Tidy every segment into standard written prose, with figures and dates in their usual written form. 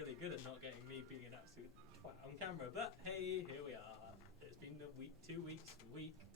really good at not getting me being an absolute twat on camera, but hey, here we are. It's been a week, 2 weeks,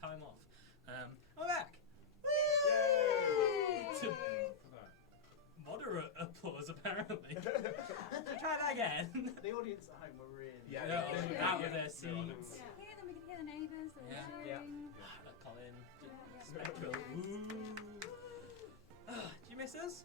time off. I'm back! Yay! Moderate applause, apparently. Try that again. The audience at home were really out of their seats. Yeah. Hear them, we can hear the neighbours. That Colin, spectral. Ooh. Do you miss us?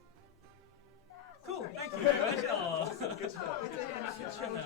Cool, thank you very much. Oh. Good stuff.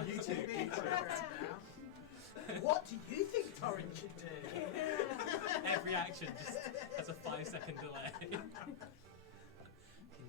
You too. What do you think Torin should do? Every action just has a 5-second delay. Can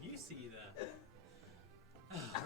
you see that?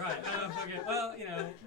Right, okay. Well,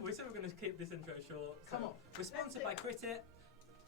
we said we're going to keep this intro short. Come on. We're sponsored by Critit.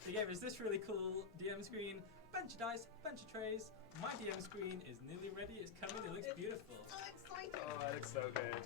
They gave us this really cool DM screen, bunch of dice, bunch of trays. My DM screen is nearly ready. It's coming. It looks beautiful. So exciting! Oh, that looks so good.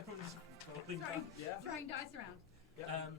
Everyone's just rolling down. Throwing dice around. Yeah.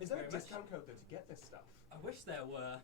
Is there a very much. discount code though to get this stuff? I wish there were.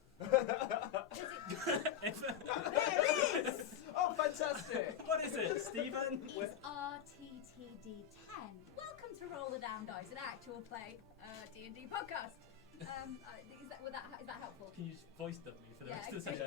Oh, fantastic! What is it, Stephen? It's RTTD10. Welcome to Roll the Damn Dice, an actual play D&D podcast. Is that helpful? Can you just voice dub me for the rest of the session?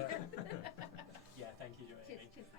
Yeah, thank you, Joanne. Cheers, thanks.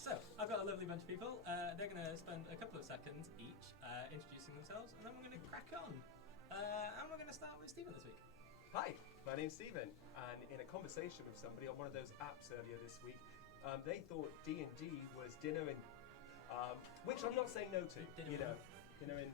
So I've got a lovely bunch of people. They're going to spend a couple of seconds each introducing themselves, and then we're going to crack on. And we're going to start with Stephen this week. Hi, my name's Stephen, and in a conversation with somebody on one of those apps earlier this week, they thought D&D was dinnering, which I'm not saying no to. Dinnering.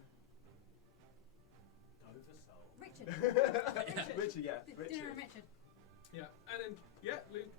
Richard. Richard, yeah. Dinner and Richard. Yeah, and then, Luke,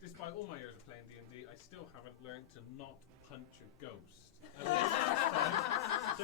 despite all my years of playing D&D, I still haven't learned to not punch a ghost. So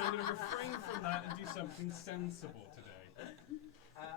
I'm going to refrain from that and do something sensible today.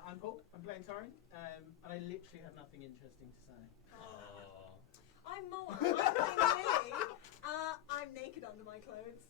I'm Paul, I'm playing Torin, and I literally have nothing interesting to say. Oh. I'm Moa, I'm playing Lilli. I'm naked under my clothes.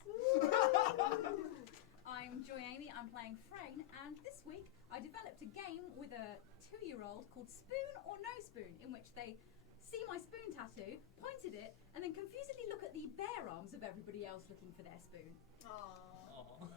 I'm Joy Amy, I'm playing Frayne, and this week I developed a game with a 2-year-old called Spoon or No Spoon, in which they see my spoon tattoo, point at it, and then confusedly look at the bare arms of everybody else looking for their spoon. Aww.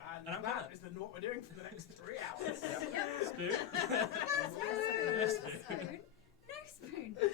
And that is what we're doing for the next 3 hours. Spoon? Spoon. No spoon. 3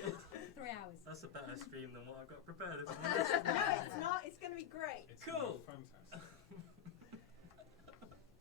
hours. That's a better stream than what I've got prepared. Isn't it? No, it's not. It's going to be great. It's Cool. Fantastic.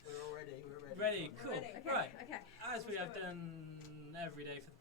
We're all ready. We're ready. Ready, cool. Ready. Okay, Right. okay. As we Let's have do it. done every week for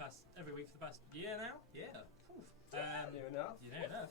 the past year now. Yeah. Near enough. You know enough.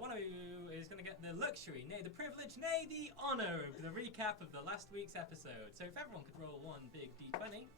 One of you is going to get the luxury, nay the privilege, nay the honour of the recap of the last week's episode. So if everyone could roll one big D20.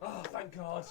Oh, thank God.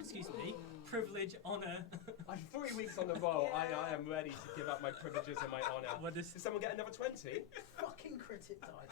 Excuse me. Privilege, honour. I'm 3 weeks on the roll. I am ready to give up my privileges and my honour. What does Did someone get another 20? Fucking Critit dice.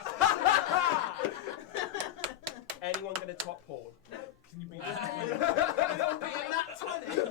Anyone going to top Paul? Can you be That 20.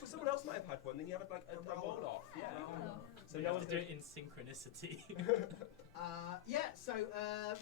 Well, someone else might have had one, then you have like a roll off. Yeah. Oh. So you no have one's to do it doing in synchronicity.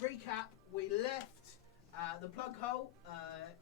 Recap, we left the plug hole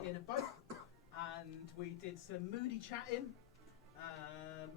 in a boat, and we did some moody chatting,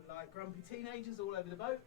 like grumpy teenagers all over the boat.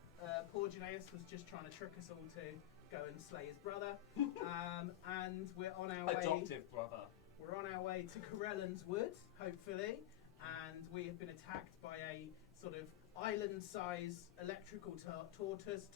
Poor Geneius was just trying to trick us all to go and slay his brother, and we're on our way. adoptive brother. We're on our way to Corellan's Wood, hopefully, and we have been attacked by a sort of island-size electrical turtles at sea,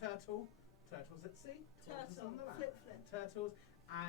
turtles on the land. Flip. Turtles,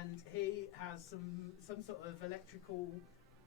and he has some sort of electrical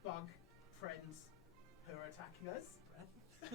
bug friends who are attacking us.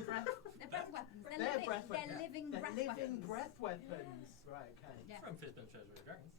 Breath. They're breath weapons. They're breath They're weapons. living They're breath living weapons. breath weapons. Right. Okay. Yeah. From Fizbin Treasure of Dragons.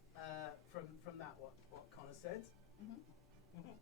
From that, what Connor said. Mm-hmm. What?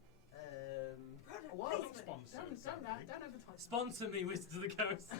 Sponsored, Don't advertise. Sponsor me, Wizards of the Coast.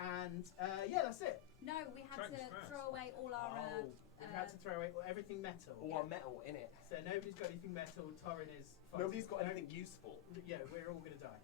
And that's it. No, we had Tracks to fast. throw away all our. We've had to throw away everything metal. All our metal in it. So nobody's got anything metal. Torin is. Nobody's got anything useful. Yeah, we're all going to die.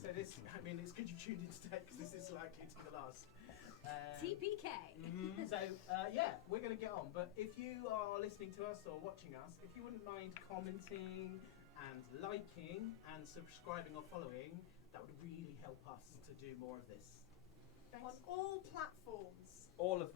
So this, I mean, it's good you tuned in today because this is likely to be the last. TPK. So we're going to get on. But if you are listening to us or watching us, if you wouldn't mind commenting and liking and subscribing or following, that would really help us to do more of this. On all platforms. All of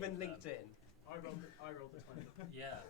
Stephen LinkedIn. I rolled the 20. Yeah.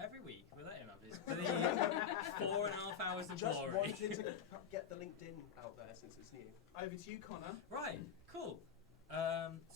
Every week we let him have his 4.5 hours of Just glory. wanted to get the LinkedIn out there since it's new. Over to you, Connor. Right, cool.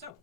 So,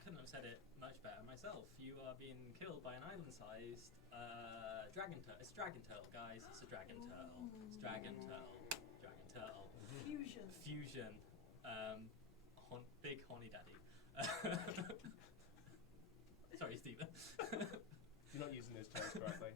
couldn't have said it much better myself. You are being killed by an island-sized dragon turtle. It's a dragon turtle, guys. It's a dragon turtle. It's a dragon turtle. Dragon turtle. Fusion. Big horny daddy. Sorry, Stephen. You're not using those terms correctly.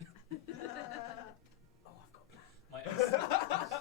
Oh, I've got a plan. My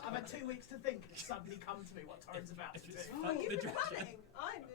I've had 2 weeks to think, and it's suddenly come to me what Torin's about to do. Oh, you've The been dragon. planning.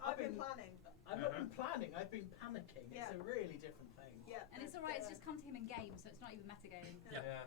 I've been planning. I've not been planning, I've been panicking. Yeah. It's a really different thing. Yeah. And it's alright, it's just come to him in game, so it's not even metagame. Yeah.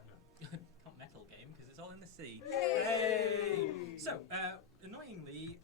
Can't metal game because it's all in the sea. Hey! Hey! So, annoyingly,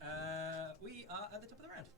we are at the top of the round.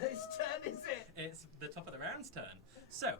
Whose turn is it? It's the top of the round's turn. So,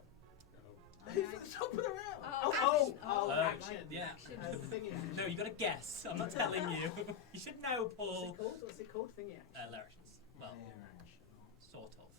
Who's at the top of the round? Action. Action. Yeah. Action. Thingy action. No, you gotta guess. I'm not telling you. You should know, Paul. What's it called? Thingy action. Laractions. Well, action. sort of.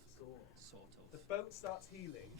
Sort The of. boat starts healing.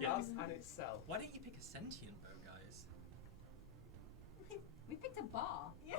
Yeah. Us and itself. Why don't you pick a sentient boat, guys? We picked a bar. Yeah.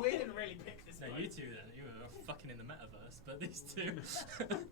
We didn't really pick this No, one. you two then. You were fucking in the metaverse, but these two.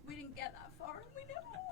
We didn't get that far, and we never will.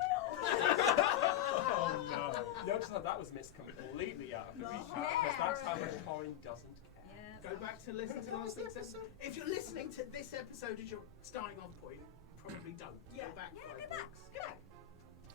Oh no. Notice how that was missed completely out of the recap, because that's how much Torin doesn't care. Yeah. Go back to listen to last week's episode. If you're listening to this episode as your starting off point, probably don't. Yeah. Go back. Yeah, 5 go back. weeks. Go back.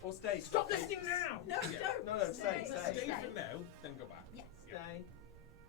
Or stay. Stop listening now! No, don't. No, stay. Stay for now, then go back. Yes. Stay.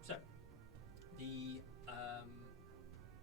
So, the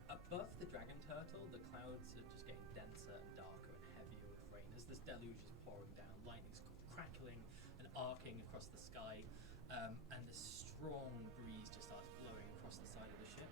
above the dragon turtle, the clouds are just getting denser and darker and heavier with rain as this deluge is pouring down. Lightning's crackling and arcing across the sky, and this strong breeze just starts blowing across the side of the ship.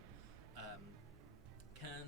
Can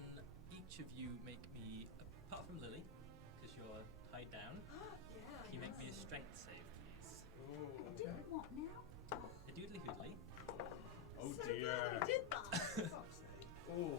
each of you make me, apart from Lilli, because you're tied down, Yeah. can you make me a strength save, please? Ooh. Do what now? A doodly hoodly. Oh So dear. glad we did that. Fuck's sake. Ooh.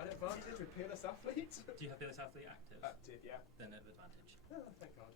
An advantage with Peerless Athlete? Do you have Peerless Athlete active? Active, yeah. Then at advantage. Oh, thank God.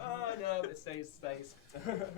Oh no, it stays.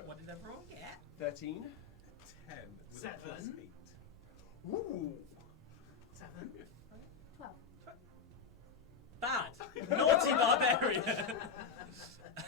What did everyone get? 13. 10 with Seven. a +8. Ooh. 7. 12. Bad! Naughty barbarian!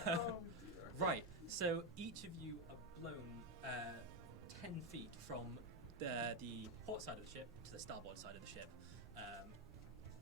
Oh dear. Right, so each of you are blown 10 feet from the port side of the ship to the starboard side of the ship.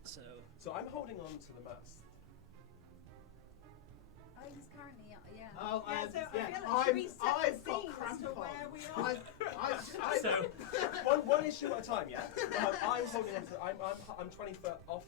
So I'm holding on to the mast. Oh, he's currently, yeah. Oh, Yeah, so I feel like I'm- reset I've the got scene cramp as to on. where we are. So, one issue at a time, yeah. I'm holding on to. I'm 20 foot off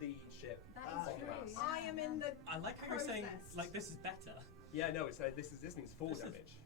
the ship. That Ah, is true. yes. Yeah. I am in the. I like how you're saying, Processed. like, this is better. Yeah, no. It's this means 4 This is- damage.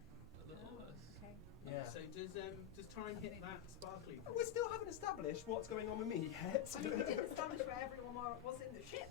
A little worse. Okay. Yeah. So does Torin hit that sparkly? We still haven't established what's going on with me yet. I mean, we didn't establish where everyone was in the ship.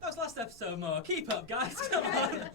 That was last episode, Mo. Keep up, guys. Come on.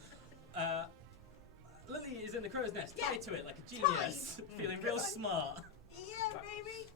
Lilli is in the crow's nest, tied to it like a genius, feeling real Good. smart. Yeah, baby.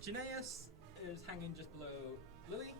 Geneius is hanging just below Lilli.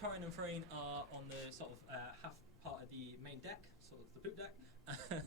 Torin and Frayne are on the sort of half part of the main deck, sort of the poop deck.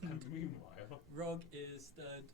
And meanwhile, Rogg is stood,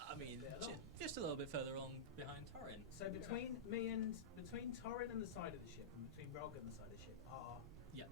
I mean, Bit along. just a little bit further on behind Torin. So between Torin and the side of the ship, and between Rogg and the side of the ship, are Yeah.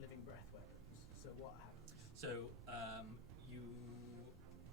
living breath weapons. So what happens? So,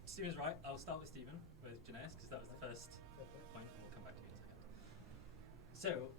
Stephen's right. I'll start with Stephen, with Geneius, because that was the first point, and we'll come back to you in a second. So,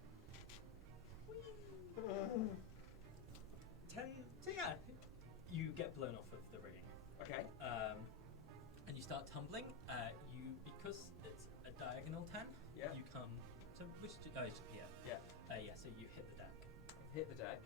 10, so yeah, you get blown off of the rigging. Okay. And you start tumbling. Because it's a diagonal 10, Yeah. you come, so which, it's here. Yeah. Yeah, so you hit the deck. Hit the deck.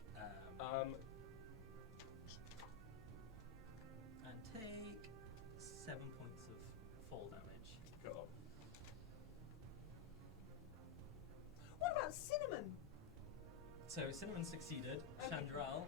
And take 7 points of fall damage. Go. What about cinnamon? So Cinnamon succeeded. Okay. Chandrell,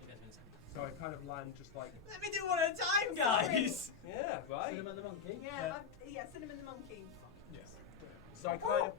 you guys in a second. So I kind of land just like. Let me do one at a time, guys! Yeah. Right. Cinnamon the monkey. Yeah, cinnamon the monkey. yes. So So I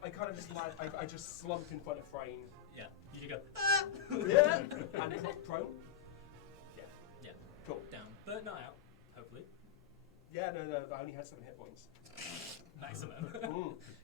kind of just like I just slumped in front of Frayne. Yeah. You should go. Yeah. And prone. Yeah. Yeah. Cool. Down, but not out. Hopefully. Yeah. No. I only had 7 hit points. Maximum.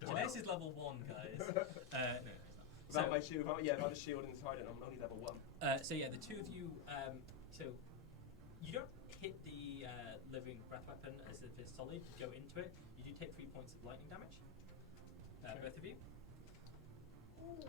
Geneius is level 1, guys. No, he's not. Without my shield, without the shield and the trident, I'm only level 1. So yeah, the two of you. So you don't hit the living breath weapon as if it's solid. You go into it. You do take 3 points of lightning damage. Both of you. Ooh.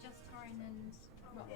Just Torin and Rogg.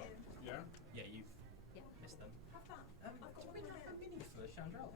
Yeah? Yeah, you've Yeah. missed them. Have that. I've got Do one we in not my have hand. minis for Chandrell?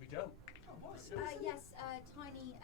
We don't. Oh, what is Yes, tiny,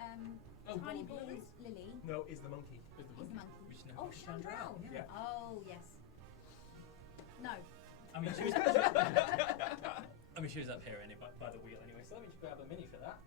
Oh, tiny Lilli? balls, Lilli. No, is the monkey. Is the Is the monkey? monkey. We should know Oh, how to Chandrell. Yeah. Oh, yes. No. I mean, she was. I mean, she was up here anyway, by the wheel anyway. So let me just grab a mini for that.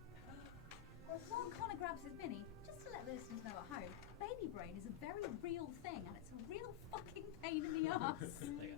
While Connor grabs his mini, just to let the listeners know at home, baby brain is a very real thing, and it's a real fucking pain in the ass. There you go.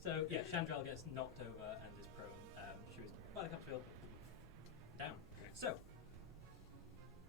So yeah, Chandrell gets knocked over and is prone. She was by the Cupfield down. So top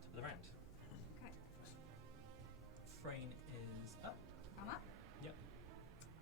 of the round. Okay. Frayne is up. I'm up. Yep.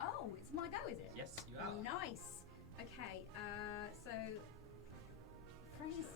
Oh, it's my go, is it? Yes, you are. Nice. Okay, so Frayne's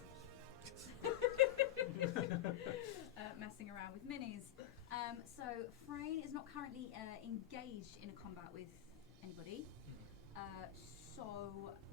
messing around with minis. So Frayne is not currently engaged in a combat with anybody. So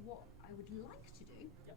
what I would like to do, Yep.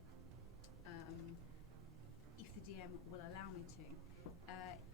if the DM will allow me to,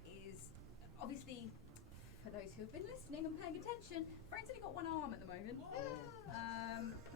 is obviously, for those who have been listening and paying attention, Frayne's only got one arm at the moment.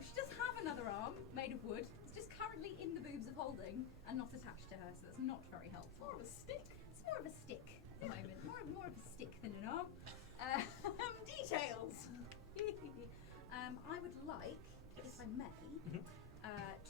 She does have another arm made of wood. It's just currently in the boobs of Holding and not attached to her, so that's not very helpful. More of a stick. It's more of a stick at the moment. More of a stick than an arm. Details. I would like, Yes. if I may, Mhm.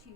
to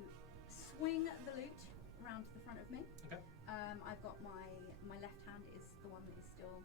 swing the loot round to the front of me. Okay. I've got my left hand is the one that is still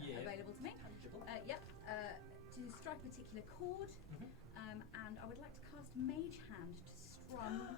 Yeah. available to me. Tangible. Yep. To strike a particular chord, Mhm. and I would like to cast Mage Hand to strum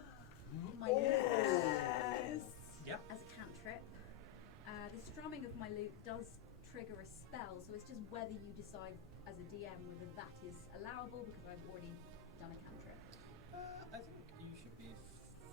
my Oh. lute Yep. as a cantrip. The strumming of my lute does trigger a spell, so it's just whether you decide as a DM whether that is allowable, because I've already done a cantrip. I think you should be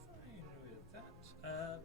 fine with that.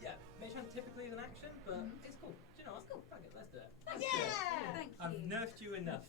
Yeah, Mage Hand typically is an action, but Mhm. it's cool. Do you know what? It's cool. Fuck it, let's do it. Thank Let's do it. Yeah! Thank I've you. nerfed you enough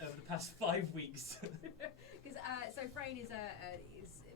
over the past 5 weeks. Because so Frayne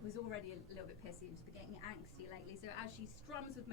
was already a little bit pissy and has been getting angsty lately. So as she strums with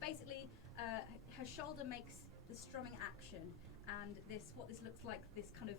basically her shoulder makes the strumming action, and what this looks like, this kind of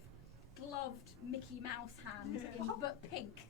gloved Mickey Mouse hand but pink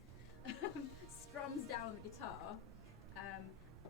strums down on the guitar,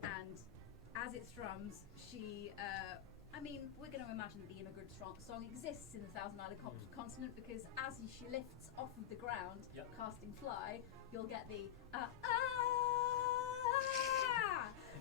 and as it strums, she. I mean, we're going to imagine that the immigrant song exists in the Thousand Island continent, because as she lifts off of the ground, Yep. casting fly, you'll get the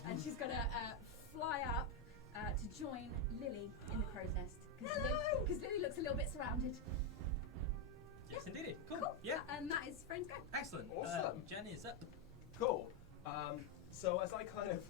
and she's going to fly up to join Lilli in the crow's nest, because Lilli looks a little bit surrounded. Yes, indeed. Cool. Cool. Yeah. And that is Frayne's go. Excellent. Awesome. Jen is up. Cool. So as I kind of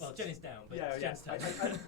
Well, Jen is down, but yeah, Jen's I, turn.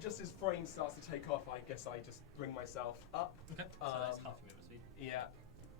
just as Frayne starts to take off, I guess I just bring myself up. Okay. So that's half your movement speed. Yeah.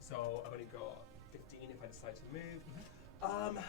So I've only got 15 if I decide to move. Mhm.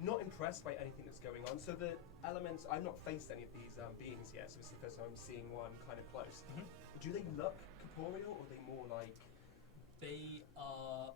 Not impressed by anything that's going on. So the elements, I've not faced any of these beings yet, so it's the first time I'm seeing one kind of close. Mhm. Do they look corporeal, or are they more like? They are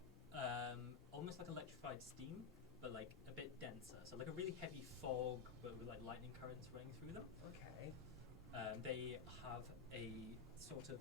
almost like electrified steam, but like a bit denser. So like a really heavy fog, but with like lightning currents running through them. Okay. They have a sort of.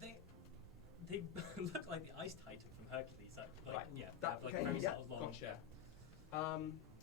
They look like the Ice Titan from Hercules. Like Right. yeah, That, have, like okay. very Yeah. sort of long. Gotcha.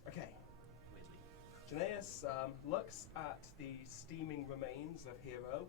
Okay. Weirdly. Geneius looks at the steaming remains of Hero.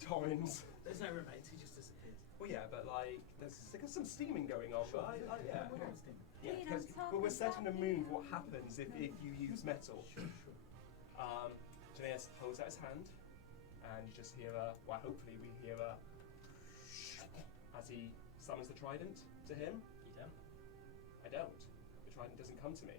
Torin's. There's no remains, he just disappeared. Well, yeah, but like there's some steaming going on. Sure. But yeah. We're not steaming. Yeah, He because don't talk we're setting a about move. you. What happens if you use metal? Geneius holds out his hand, and you just hear well, hopefully we hear as he summons the trident to him. You down? I don't. The trident doesn't come to me.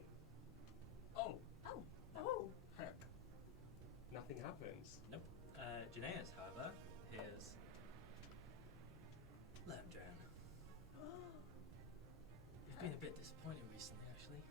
Oh. Oh. Oh. nothing happens. Nope. Geneius, however, hears. Let him drown. You've been a bit disappointing recently, actually.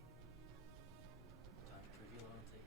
Time to prove your loyalty.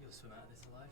You'll swim out of this alive.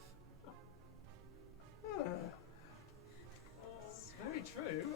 It's very true.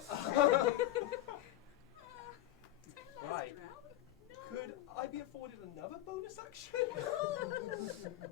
Right. Could I be afforded another bonus action?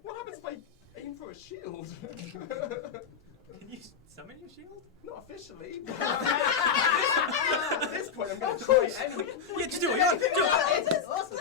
What happens if I aim for a shield? Can you summon your shield? Not officially. At this point, I'm going to try it anyway. Yeah, just do it. Yeah, do it. It's awesome.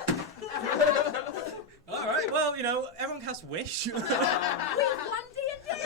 All right. Well, you know, everyone casts wish. We've won D&D!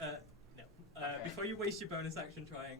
No. Okay. Before you waste your bonus action trying,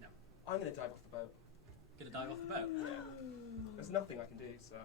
no. I'm going to dive off the boat. Gonna dive off the boat. Yeah. There's nothing I can do, so.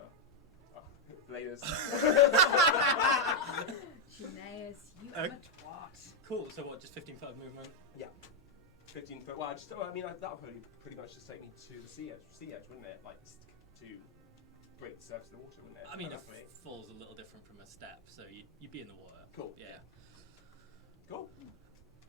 Laters. Geneius, you Okay. twat. Cool. So what? Just 15 foot of movement. Yeah. 15 foot. Well, that'll probably pretty much just take me to the sea edge, wouldn't it? Like, to break the surface of the water, wouldn't it? I mean, a Roughly. fall's a little different from a step, so you'd be in the water. Cool. Yeah. Cool.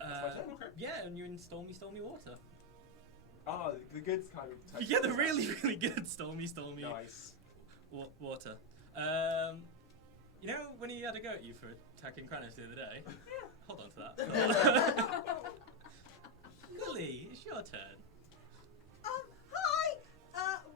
That's my turn. Okay. Yeah, and you're in stormy water. Ah, the goods kind of. touch Yeah, the the really, really good stormy Nice. water. You know when he had a go at you for attacking Kranos the other day? Yeah. Hold on to that. Lilli, it's your turn. Hi.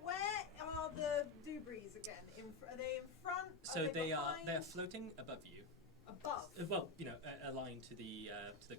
Where are the debris again? Are they in front? So are they're behind? floating above you. Above. Well, you know, aligned to the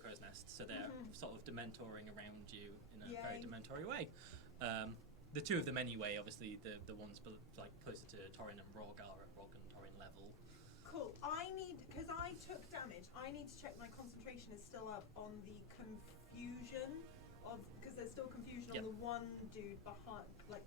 crow's nest, so they're Mhm. sort of dementoring around you in a very Yay. dementory way. The two of them anyway. Obviously, the ones like closer to Torin and Rogg are at Rogg and Torin level. Cool. Because I took damage, I need to check my concentration is still up on the confusion because there's still confusion Yep. on the one dude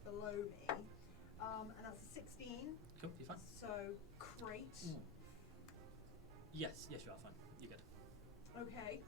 below me. And that's a 16. Cool, you fine? So, great. Yes, you are fine. You're good. Okay.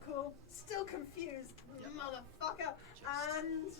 Cool. Still confused, Yep. motherfucker. And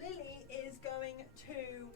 Lilli is going to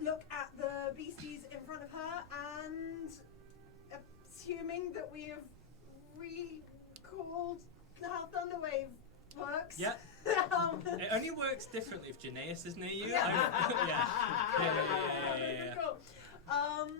look at the beasties in front of her, and assuming that we have recalled how Thunderwave works. Yeah. um, It only works differently if Geneius is near you. Yeah. Yeah. Cool.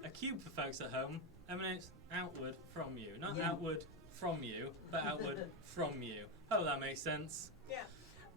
A cube for folks at home emanates outward from you, not Yeah. outward from you, but outward from you. Oh, that makes sense. Yeah.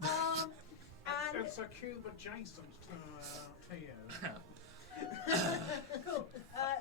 And It's a cube adjacent to you. cool.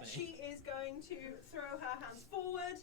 She is going to throw her hands forward,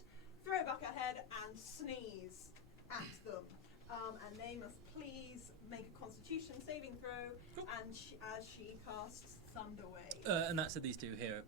throw back her head, and sneeze at them. And they must please make a Constitution saving throw, Cool. and as she casts Thunder Wave. And that's these two here.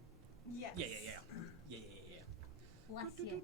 Yes. Yeah. Bless you.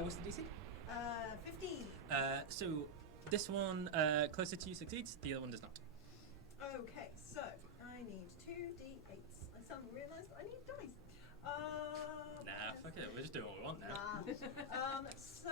What's the DC? 15. So this one closer to you succeeds, the other one does not. Okay, so I need 2d8s. I suddenly realised I need dice. Nah, fuck it, we're just doing what we want now. So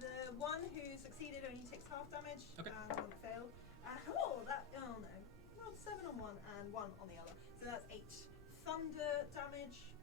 the one who succeeded only takes half damage, Okay. and the one that failed. Oh no. Well, 7 on one and 1 on the other. So that's 8 thunder damage,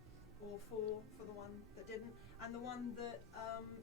or 4 for the one that didn't, and the one that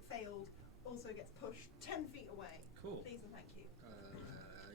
failed also gets pushed 10 feet away. Cool. Please and thank you.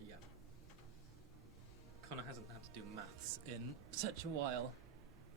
Yeah. Connor hasn't had to do maths in such a while.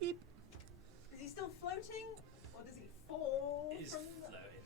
Beep. Is he still floating, or does he fall He's from floating.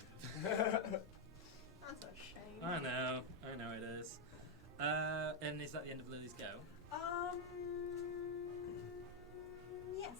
That's a shame. I know it is. And is that the end of Lilli's go? Yes.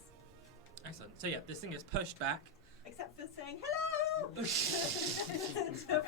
Excellent. So yeah, this thing gets pushed back. Except for saying hello to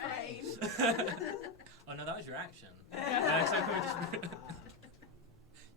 Frayne. Oh no, that was your action.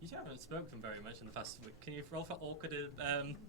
You two haven't spoken very much in the past week. Can you roll for awkward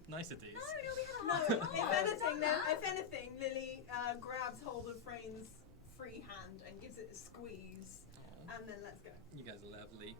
niceties? No, Oh, if anything, Lilli grabs hold of Frayne's free hand and gives it a squeeze, and then let's go. You guys are lovely.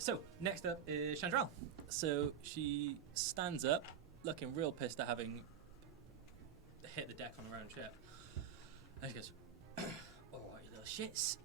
So next up is Chandrell. So she stands up, looking real pissed at having hit the deck on her own ship. And she goes, "All right, you little shits.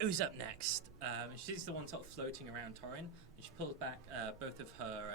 Who's up next?" She's the one sort of floating around Torin, and she pulls back both of her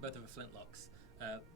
both of the flintlocks.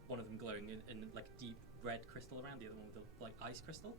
One of them glowing in like a deep red crystal around, the other one with a like ice crystal.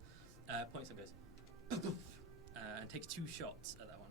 Points and goes, and takes 2 shots at that one.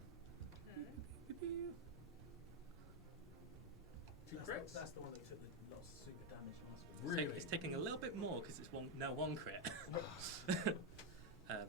That's the one that took the lots of super damage last week. Really? It's taking a little bit more because it's one crit. Connor.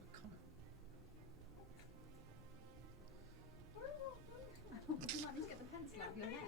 Would you like me to get the pencil out of your hair?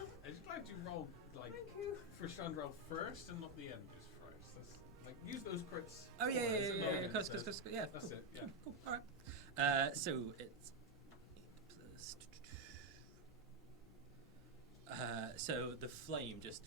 I'm just glad you rolled like for Chandrell first and not the enders first. That's, like use those crits. Oh yeah, twice, yeah, not yeah, the cause, enders. yeah. That's Cool, it. Yeah. cool, all right. So it's 8 plus. So the flame just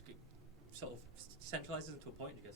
sort of centralizes into a point and it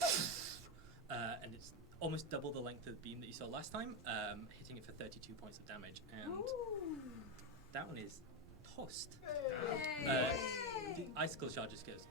goes, and it's almost double the length of the beam that you saw last time, hitting it for 32 points of damage, and that one is tossed. The icicle shard just goes.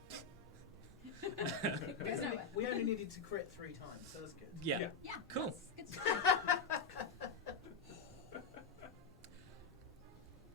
We only needed to crit 3 times, so that's good. Yeah. Yeah. Cool. That's good stuff.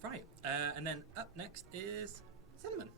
Right. And then up next is Cinnamon.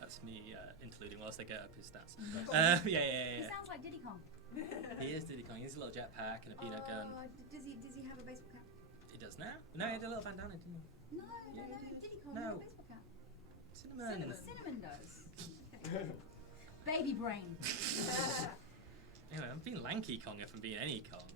That's me interluding whilst I get up his stats. He Yeah. sounds like Diddy Kong. He is Diddy Kong. He has a little jetpack and a peanut gun. Does he have a baseball cap? He does now. No, he had a little bandana, didn't he? No, Diddy Kong No. has a baseball cap. Cinnamon. Cinnamon does. Okay. Baby brain. Anyway, I'm being lanky Kong if I'm being any Kong.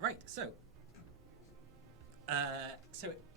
Right, so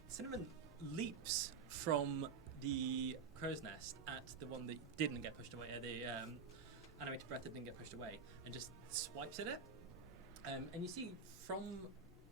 Cinnamon leaps from the crow's nest at the one that didn't get pushed away, the animated breath that didn't get pushed away, and just swipes at it. And you see from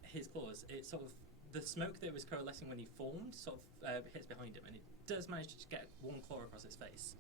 his claws, it's sort of the smoke that was coalescing when he formed sort of hits behind him, and it does manage to get one claw across his face.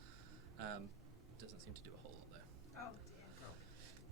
Doesn't seem to do a whole lot though. Oh dear.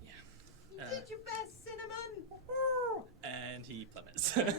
Yeah. You did your best, Cinnamon! And he plummets. Cinnamon!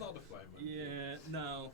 Not a flame monkey. Yeah, no,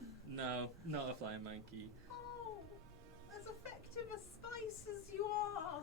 not a flying monkey. Oh, as effective a spice as you are!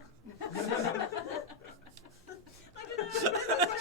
I don't know, there's a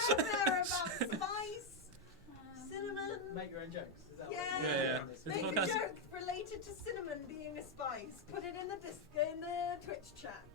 joke there about spice, cinnamon. Make your own jokes. Is that Yeah. what Yeah. This It's Make a podcast- joke related to cinnamon being a spice. Put it in the Twitch chat.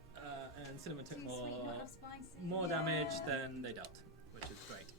And Cinnamon took Too sweet, not enough spicy. more Yeah. damage than they dealt, which is great.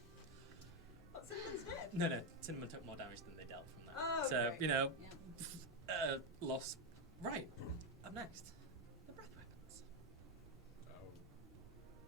But cinnamon's dead. No, Cinnamon took more damage than they dealt from that. Oh, So, great. you know, Yeah. loss. Right, up next, the breath weapons. Oh.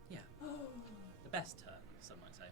Yeah, the best turn, some might say.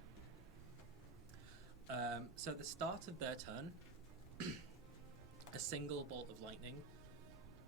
So at the start of their turn, a single bolt of lightning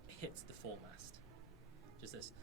hits the foremast. Just this.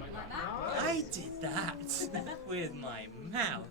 Like that? I did that with my mouth.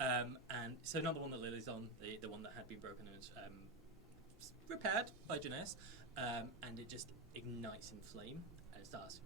And so not the one that Lilli's on, the one that had been broken and was repaired by Geneius, and it just ignites in flame and it starts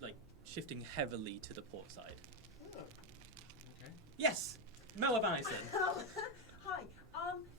like shifting heavily to the port side. Okay. Yes, Moa Myerson. Hi.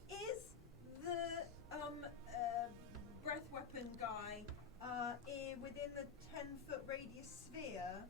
Is the breath weapon guy within the 10-foot radius sphere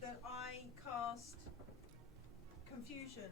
that I cast confusion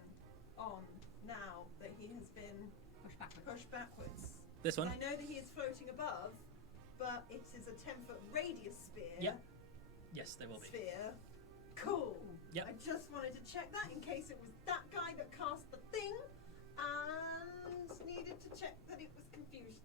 on now that he has been Push backwards. pushed backwards? This one. I know that he is floating above, but it is a 10-foot radius sphere. Yeah. Yes, they will be. Sphere. Cool. Yep. I just wanted to check that in case it was that guy that cast the thing, and needed to check that it was confused.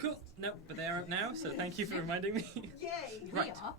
Cool. No, but they're up now, so thank you for reminding me. Yay. We Right. are.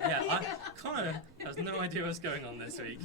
Yeah, Connor has no idea what's going on this week.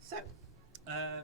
So,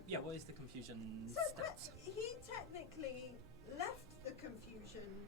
yeah, what is the confusion So stats? he technically left the confusion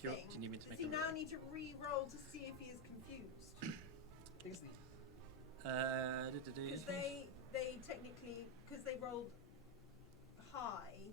Do you thing. need me to Does make he a now roll? need to re-roll to see if he is confused? Because they technically, because they rolled high,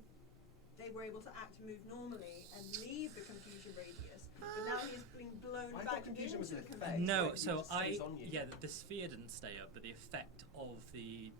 they were able to act and move normally and leave the confusion radius. But now he's being blown I back thought confusion was into an the effect. confusion. No, Right, so it just stays on you. yeah, the sphere didn't stay up, but the effect of the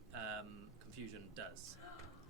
confusion does.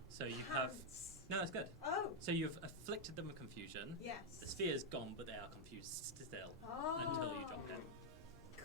So you have, Pants. no, that's good. Oh, So you've afflicted them with confusion. yes. The sphere's gone, but they are confused still Oh. until you drop it.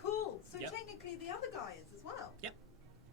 Cool. So Yep. technically the other guy is as well. Yep.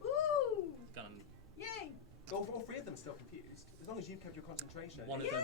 Ooh! Got 'em. Yay! All three of them are still confused. As long as you kept your concentration. One of Yeah!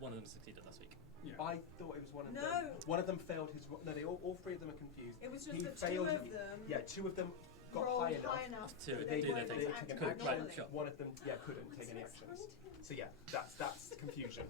them succeeded last week. Yeah. I thought it was one of No. them. One of them failed his. No, they all three of them are confused. It was just He that failed. two of them Yeah, two of them got rolled high enough. To that do they their weren't thing. able to act Could- Cool, right, normally. sure. One of them, couldn't take any actions. So yeah, that's confusion.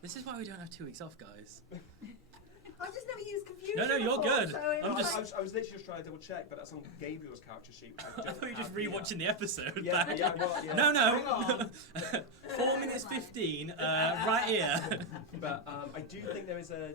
This is why we don't have 2 weeks off, guys. I just never used confusion. No, you're before, good. So it I'm was I like, was literally just trying to double check, but that's on Gabriel's character sheet. I thought you were just rewatching the episode. Yeah, back. yeah, well, yeah. No, Hang on. no. 4 minutes 15, right here. But I do think there is a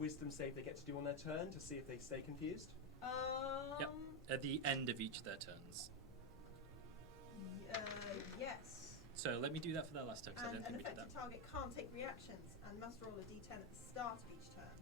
wisdom save they get to do on their turn to see if they stay confused. Yep. At the end of each of their turns. Yes. So let me do that for their last turn, because I And don't an think we did that. affected target can't take reactions and must roll a d10 at the start of each turn,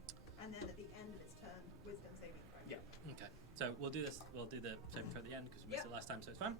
and then at the end of its turn, wisdom saving throw. Yeah. Okay. So we'll do this. We'll do the saving throw at the end because we missed Yep. it last time, so it's fine.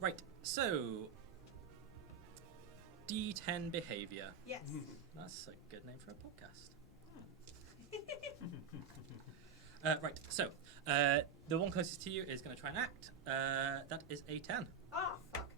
Right. So D10 behavior. Yes. That's a good name for a podcast. Right. So the one closest to you is going to try and act. That is a 10. Ah, fuck.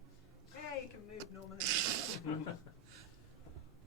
Yeah, you can move normally.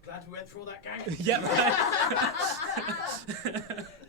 Glad we went through all that gang. Yep.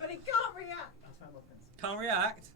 But it can't react. I found my pencil. Can't react.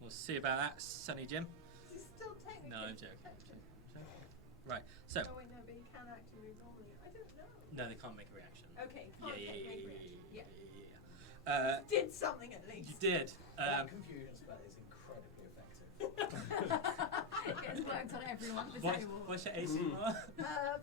We'll see about that, Sonny Jim. He's still technically No, I'm joking. protected. Right. So Oh, wait, no, but he can act and move normally. I don't know. no, they can't make a reaction. Okay, Yeah, can't yeah, make yeah, reaction. Yeah. yeah. Did something at least. You did. That confusion spell is incredibly effective. It's worked on everyone at the What, table. what's your AC more?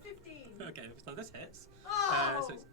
15. Okay, so this hits. Oh! So it's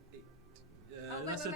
Oh, that's wait.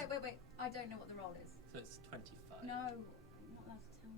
I don't know what the roll is. So it's 25. No, you're not allowed to tell me.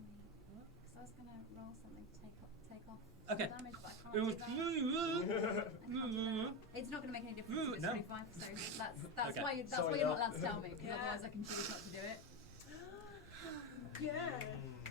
Because I was going to roll something to take off Okay. some damage, but I can't do that. I can't do that. It's not going to make any difference if it's No. 25, so that's Okay. why you're Sorry, not no. allowed to tell me, because Yeah. otherwise I can choose not to do it. Yeah.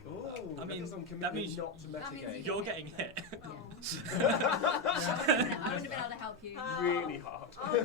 Oh, I mean, that that means not to that means mitigate. You're getting hit. Oh. I wouldn't have been able to help you. Really hard. Oh no.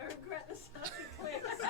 I regret the sassy clicks.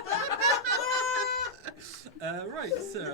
Right, so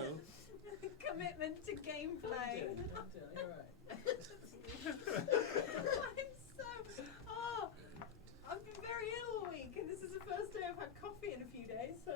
Commitment to gameplay. You're right. I'm so. Oh, I've been very ill all week, and this is the first day I've had coffee in a few days, so.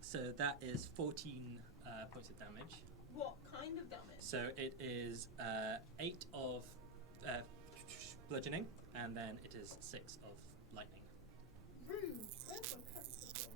so that is 14 points of damage. What kind of damage? So it is 8 of bludgeoning, and then it is 6 of lightning. Rude. Where's my pencil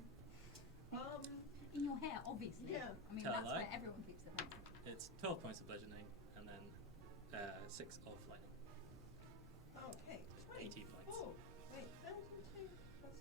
gone? In your hair, obviously. Yeah. I mean, Tell a that's lie. where everyone keeps their pencil. It's 12 points of bludgeoning, and then 6 of lightning. Okay. 18 points. Oh, wait.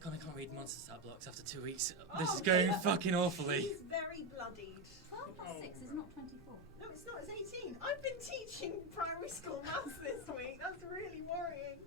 God, I can't read monster stat blocks after 2 weeks. Oh, This is going yeah. fucking awfully. He's very bloodied. 12 plus 6 is not 24. No, it's not. It's 18. I've been teaching primary school maths this week. That's really worrying.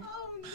Oh no. I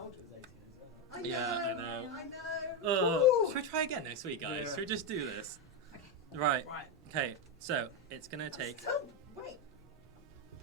told you it was 18 as well. I know. Yeah, I know. I know. Oh, Ooh. should we try again next week, guys? Yeah. Should we just do this? Okay. Right. Right. Okay. So it's gonna take. Still, wait.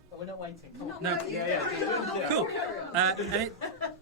But we're not waiting. Come on. No. you Yeah, carry yeah, on. yeah. Cool. Carry on. And it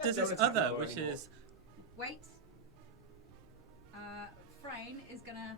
does Don't this attack other, Noah which anymore. is Wait. Frayne is gonna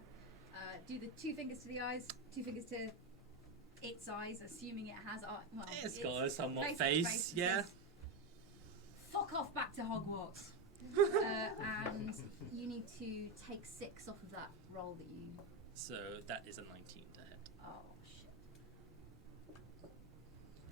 do the 2 fingers to the eyes, 2 fingers to its eyes, assuming it has well, it's got a somewhat face, face, yeah. says, fuck off back to Hogwarts. And you need to take 6 off of that roll that you. So that is a 19 to hit. Oh shit.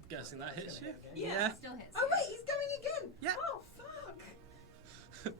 Guessing that hits you. Yeah. Still hits. Oh wait, he's going again. Yeah. Oh fuck.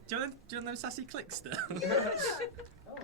do you want those sassy clicks still? Oh.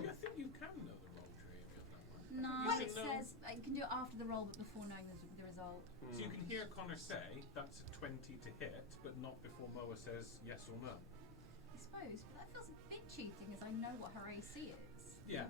Yeah, I think you can know the roll tree if you've done one. No, You it can know- says you can do it after the roll, but before knowing the result. So you can hear Connor say that's a 20 to hit, but not before Moa says yes or no. I suppose, but that feels a bit cheating, as I know what her AC is. Yeah.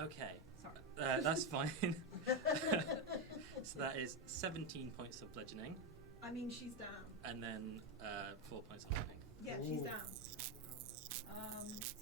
Okay. Sorry. That's fine. So that is 17 points of bludgeoning, I mean, she's down. and then 4 points of lightning. Yeah, she's Ooh. down.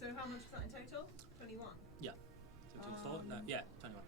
So how much is that in total? 21. So no, yeah, 21.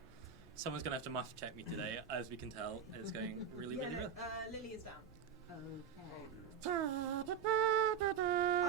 Someone's gonna have to math check me today, as we can tell. It's going really, Yeah, really no, well. Lilli is down. Okay. I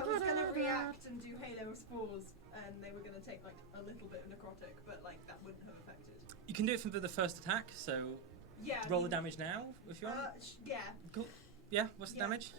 was gonna react and do Halo of Spores, and they were gonna take like a little bit of necrotic, but like that wouldn't have affected. You can do it for the first attack, so Yeah. I roll the mean, damage now if you want. Yeah. Cool. Yeah, what's the Yeah. damage?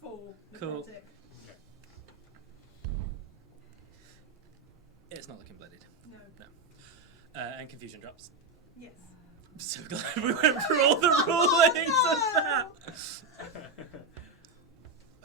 4. Cool. necrotic. It's not looking blooded. No. And confusion drops. Yes. I'm so glad we went through all the rulings of that.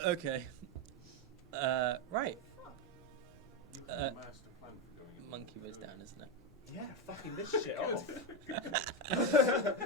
Okay. Right. You've got a master plan for going in. Monkey was down, isn't it? Yeah, fucking this shit off.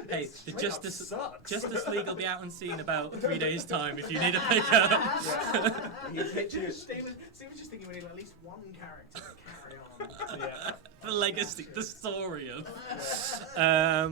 Hey, the Straight up Justice sucks. League will be out on scene about 3 days' time if you need a pickup. Yeah. He's pitching his. Steven's just thinking we need at least one character to carry on. Yeah. The legacy, the story of. It's Oh. alright,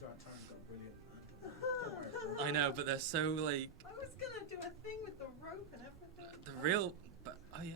Torin's got brilliant. Don't worry. I know, but they're so like I was gonna do a thing with the rope and everything. the real. But oh yeah,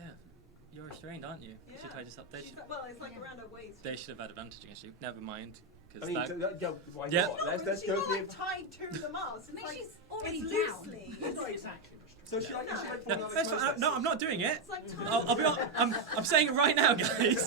you're restrained, aren't you? Yeah. Should I just update She's you? like, well, it's like Yeah. around her waist. They should have had advantage against you. Never mind, I because mean, that. why Yeah. not? No, Let's but she's go not for like the. tied to the mast. I It's mean, like she's already it's down. loosely. It's not exactly restricted. So should I? No. Should I No, pull out that's the fine. No, I'm not doing it. It's like tied. I'll be. I'm saying it right now, guys. It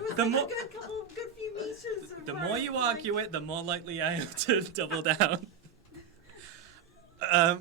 was The like more. a good few meters of The rope, more you like- argue it, the more likely I am to double down.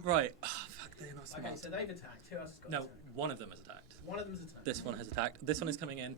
Right. Oh, fuck, they're not smart. Okay, so they've attacked. Who else has got No, attacked? one of them has attacked. One of them's attacked. This one has attacked. This one is coming in.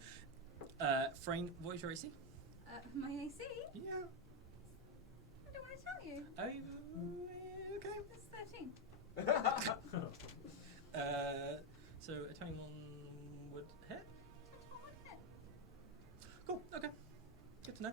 Frayne, what is your AC? My AC? Yeah. I don't want to tell you. Oh, okay. It's 13. So a 21 would hit. Cool. Okay. Good to know.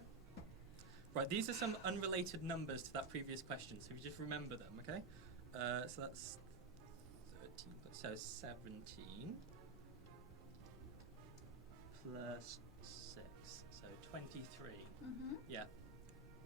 Right. These are some unrelated numbers to that previous question, so you just remember them, okay? So that's 13. So 17 plus 6, so 23. Mm-hmm. Yeah.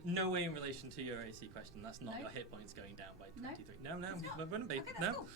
No way in relation to your AC question. That's not No. your hit points going down by No. 23. No, It's not. it wouldn't be. Okay, no. that's cool.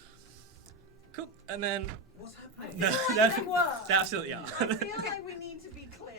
Cool. And then What's happening? no, feel no, like they were. they absolutely are. I feel like we need to be clear.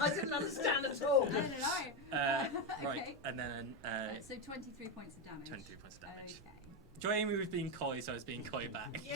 I didn't understand at all. I don't know. Right. Okay. And then So 23 points of damage. 23 points of damage. Okay. Joy-Amy was being coy, so I was being coy back. Yeah,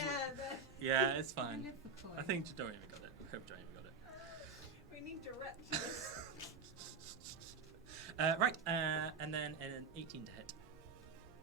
Yeah, it's I fine. live for coin. I think Joy-Amy got it. I hope Joy-Amy got it. we need directions. Right. And then an 18 to hit.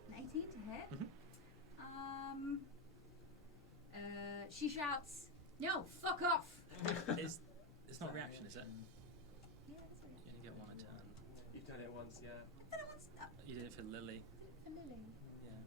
An 18 to hit. Mhm. She shouts, "No, fuck off!" It's not a reaction, is it? Yeah, that's what You only get one a turn. You've done it once, yeah. I don't want to. You did it for Lilli. For Lilli. Yeah.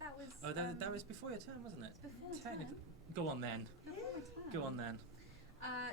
That was. Oh, that was before your turn, wasn't it? before my Technically. turn. Go on then. Before my turn. Go on then.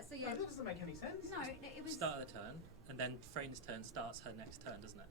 So yeah. That doesn't make any sense. No, it was. Start of the turn, and then Frayne's turn starts her next turn, doesn't it?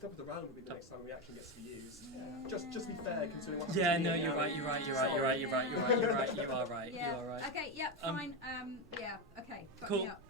The top of the round will be the Top. next time reaction gets to be used. Yeah. Just be fair, considering what Yeah, happened to no, me you're now. right, you're right, you're right, Sorry. you're right, you're right, you're right, you're right, you are right, Yeah. you are right. Okay. Yep. Um, Fine. Yeah. Okay. Fuck Cool. me up.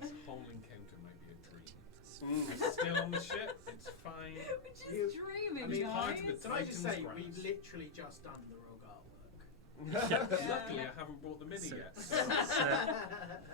This whole encounter might be a dream. Mm. It's still on the ship. It's fine. We're just You- dreaming, I mean, part guys. of it. Can I just say, Titan's we've grasp. literally just done the Rogg artwork. Luckily, I haven't brought the MIDI So- yet. So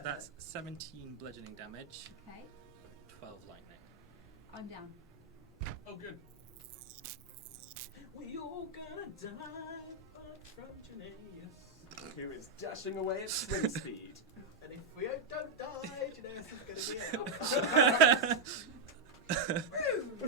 that's 17 bludgeoning damage, Okay. 12 lightning. I'm down. Oh, good. We all gonna die but from Geneius. Who is dashing away at swim speed. And if we don't die, Geneius is gonna be out.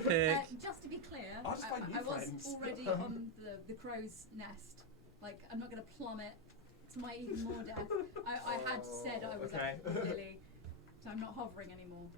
Pick. Just to be clear, I'll just find new I was friends. already on the crow's nest. Like, I'm not going to plummet to my even more death. I had said I was Okay. at Lilli, so I'm not hovering anymore.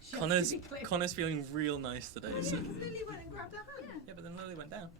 Just to Connor's be clear. Connor's feeling real nice today. I So. think Lilli went and grabbed her hand. Yeah, but then Lilli went down.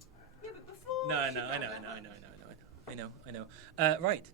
Yeah, but before. No, she no, I grabbed know, her I know, I hand- know, I know, I know, I know. Right.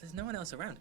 There's no one else around.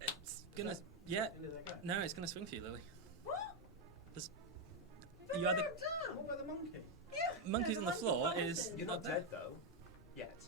It's gonna, yeah. Into they go. No, it's gonna swing for you, Lilli. What? There's, But you either they're down. What about the monkey? Yeah. monkey's yeah, on the floor monkey is bouncing. You're not dead though. Yet.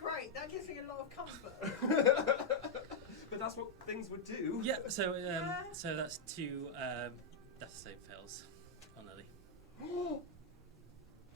Great, that gives me a lot of comfort. But that's what things would do. Yeah. So Yeah. so that's two death save fails on Lilli.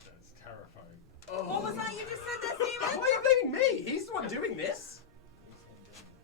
That's terrifying. Oh. What was that you just said there, Why Steven? are you blaming me? He's the one doing this.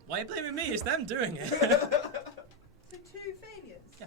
Why are you blaming me? It's them doing it. So 2 failures. Yeah.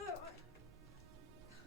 No,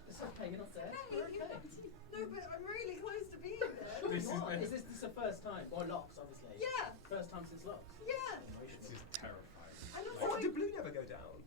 It's okay, you're not there. Hey, We're you okay. got to- no, but I'm really close to being there. Sure This you is are. my- Is this the first time? Or Locks, obviously. Yeah, First time since Locks. yeah. This is terrifying. And Oh, also, did blue never go down?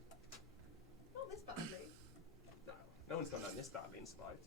not this badly. No. No one's gone down this badly in Spite.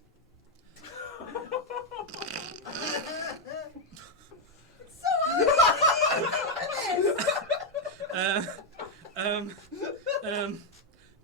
It's so hard to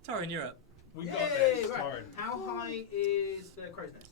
Torin, you're up. We got Yay, this, right. Torin. How high is the crow's nest?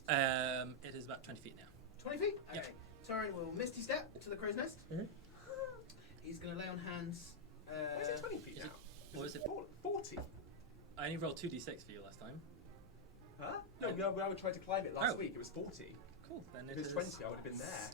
It is about 20 feet now. 20 feet? Yep. Okay. Torin will misty step to the crow's nest. Mhm. He's going to lay on hands. Why is it 20 feet is now? it- what is it? 40. I only rolled 2d6 for you last time. Huh? No, I would try to climb it last Oh. week. It was 40. Cool. Then If it was 20, I would have been there.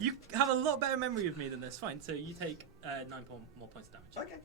You have a lot better memory of me than this. Fine. So you take 9 more points of damage. Okay.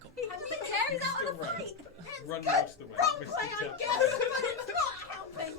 Cool. He doesn't care, he's out Still on the run. fight. Run most of the way. Wrong Misty play, I step. guess, but it's not helping.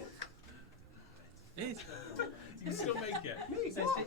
It is. You can still make it. Me, So, what?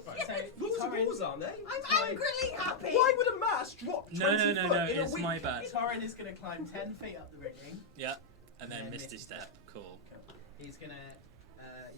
Rules are Torin, rules, aren't they? I'm angrily happy. Why would a mass drop 20 No, foot in a it's week? my bad. Torin is going to climb 10 feet up the rigging. Yeah. And then Yeah, Misty Misty Step. Cool. He's going to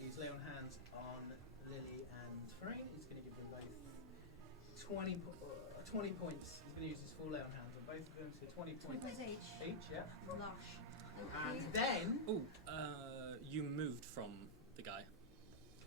use lay on hands on Lilli and Frayne. He's going to give them both 20 points. He's going to use his full lay on hands on both of them, so 20 points each. each, yeah. Lush. And then... Ooh, you moved from the guy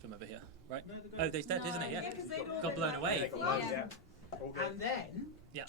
from over here, right? No, the Oh, he's dead, No, isn't he? Yeah. Yeah, 'cause they'd all Got been blown like- away. Yeah, got blown, Yeah. yeah. All good. And then Yeah.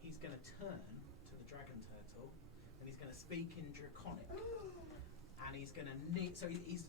he's going to turn to the dragon turtle and he's going to speak in Draconic. And he's going to so he's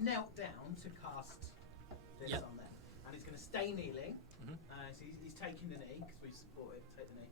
knelt down to cast this Yep. on them. And he's going to stay kneeling. Mhm. So he's taking the knee because we've supported. Take the knee.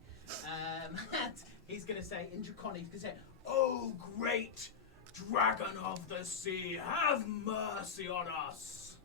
And he's going to say in Draconic, he's going to say, "Oh, great dragon of the sea, have mercy on us."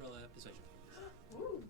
Roll a persuasion. Ooh.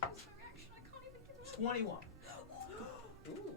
That's my reaction, I can't even give it up. 21. Ooh.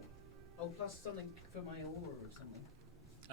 Oh, plus something for my aura or something.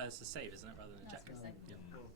It's a save, isn't it, rather than a That's check? for a save. Yeah. Cool.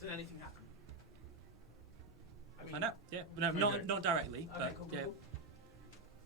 Did anything happen? I Find out. Yeah. No, Okay. not directly, Okay, but cool, yeah. cool.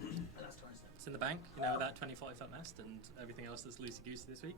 And that's Torin's then. It's in the bank, you know, that 25-foot nest and everything else that's loosey goosey this week.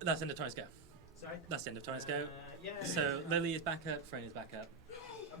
That's the end of Torin's go. Sorry? That's the end of Torin's go. Yeah. So Lilli is back up, Frayne is back up.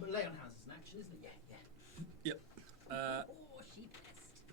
But lay on hands is an action, isn't it? Yeah. Uh, Oh, she pissed.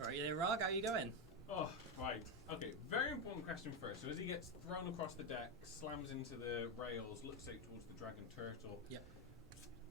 Alright, yeah, Rogg, how are you going? Oh, right. Okay, very important question first. So as he gets thrown across the deck, slams into the rails, looks out towards the dragon turtle. Yep.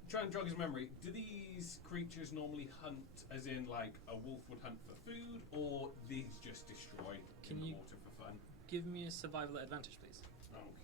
Try and jog his memory. Do these creatures normally hunt as in like a wolf would hunt for food, or these just destroy Can in the you- water for fun? Give me a survival advantage, please.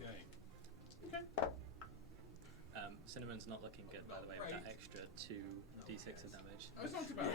Okay. Okay. Cinnamon's not looking good, by the way, with that extra 2d6 of damage. Oh, it's not too bad.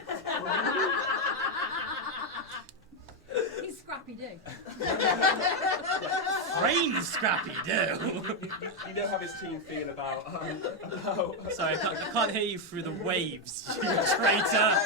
He's scrappy do. Frayne's scrappy do! You know how his team feel about Sorry, I can't hear you through the waves, you traitor!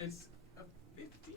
It's a 15?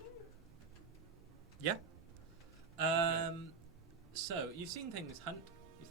Yeah. So, you've seen things hunt,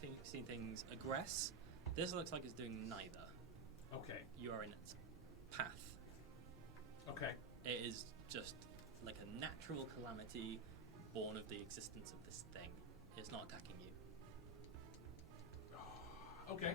you've seen things aggress. This looks like it's doing neither. Okay. You are in its path. Okay. It is just like a natural calamity born of the existence of this thing. It's not attacking you. Okay.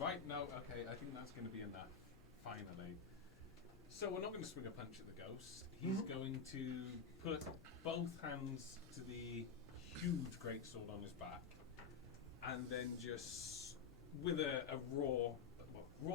Right, no, okay, I think that's going to be enough, finally. So we're not going to swing a punch at the ghost. He's going to put both hands to the huge greatsword on his back, and then just, with a roar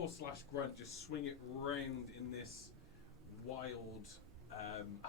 slash grunt, just swing it round in this wild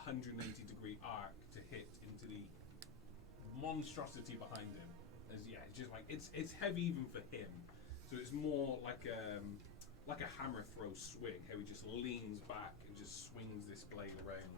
180-degree arc to hit into the monstrosity behind him. As it's just like it's heavy even for him, so it's more like a hammer throw swing. How he just leans back and just swings this blade around.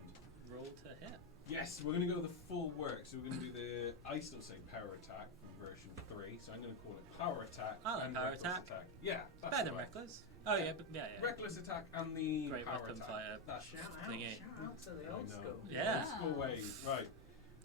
Roll to hit. Yes, we're going to go the full work. So we're going to do the, I still say power attack from version 3, so I'm going to call it power attack I like and power reckless attack. Yeah, that's Better than right. reckless. Oh yeah, but yeah. Reckless attack and the Great power weapon attack. fire. That's Shout Thingy. out to the I old know. school. Yeah. Old school ways. Right.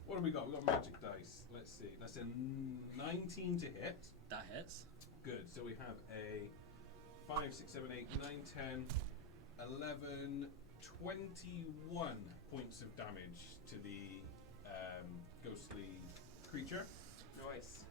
What have we got? We've got magic dice. Let's see. That's a 19 to hit. That hits. Good. So we have a 5, 6, 7, 8, 9, 10, 11, 21 points of damage to the ghostly creature. Nice.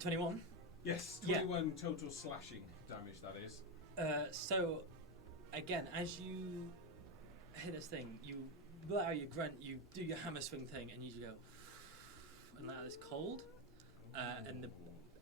21. Yes, Yeah. 21 total slashing damage, that is. So, again, as you hit this thing, you let out your grunt, you do your hammer swing thing, and you just go, and that is cold, and the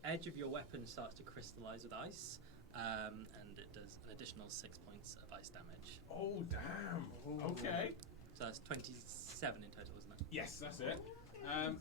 edge of your weapon starts to crystallize with ice, and it does an additional 6 points of ice damage. Oh, damn. Okay. So that's 27 in total, isn't it? Yes, that's it.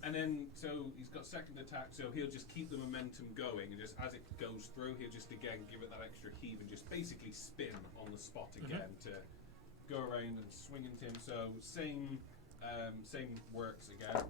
And then, so he's got second attack, so he'll just keep the momentum going, and just as it goes through, he'll just again give it that extra heave and just basically spin on the spot again to go around and swing into him. So same works again.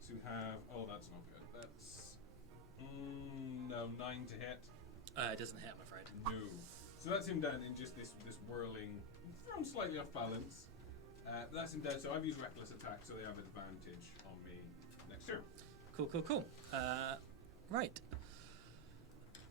So we have, oh, that's not good. That's no, 9 to hit. It doesn't hit, I'm afraid. No. So that's him down in just this whirling, thrown slightly off balance. That's him dead, so I've used reckless attack, so they have advantage on me next turn. Cool. Right.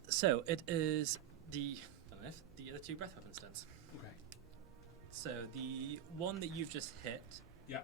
So it is the other two breath weapon stunts. Okay. So the one that you've just hit, Yeah.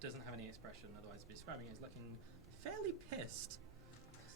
doesn't have any expression. Otherwise, be describing it as looking fairly pissed.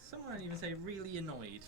Some might even say really annoyed.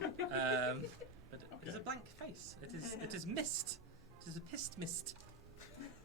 But it is a blank face. It is mist. It is a pissed mist.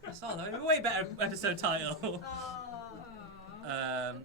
That's all. That would be a way better episode title.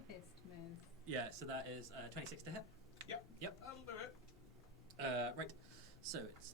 Pissed moose. Yeah. So that is 26 to hit. Yep. That'll do it. Right. So it's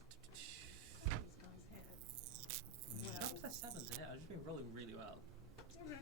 These guys hit. not plus 7 to hit. I've just been rolling really well. Okay.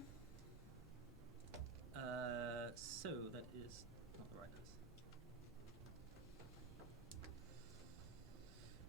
So that is not the right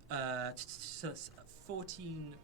dice. So it's 14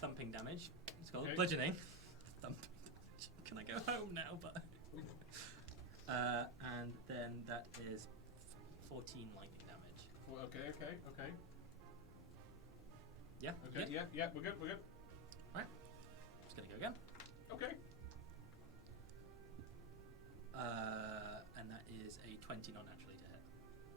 thumping damage. It's called Okay. bludgeoning. Thumping damage. Can I go home now? But and then that is 14 lightning damage. Well, okay. Yeah. Okay, yeah, we're good. Just gonna go again. Okay. And that is a 20 non-naturally to hit.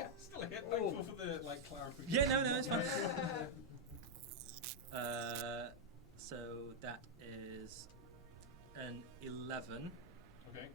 Yeah, still a hit. Thankful for the clarification. Yeah, no, it's fine. So that is an 11. Okay.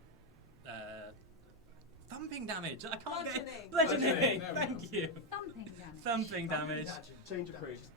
Thumping damage. I can't get Bludgeoning. bludgeoning. There we Thank go. you. Thumping damage. Thumping damage. Change approved.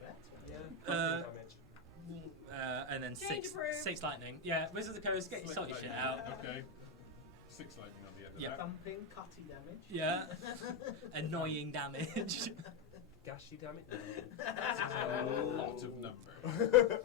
Yeah. Uh, Damage. And then Change approved. 6 lightning. Yeah, Wizards of the Coast, get your Slight salty shit lightning. out. Okay. 6 lightning on the end of Yep. that. Thumping, cutty damage. Yeah. Annoying damage. Gashy damage. That's a lot of number.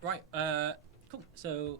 Right, cool. So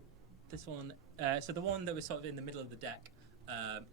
this one, so the one that was sort of in the middle of the deck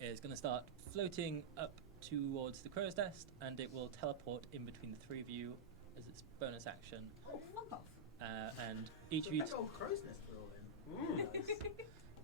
is going to start floating up towards the crow's nest, and it will teleport in between the three of you as its bonus action. Oh, fuck off. And each of you. Big old crow's nest we're all in. It's,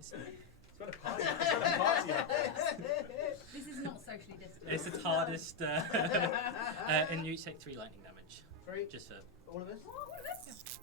It's got a party. It's got a party up there. This is not socially distant. it's its hardest, and you each take 3 lightning damage. 3, Just for. all of us. Oh, what is this?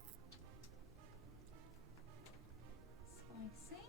Spicy.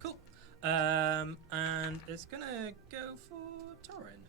Cool. And it's gonna go for Torin.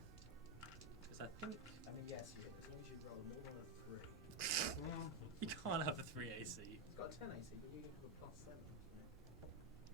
Because I think I mean, yes, you, as long as you roll more than a 3. you can't have a 3 AC. It's got a 10 AC, but you have a plus 7.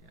Yeah.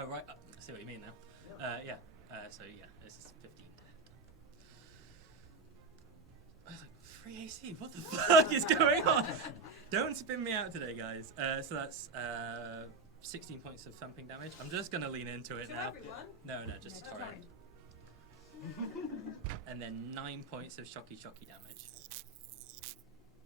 Oh, right. I see what you mean now. Yeah. So, yeah, this is 15 to hit. I was like, 3 AC? What the fuck is going on? Don't spin me out today, guys. So that's 16 points of thumping damage. I'm just going to lean into it To now. everyone? No, just No, Torin. And then 9 points of shocky damage.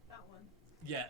That one. Yeah.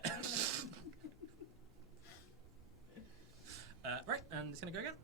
Right, and it's going to go again.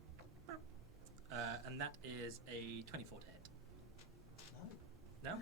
And that is a 24 to hit. No?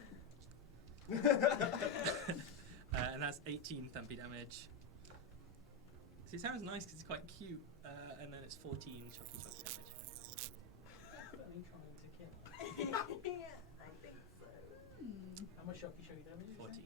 And that's 18 thumpy damage. 'Cause it sounds nice because it's quite cute, and then it's 14 shocky damage. Definitely trying to kill. Yeah, I think so. How much shocky damage is 14.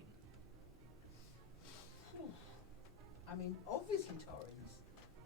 I mean, obviously Torin's.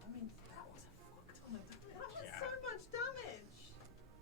I mean, that was a fuck ton of damage. That was so much damage.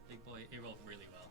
Big boy, he rolled really well.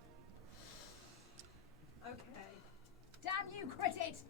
Okay. Damn you, critted! These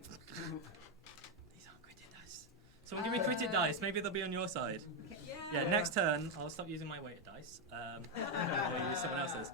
aren't critted dice. Someone give me critted dice. Maybe they'll be on your side. Yeah. Yeah, next turn, I'll stop using my weighted dice. I'll use someone else's.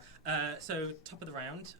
So, top of the round,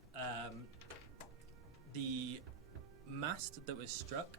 the mast that was struck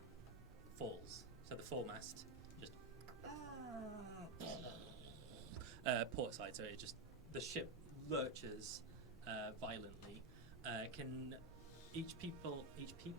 falls. So the foremast just port side. So it just the ship lurches violently. Can each people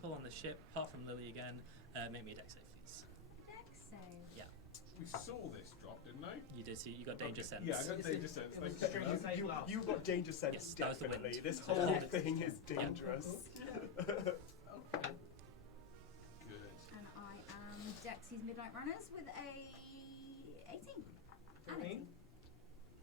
on the ship, apart from Lilli again, make me a dex save, please. Dex save. Yeah, We saw this drop, didn't I? you did see. You got danger sense. Yeah, I got It's danger a- sense. it was Thank strange you. to say last. You got danger sense, Yes, that was the definitely. wind. This So whole that's- thing is Yeah. dangerous. Good. And I am Dexy's Midnight Runners with a 18. And 13.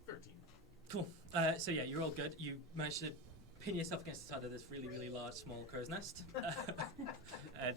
13. Cool. So yeah, you're all good. You managed to pin yourself against the side of this really, really large, small crow's nest.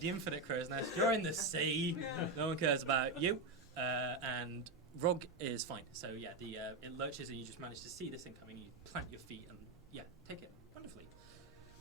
The infinite crow's nest. You're in the sea. Yeah. No one cares about you. And Rogg is fine. So yeah, the it lurches and you just manage to see this thing coming. You plant your feet and yeah, take it wonderfully.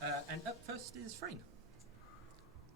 And up first is Frayne.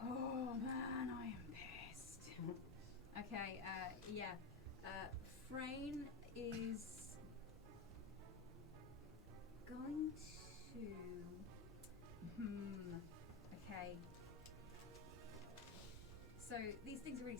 Oh man, I am pissed. Okay, yeah. Frayne is going to. Okay. So these things are really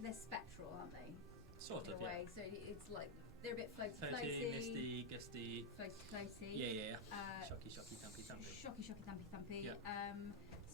they're spectral, aren't they? Sort In of, a way. So it's like they're a bit floaty, Floaty, misty, gusty. floaty. Yeah. Uh, Shocky, thumpy, thumpy. Shocky, thumpy. Yeah.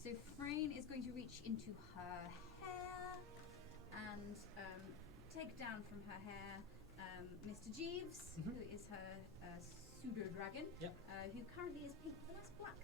So Frayne is going to reach into her hair and take down from her hair Mr. Jeeves, Mhm. who is her pseudo dragon, Yep. who currently is pink with a nice black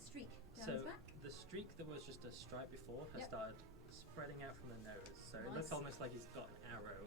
streak down So his back. the streak that was just a stripe before has Yep. started spreading out from the nose. So it looks Nice. almost like he's got an arrow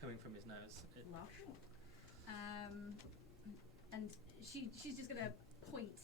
coming from his nose. Lush. And she's just gonna point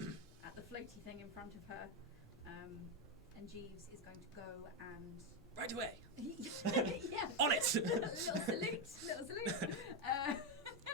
at the floaty thing in front of her, and Jeeves is going to go and Right away! yeah. On it! little salute. And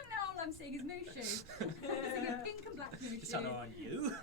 now all I'm seeing is Mushu. I'm seeing a pink and black Mushu. Dishonor on you.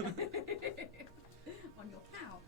On your cow.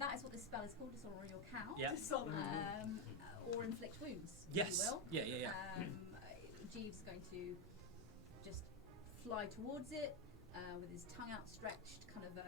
That is what this spell is called, Dishonor on your cow. Yeah. Dishonor. Or inflict wounds, Yes. if you will. Yeah. Jeeves is going to just fly towards it with his tongue outstretched, kind of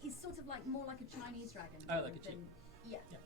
he's sort of like more like a Chinese dragon. Oh, like a than- chief. Yeah. Yeah.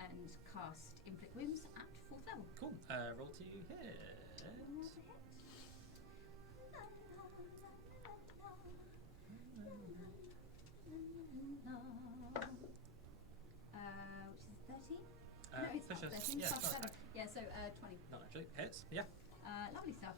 And cast inflict wounds at 4th level. Cool. Roll to hit. Which is 13? No, it's not push us. 13. Yeah, Plus sorry. 7. Yeah, so 20. Not actually. Hits. Yeah. Lovely stuff.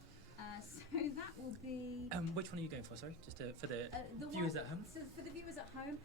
So that will be Which one are you going for? Sorry, just for the the viewers one, at home. So for the viewers at home,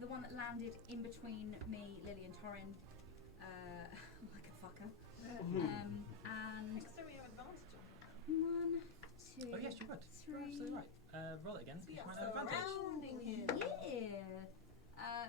the one that landed in between me, Lilli, and Torin, like a fucker. And Next time we have advantage on that. 1, 2, Oh yes, you would. You're 3. absolutely right. Roll it again. So You yeah, might have advantage. surrounding him. Yeah.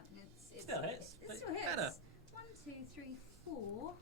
It's Still hits, It but still hits. better. 1, 2, 3, 4,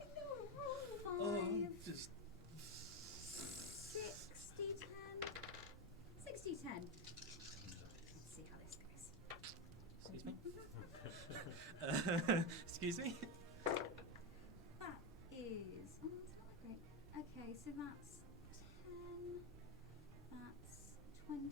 5, Oh, just 60, 10. 60, 10. Let's see how this goes. excuse me. Excuse me. That is. Oh, that's not great. Okay, so that's 10. That's 20,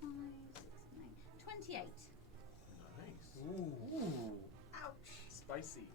25, 6, 8, 28. Nice. Ooh. Ouch. Spicy.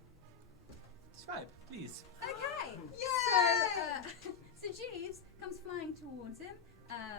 Describe, please. Okay. Yay! So Jeeves comes flying towards him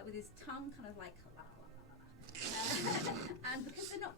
with his tongue kind of like, and because they're not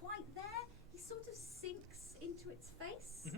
quite there, he sort of sinks into its face,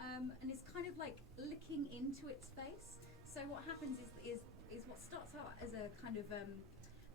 and is kind of like licking into its face. So what happens is what starts out as a kind of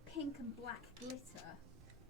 pink and black glitter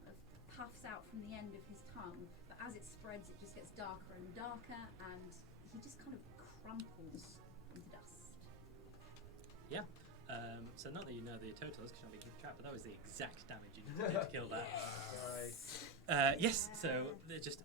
of puffs out from the end of his tongue, but as it spreads, it just gets darker and darker, and he just kind of crumples into dust. Yeah. So not that you know the totals, because you're not keeping track, but that was the exact damage you needed to kill that. Yes. So it just.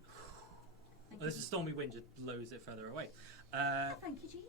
There's a stormy wind just blows it further away. Thank you, Jeeves.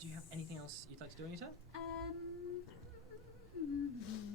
Do you have anything else you'd like to do on your turn?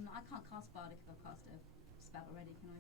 I can't cast Bardic if I've cast a spell already, can I?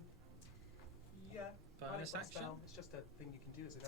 Yeah. Bonus action? Spell. It's just a thing you can do as a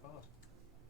bard.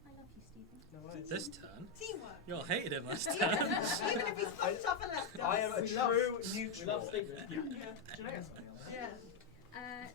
I love you, Stephen. No worries. This turn? Teamwork. You all hated him last Even time. if he's fucked up and left us. I am a We true We neutral. love Stephen. Yeah. Geneius. Yeah.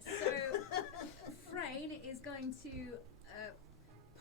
So Frayne is going to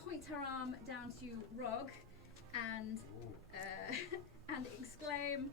point her arm down to Rogg and and exclaim,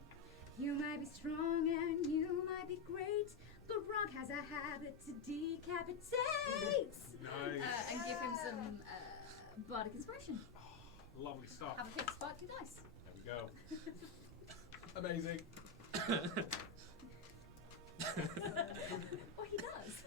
"You might be strong and you might be great, but Rogg has a habit to decapitate." Nice. And give him some bardic inspiration. Lovely stuff. Have a pick, spark your dice. There we go. Amazing. Well, he does.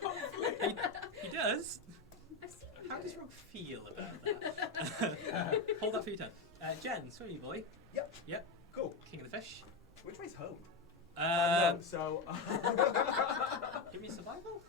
He does? I've seen him How do does it. Rogg feel about that? Hold that for your turn. Jen, swimmy boy. Yep. Yep. Cool. King of the fish. Which way's home? No, So. give me survival.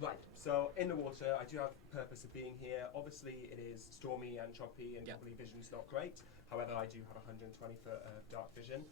Right, so in the water, I do have purpose of being here. Obviously, it is stormy and choppy, and Yeah. probably vision's not great. However, I do have 120 foot of dark vision.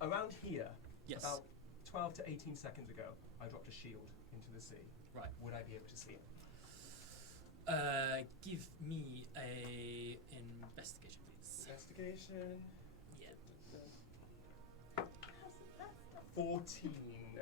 Around here, Yes. about 12 to 18 seconds ago, I dropped a shield into the sea. Right. Would I be able to see it? Give me a investigation, please. Investigation. Yeah. 14.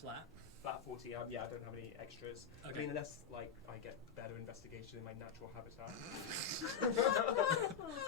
Flat. Flat 40. Yeah, I don't have any extras. I Okay. mean, unless like I get better investigation in my natural habitat.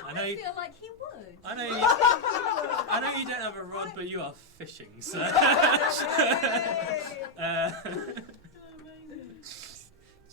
I know. feel like he would. I know. I know you don't have a rod, but you are fishing, so.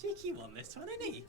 Cheeky one, this one, isn't he?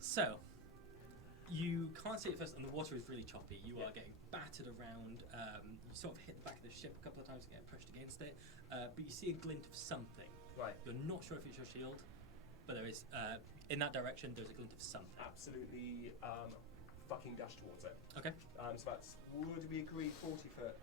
So, you can't see it first, and the water is really choppy. You are getting battered around. You sort of hit the back of the ship a couple of times and get pushed against it. But you see a glint of something. Right. You're not sure if it's your shield, but there is. In that direction, there's a glint of something. Absolutely fucking dash towards it. Okay. So that's, would we agree 40 foot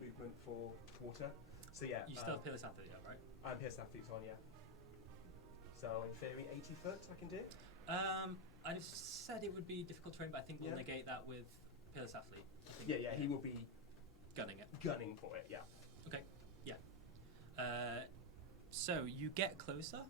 movement for water? So yeah. You still have Peerless Athlete, right? I'm Pierce Athlete's on, yeah. So in theory, 80 foot I can do. I'd have said it would be difficult terrain, but I think we'll Yeah. negate that with Peerless Athlete. I think, Yeah, he will be gunning it. gunning for it, yeah. Okay, yeah. So you get closer,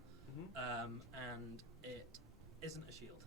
and it isn't a shield.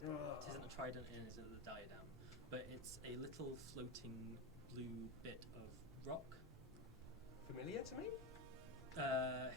It isn't a trident and it isn't a diadem, but it's a little floating blue bit of rock. Familiar to me?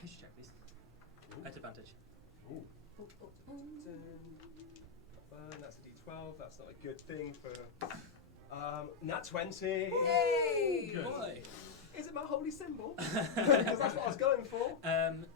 History check, please. At advantage. Ooh. That's a d12, that's not a good thing for... nat 20! Yay! Good. Boy. Is it my holy symbol? Because that's what I was going for.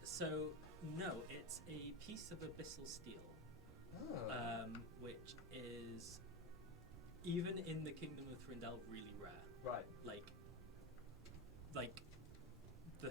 So, no, it's a piece of abyssal steel. Oh. Which is, even in the Kingdom of Thrindel, really rare. Right. Like the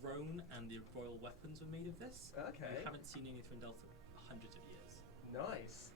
throne and the royal weapons were made of this. Okay. You haven't seen any Thrindel for hundreds of years. Nice.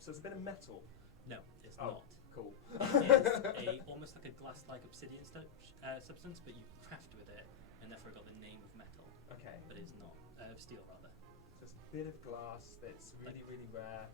So it's a bit of metal. No, it's Oh. not. Cool. It's almost like a glass-like obsidian substance, but you craft with it, and therefore it got the name of metal, Okay. but it's not steel rather. So it's a bit of glass that's really, really rare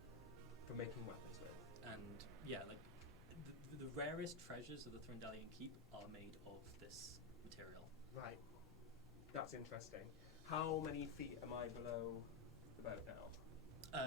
for making weapons with. And yeah, like the rarest treasures of the Thrindelian keep are made of this material. Right. That's interesting. How many feet am I below the boat now?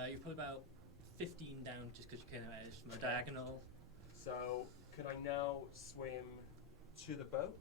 You're probably about 15 down just because you came out from a Okay. diagonal. So, could I now swim to the boat?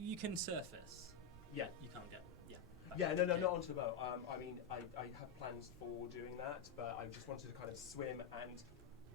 You can surface. Yeah. You can't get. Yeah. back Yeah, to no, the not onto the boat. I mean, I have plans for doing that, but I just wanted to kind of swim and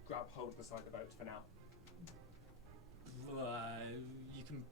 grab hold beside the boat for now. You can.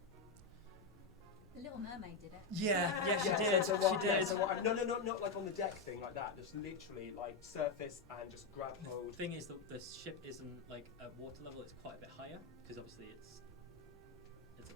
The Little Mermaid did it. Yeah, she Yeah, did. So She what, yeah, did. so what, no, not like on the deck thing like that. Just literally like surface and just grab hold. Thing is, the ship isn't like at water level. It's quite a bit higher because obviously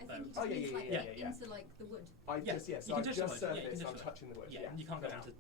I boat. think you Oh, just yeah, need to yeah, like yeah, get yeah. into like the wood. I Yeah, just, you so can I've touch just the wood, yeah, you can surfaced, touch I'm the wood. touching the wood. Yeah, and you can't go for now. into.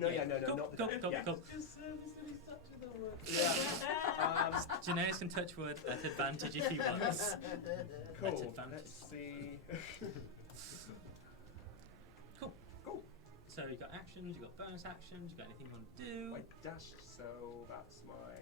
No, Yeah. no, Cool, not the cool, deck. cool, Yeah. cool. Just service that he's touching the wood. Yeah. Geneius can touch wood at advantage if he wants. Cool. advantage. Let's see. Cool. Cool. So you got actions, you got bonus actions, you got anything you want to do. I dashed, so that's my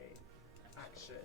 action.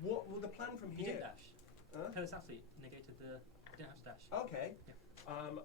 What will the plan from You here? did dash. Huh? Pillar's athlete negated the. You didn't have to dash. Okay. Yeah.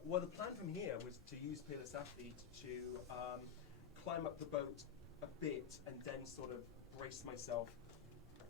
Well, the plan from here was to use Peerless Athlete to climb up the boat a bit and then sort of brace myself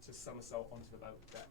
to somersault onto the boat deck.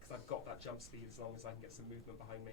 Because I've got that jump speed as long as I can get some movement behind me.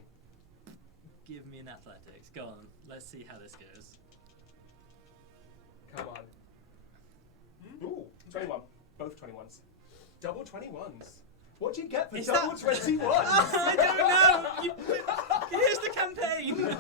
Give me an athletics. Go on. Let's see how this goes. Come on. Ooh, 21. Both 21s. Double 21s. What do you get for Is double that- 21s? I don't know. Here's the campaign.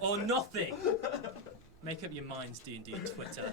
Or nothing. Make up your minds, D&D Twitter.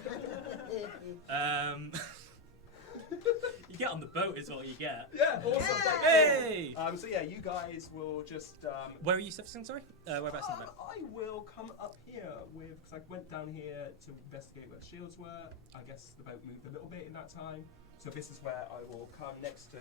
You get on the boat is what you get. Yeah, awesome. Thank you. Hey! So yeah, you guys will just. Where are you surfacing, sorry? Whereabouts in the boat? I will come up here because I went down here to investigate where the shields were. I guess the boat moved a little bit in that time. So this is where I will come next to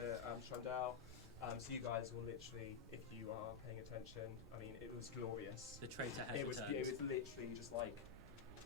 Chandrell. So you guys will literally, if you are paying attention, I mean, it was glorious. The traitor has It was returned. literally just like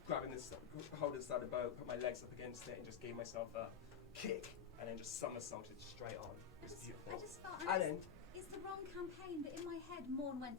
grabbing this, holding the side of the boat, put my legs up against it, and just gave myself a kick, and then just somersaulted straight on. It was beautiful. I just felt And then it's the wrong campaign, but in my head, Morn went,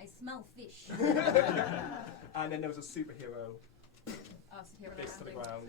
I smell fish. and then there was a superhero Oh, so here fist to the ground.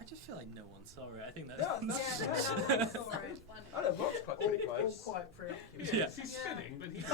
I just feel like no one saw it. I think that. Yeah, Yeah, that's no, no, so sorry. funny. I don't know, Rob's quite pretty All close. quite preoccupied. Yeah. He's Yeah. spinning, but he's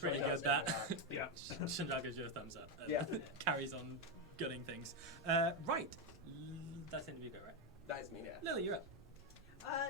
Pretty Chandrell's good, that. doing yeah. Chandrell gives you a thumbs up. Yeah. Carries on gunning things. Right. That's the end of your go, right? That is me, yeah. Lilli, you're up.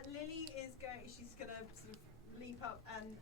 Lily is going. She's gonna sort of leap up and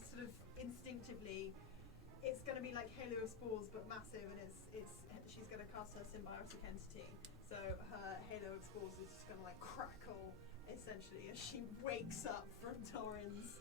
sort of instinctively, it's gonna be like Halo of Spores but massive, and she's gonna cast her symbiotic entity. So her Halo of Spores is just gonna like crackle essentially as she wakes up from Torin's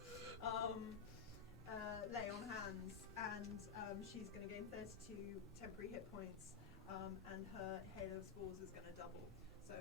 lay on hands, and she's gonna gain 32 temporary hit points, and her Halo of Spores is gonna double. So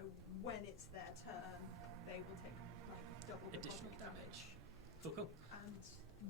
when it's their turn, they will take like double the Additional cosmic damage. Cool, cool. And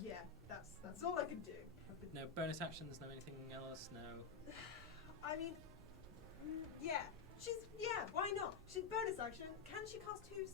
yeah, that's all I can do. No bonus actions, no anything else, no. I mean, yeah, why not? She's bonus action. Can she cast two?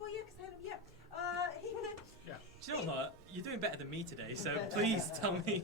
Well, yeah, because Do you know what? You're doing better than me today, so please tell me.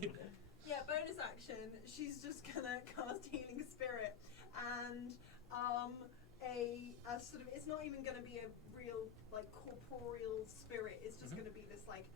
yeah, bonus action. She's just gonna cast Healing Spirit, and a sort of, it's not even gonna be a real like corporeal spirit. It's just gonna be this like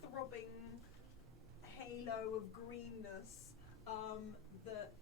throbbing halo of greenness that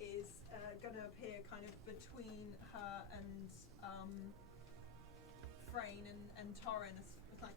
is gonna appear kind of between her and Frayne and Torin, as like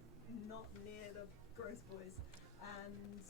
not near the gross boys, and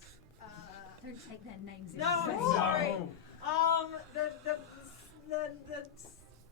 Don't take their names in no, I'm vain. sorry.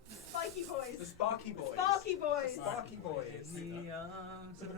The spiky boys. The Sparky Boys. Sparky boys. Sparky Boys. In the arms of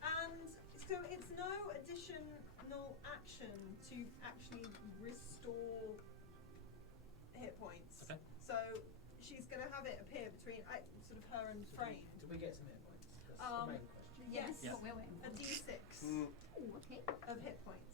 And so it's no additional action to actually restore hit points. Okay. So she's going to have it appear between sort of her and Frayne. Did we get some hit points? That's Um, the main question. Yes. Yeah. What we're waiting A for. d6 Oh, okay. of hit points.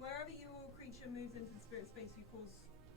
Wherever your creature moves into the spirit space, you cause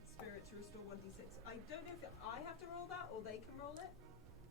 spirit to restore 1d6. I don't know if I have to roll that or they can roll it.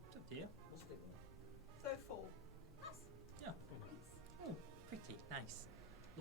It's up to you. We'll stick with it. So 4. Nice. Yeah. Thanks. Oh, pretty nice.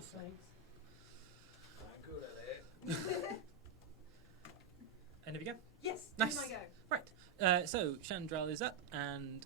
Lovely. I'm good at it. End of your go? Yes, Nice. do my go. Right. So Chandrell is up, and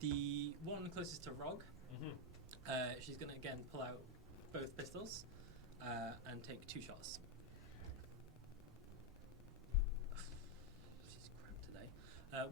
the one closest to Rogg, she's going to again pull out both pistols and take 2 shots. She's crap today.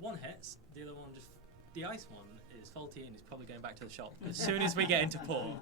One hits, the other one just. The ice one is faulty and is probably going back to the shop as soon as we get into port.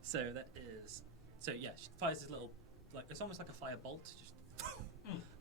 So that is. So yeah, she fires this little, like it's almost like a fire bolt, just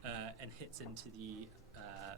and hits into the Oh,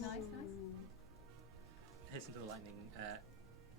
Nice. hits into the lightning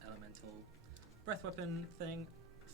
elemental breath weapon thing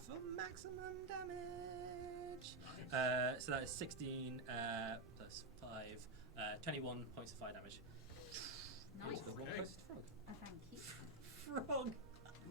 for maximum damage. So that is 16 plus 5, 21 points of fire damage. Nice. The one Okay. closest frog. Thank you. Frog.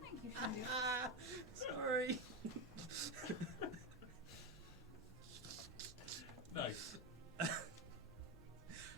Thank you, Chandrell. Sorry. Nice.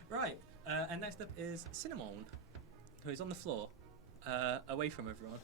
Right. And next up is Cinnamon, who is on the floor, away from everyone,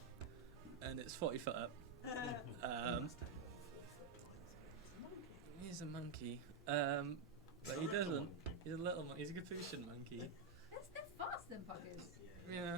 and it's 40 foot up. He's a monkey. But he doesn't. He's a little monkey. He's a Capuchin monkey. They're fast, them buggers. Yeah.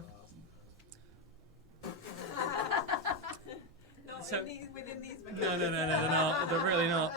Not So- within these No, they're not. They're really not.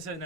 So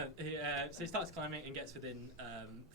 he starts climbing and gets within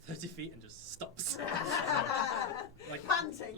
30 feet and just stops. like Panting.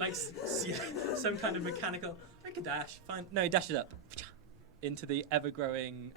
some kind of mechanical. Make a dash. Fine. No, he dashes up into the ever-growing.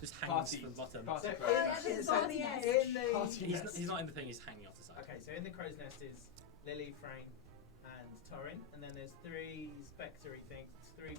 Just hangs Party. from the bottom. Party. It's on the edge. in the Party. He's not in the thing. He's hanging off the side. Okay, so in the crow's nest is Lilli, Frayne, and Torin, and then there's 3 spectre-y things, 3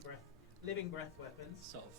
living breath weapons Sort of.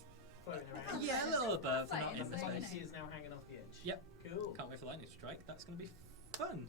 floating around. Yeah, a little above, but not Fine, in And the the so, space. monkey is now hanging off the edge. Yep. Cool. Can't wait for lightning to strike. That's going to be fun.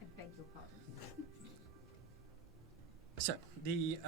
I beg your pardon. So the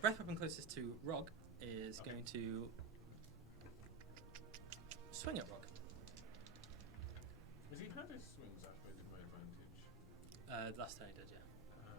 breath weapon closest to Rogg is Okay. going to swing at Rogg. Has he had his swings after I did my advantage? Last time he did, yeah.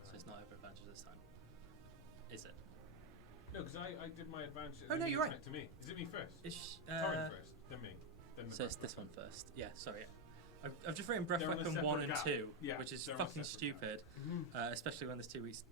So it's not over advantage this time. Is it? No, because I did my advantage. Oh, and no, then you're he right. attacked to me. Is it me first? It's Torin first, then me. Then the So it's breath this one first. Yeah, sorry. I've just written breath They're on a weapon 1 separate and gap. 2, Yeah, which is they're on a fucking separate stupid, Mhm. especially when there's 2 weeks.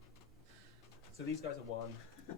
So these guys are 1.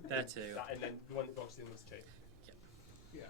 They're 2. That, and then the one that Rogg's doing was 2. Yeah.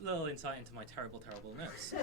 Little insight into my terrible notes.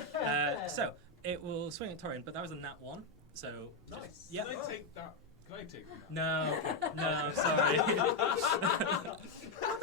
So it will swing at Torin, but that was a nat 1. So Nice. Yeah. Can I take that? Can I take that? no, I'm sorry.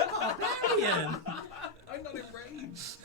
Barbarian. I'm not in range.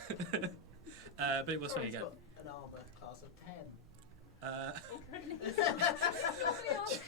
But it will swing Torin's again. got an armour class of 10. Okay.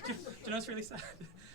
Do you know what's really sad?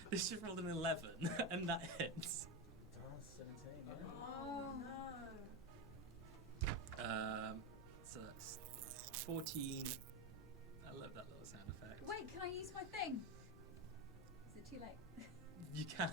This just rolled an 11, and that hits. 17, yeah. Oh no. So that's 14. I love that little sound effect. Wait, can I use my thing? Is it too late? You can.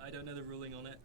I don't know the ruling on it.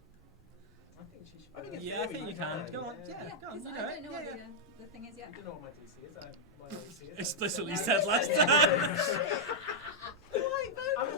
I think she should. I think it's Yeah, I very think you good. can. Go on, yeah. Go on, because you I know don't it. know Yeah, what yeah. the thing is yet. I don't know what my DC is. My AC is. Explicitly said last time.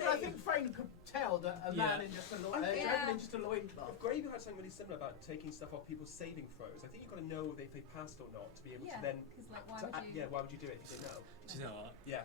I think Frayne could tell that a man in just a Yeah. in just a loincloth. Graven had something really similar about taking stuff off people's saving throws. I think you've got to know if they passed or not to be able Yeah, to then. because like, why to would act- you? Yeah, why would you do it if you didn't know? Do you know what? Yeah.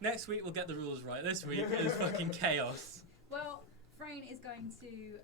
Next week we'll get the rules right. This week is fucking chaos. Well, Frayne is going to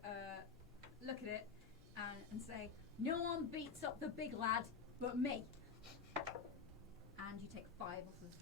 look at it and say, "No one beats up the big lad but me." And you take 5 off of.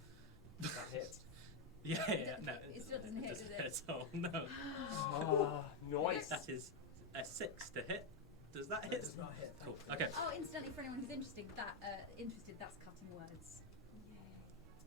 That hit. Yeah, no. It still doesn't hit, does it? At all, no. Oh, nice. That is a 6 to hit. Does that That hit? does not hit. Cool. Okay. Oh, incidentally, for anyone who's interested, that's cutting words.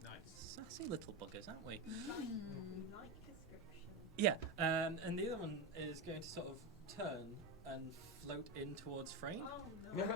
Nice. Sassy little buggers, aren't we? Like description. Yeah. And the other one is going to sort of turn and float in towards Frayne Oh no. and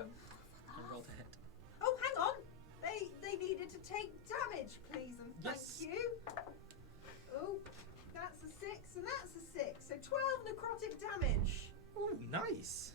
roll to hit. Oh, hang on. They needed to take damage, please and Yes. thank you. Oh, that's a 6 and that's a 6. So 12 necrotic damage. Ooh, nice.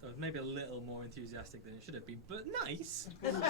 That was maybe a little more enthusiastic than it should have been, but nice. Lilli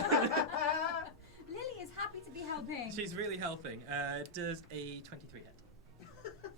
is happy to be helping. She's really helping. Does a 23 hit?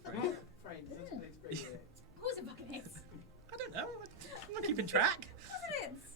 Frayne? Frayne, that's pretty good. Of course it fucking hits. I don't know. I'm not keeping track. Of course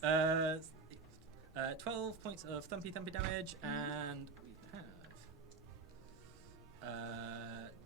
it hits. 12 points of thumpy damage, and we have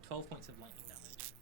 12 points of lightning damage.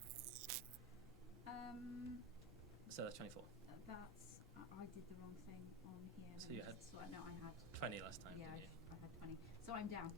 So that's 24. That's I did the wrong thing on here. So you had- So I know I had. 20 last time, Yeah, didn't you? I had 20. So I'm down.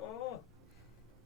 Oh.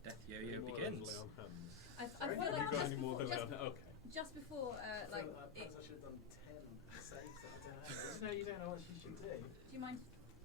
Death Any yo-yo more begins. lay on hands? I Sorry? feel Have like You got any more than just, lay on? Okay. just before, I like, feel like perhaps I should have done 10 saves. I don't know. No, you don't know what you should do. Do you mind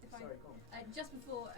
if Sorry, go on. just before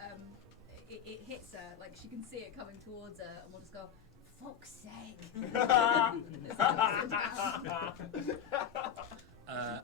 it hits her, like she can see it coming towards her, and we'll just go, "Fuck's sake!"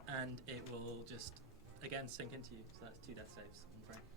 And it will just again sink into you. So that's 2 death saves on Frayne.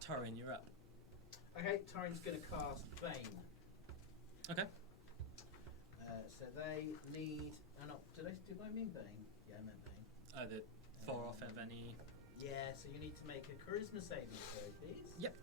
Torin, you're up. Okay, Torin's going to cast Bane. Okay. So they need. Did I mean Bane? Yeah, I meant Bane. The 4 off of any. Yeah, so you need to make a charisma saving throw, please. Yep.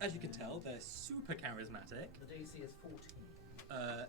As you can tell, they're super charismatic. The DC is 14.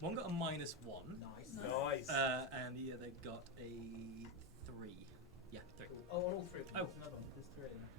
One got a -1. Nice. Nice. And the other got a 3. Yeah, 3. Cool. Oh, on all three. Oh. There's another one. There's 3 in there.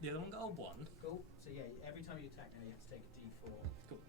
The other one got a 1. Cool. So yeah, every time you attack now, you have to take a D4 Cool.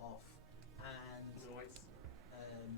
off, and Nice.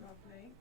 Lovely.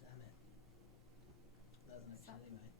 damn it, doesn't actually anyway.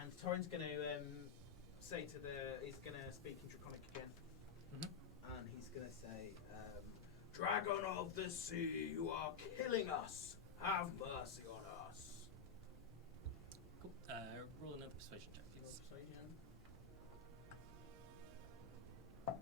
And Torin's going to say to he's going to speak in Draconic again, and he's going to say, "Dragon of the sea, you are killing us. Have mercy on us." Cool. Roll another persuasion check, please. Persuasion. So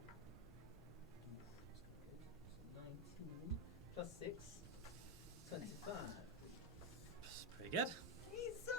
19 plus 6, 25. That's pretty good. He's so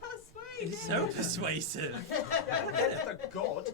persuasive. He's so persuasive. Against a god?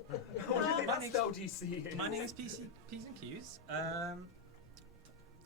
What do you think that spell DC is? My name is P's and Q's.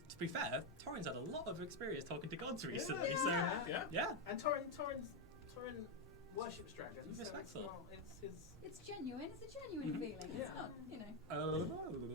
To be fair, Torin's had a lot of experience talking to gods recently, so yeah. And Torin worships dragons. He's So respectful. it's his. It's genuine. It's a genuine feeling. Yeah. It's not, you know.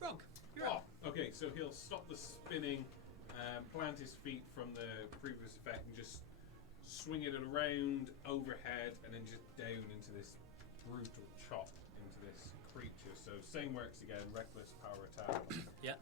Rogg, you're up. Okay, so he'll stop the spinning, plant his feet from the previous effect, and just swing it around overhead, and then just down into this brutal chop into this creature. So same works again. Reckless power attack. Yeah.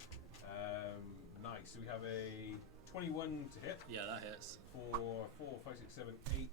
Nice. So we have a 21 to hit. Yeah, that hits. For 4, 5, 6, 7, 8.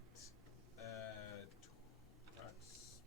That's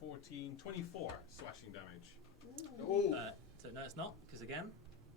14, 24 slashing damage. Ooh. So no, it's not, because again,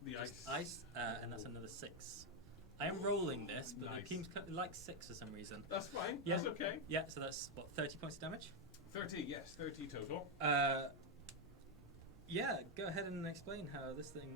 The just ice. ice, and that's another 6. I am rolling this, but Nice. the team's like 6 for some reason. That's fine. Yeah. That's okay. Yeah, so that's what, 30 points of damage. 30, yes, 30 total. Yeah, go ahead and explain how this thing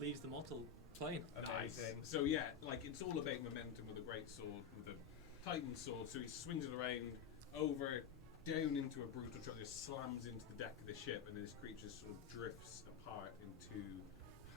leaves the mortal plane. Amazing. So yeah, like it's all about momentum with a great sword, with a Titan sword. So he swings it around, over, down into a brutal truck, just slams into the deck of the ship, and this creature sort of drifts apart into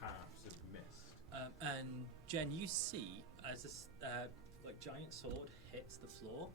halves of mist. And Jen, you see as this like giant sword hits the floor,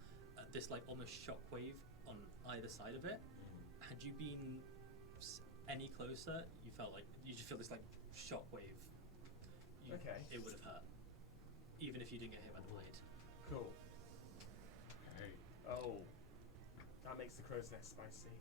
this like almost shockwave on either side of it. Had you been any closer, you felt like you just feel this like shockwave. Okay. It would have hurt, even if you didn't get hit by the blade. Cool. Okay. Oh. That makes the crow's nest spicy.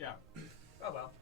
Yeah. Oh well.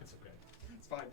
It's okay. It's fine.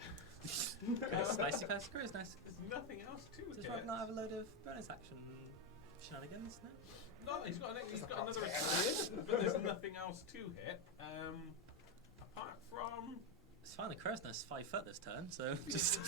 Spicy past crow's nest. There's nothing else to it. Does Rogg not have a load of bonus action shenanigans? No. No, he's got There's another a attack, but there's nothing else to hit. Apart from It's fine. The crow's nest's 5 foot this turn, so just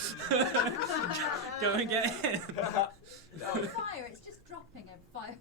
go and get in. It's on fire. It's just dropping every 5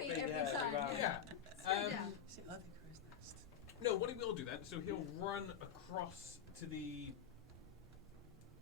feet every yeah, time. every round. yeah. down. See, I love the crow's nest. No, what he will do then, so he'll run across to the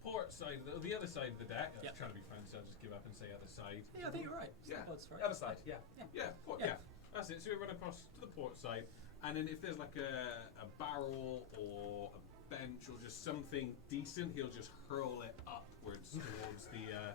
port side, the other side of the deck. I'm Yep. trying to be fancy, I'll just give up and say other side. Yeah, I think you're right. Yeah. That's right. Other side, yeah. Yeah, port, Yeah. yeah. That's it. So he'll run across to the port side, and then if there's like a barrel or a bench or just something decent, he'll just hurl it upwards towards the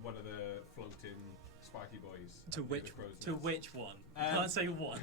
one of the floating Sparky boys. To near which the crow's to nest. which one? You can't say one.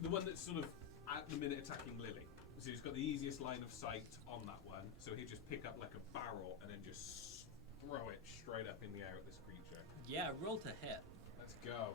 The one that's sort of at the minute attacking Lilli. So he's got the easiest line of sight on that one. So he'll just pick up like a barrel and then just throw it straight up in the air at this creature. Yeah, roll to hit. Let's go.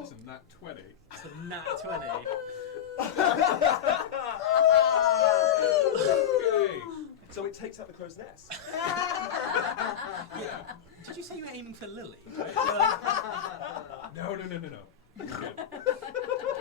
That's a nat 20. It's a nat 20. Okay. So it takes out the crow's nest. Yeah. Did you say you were aiming for Lilli? No. Good.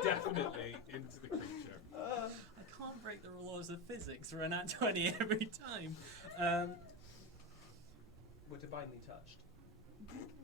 Definitely into the creature. I can't break the laws of physics for a nat 20 every time. We're divinely touched.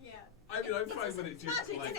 Yeah. I mean, I'm fine with it just magic, like...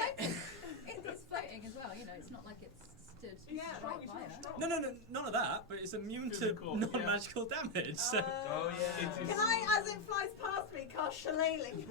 It's floating as well, you know, it's not like it's stood Yeah. right by her. No, none of that, but it's immune Physical, to non-magical damage. So. Oh, yeah. It is- Can I, as it flies past me, cast Shillelagh?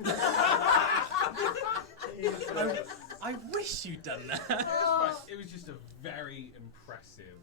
I wish you'd done that. Oh. It was just a very impressive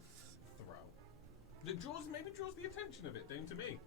throw. That maybe draws the attention of it down to me.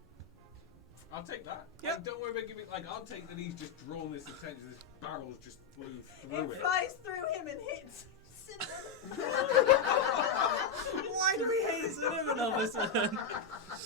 I'll take that. Yep. Like, don't worry about giving. Like, I'll take that he's just drawn this attention. This barrel's just flew through It it. flies through him and hits Why do we hate Cinnamon all of a sudden?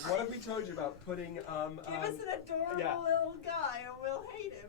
What have we told you about putting Give us an adorable yeah. little guy and we'll hate him.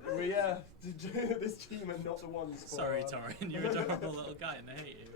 this team are not the ones for... Sorry, Torin, you're a adorable little guy and I hate you.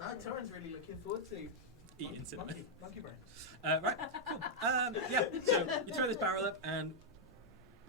Torin's really looking forward to Eating cinnamon. monkey brain. Right, cool. Yeah, so you throw this barrel up and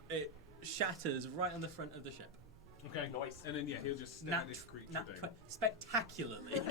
it shatters right on the front of the ship. Okay. Nice. And then he'll just stare this creature down. Spectacularly. It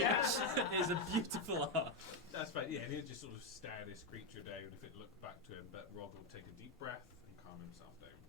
is a beautiful art. That's fine. Yeah, and he'll just sort of stare this creature down if it looked back to him. But Rogg will take a deep breath and calm himself down.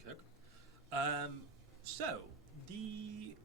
Okay. So the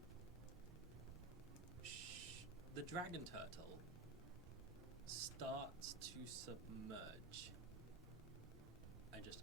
dragon turtle starts to submerge. I just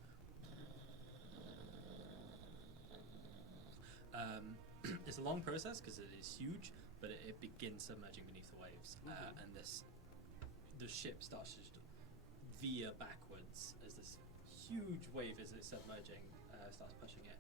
it's a long process because it is huge, but it begins submerging beneath the waves, and the ship starts to just veer backwards as this huge wave as it's submerging starts pushing it.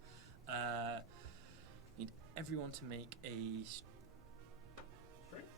Need everyone to make a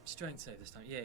strength save this time. Yeah.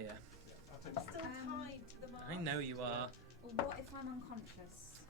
I'll take Still tied to the mast. I know you are. Well, what if I'm unconscious?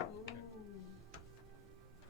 Ooh.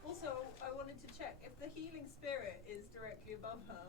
Also, I wanted to check if the healing spirit is directly above her.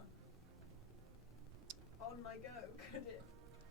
On my go, could it?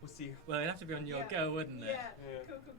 We'll see. Well, it'd have to be on your Yeah. go, wouldn't it? Yeah.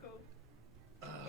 Cool.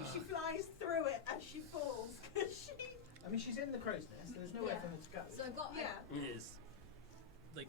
If she flies through it as she falls, could she? I mean, she's in the crow's nest. There's nowhere Yeah. for her to go. So I've got. Yeah. It is. Like,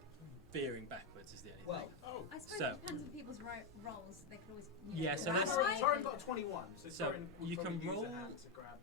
veering backwards is the only Well, thing. Oh. I suppose So- it depends on people's rolls. They could always. Yeah, so let's- Torin got a 21, so Torin would you probably can use roll- her hand to grab.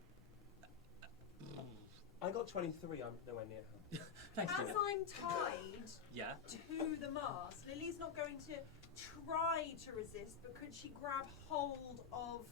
I got 23, I'm nowhere near her. Thanks, As David. I'm tied Yeah. to the mast, Lily's not going to try to resist, but could she grab hold of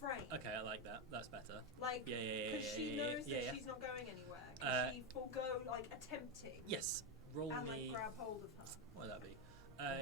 Frayne? Okay, I like that. That's better. Like, Yeah. because she knows that yeah. she's not going anywhere. Can she forego, like, attempting Yes. Roll and, me. like, grab hold of her? What would that be?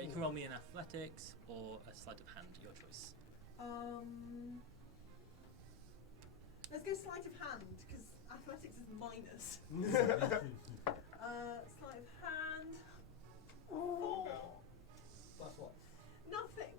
You can roll me an athletics or a sleight of hand, your choice. Let's go sleight of hand, because athletics is minus. Sleight of hand. 4. Plus what? Nothing.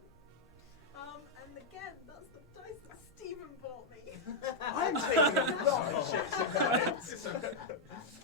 And again, that's the dice that Stephen bought me. I'm taking a lot of shit tonight.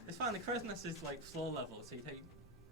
It's fine. The crow's nest is like floor level, so you take,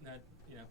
yeah,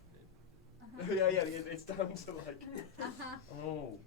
it's down to like... Oh.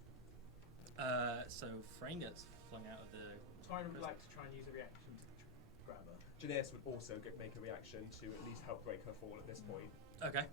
So Frayne gets flung out of the. Torin would like to try and use a reaction to grab her. Geneius would also make a reaction to at least help break her fall at this point. Okay.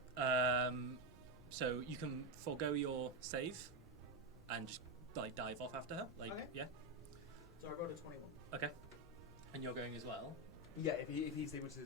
So you can forego your save, and just like dive off after her. Like, Okay. yeah. So I rolled a 21. Okay. And you're going as well. Yeah, if he's able to...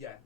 Yeah,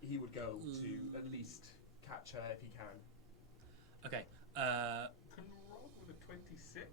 he would go to at least catch her if he can. Okay. Can Rogg with a 26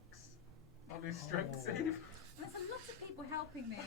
on his strength save? There's a lot of people helping me.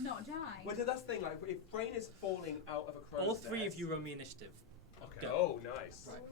Not die. Well, that's the thing, like, if Frayne is falling out of a crow's All three nest- of you roll me initiative. Okay. Go. Oh, nice. Right.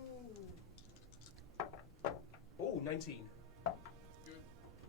Oh, 19. Good.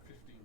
15.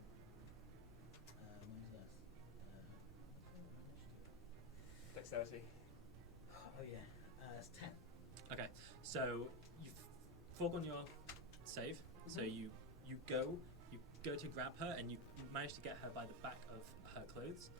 Dexterity. Oh yeah, it's 10. Okay. So you've foregone your save. So you go to grab her, and you manage to get her by the back of her clothes.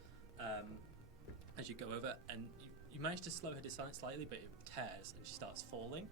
As you go over, and you manage to slow her descent slightly, but it tears, and she starts falling.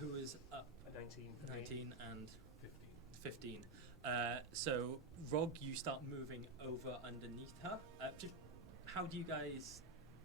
Who is up? A 19 for me. 19 and 15. So, Rogg, you start moving over underneath her. How do you guys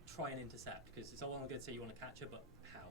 try and intercept? Because it's all I'm going to say you want to catch her, but how?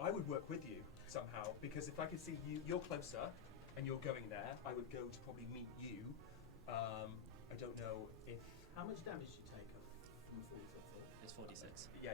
I would work with you somehow, because if I could see you're closer and you're going there, I would go to probably meet you. I don't know if... How much damage do you take from a 40-foot fall? It's 46. Yeah,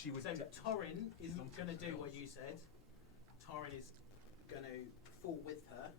she would... So Torin is not going to do what you said. Torin is going to fall with her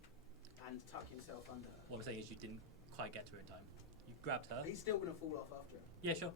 and tuck himself under her. What I'm saying is you didn't quite get to her in time. You grabbed her. He's still going to fall off after her. Yeah, sure.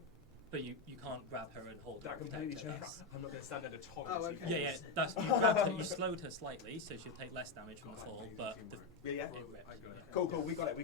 But you can't grab her and hold her. That and completely protect her. changed. I'm not going to stand under Torin. Oh, okay. Yeah, that's, you grabbed her, you slowed her slightly, so she'll take less damage from the fall, but... Yeah. I got it. Cool, we got it.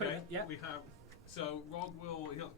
Okay, yeah. we have. So Rogg he'll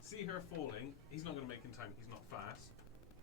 see her falling. He's not going to make in time. He's not fast.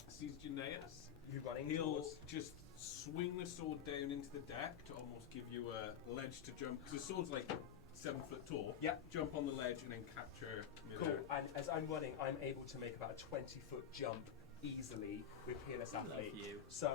Sees Geneius. You running He'll towards... just swing the sword down into the deck to almost give you a ledge to jump. Because the sword's like 7 foot tall. Yeah. Jump on the ledge and then capture Cool, midair. and as I'm running, I'm able to make about a 20-foot jump easily with Peerless Athlete. you. So,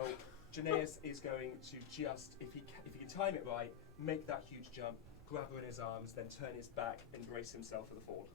Geneius is going to just, if he can time it right, make that huge jump, grab her in his arms, then turn his back and brace himself for the fall.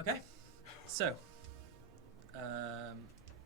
Okay, so...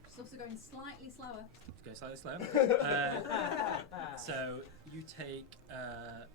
It's also going slightly slower. go slightly slow. So, you take 11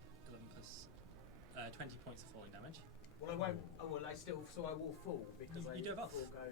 plus 20 points of falling damage. Well, I won't. Oh, well, so I will fall because You I dove off. forego.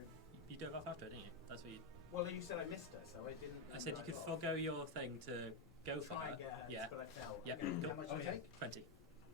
You dove off after it, didn't you? That's what you... Well, you said I missed her, so I didn't. I said you could drive off. forego your thing to go for Try her. and get her, Yeah. but I fell. Yep. Okay. Cool. How much do I take? 20.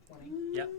20. Yep.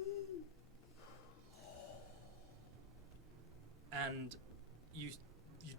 And you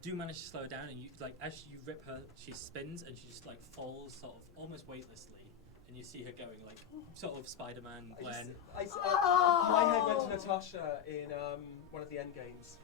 do manage to slow her down, and you like as you rip her, she spins and she just like falls sort of almost weightlessly, and you see her going like sort of Spider-Man Gwen. My head went to Natasha in one of the end games.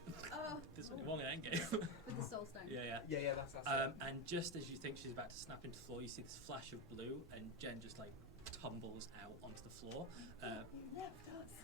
This one wrong in Endgame. With the soul stone. Yeah. Yeah, that's it. And just as you think she's about to snap into the floor, you see this flash of blue, and Jen just like tumbles out onto the floor. You left us.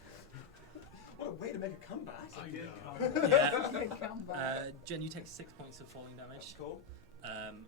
What a way to make a comeback. I did know. Yeah. Come back. Jen, you take 6 points of falling damage, Cool. and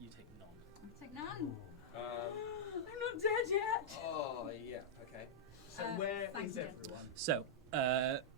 you take none. I'll take none. I'm not dead yet. Oh, yeah, okay. So where thank is you. everyone? So,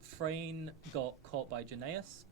Frayne got caught by Geneius,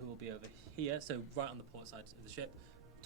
who will be over here, so right on the port side of the ship.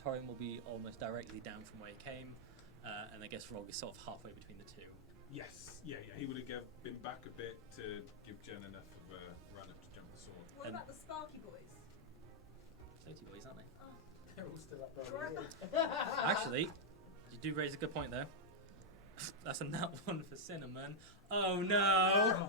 Torin will be almost directly down from where he came, and I guess Rogg is sort of halfway between the two. Yes. Yeah. He would have been back a bit to give Jen enough of a run up to jump the sword. What about the Sparky boys? Floaty boys, aren't they? They're all still up Forever. there. Actually, you do raise a good point there. That's a nat one for Cinnamon. Oh no! Cinnamon!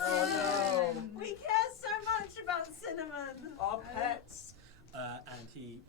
Oh, no. We care so much about Cinnamon. Our pets. And he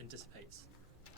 anticipates.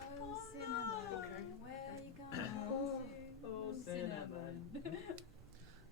Oh, Cinnamon. Okay. Where are you going to? Oh, Cinnamon.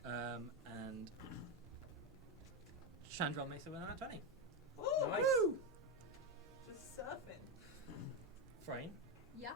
And Chandrell makes it with a nat 20. Ooh, Nice. woo. Just surfing. Frayne. Yeah.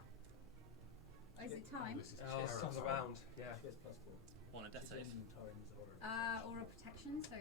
Oh, is it time? This is Oh, songs terrifying. around. Yeah. She has +4. On a death She's save. in Torin's aura. Aura protection, so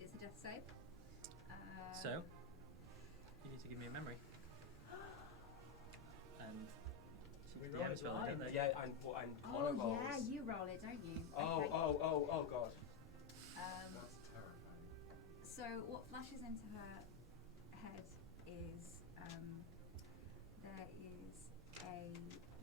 it's a death save. So, you need to give me a memory. And We the roll DMs it will, don't blind. they? Yeah, and Oh monogrolls. yeah, you roll it, don't you? Oh, Okay. oh, God. That's terrifying. So what flashes into her head is there is a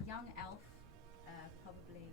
young elf, probably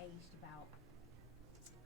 aged about,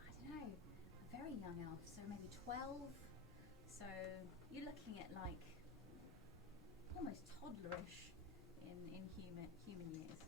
I don't know, a very young elf, so maybe 12. So you're looking at like almost toddlerish in human years.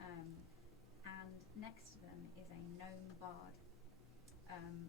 And next to them is a gnome bard,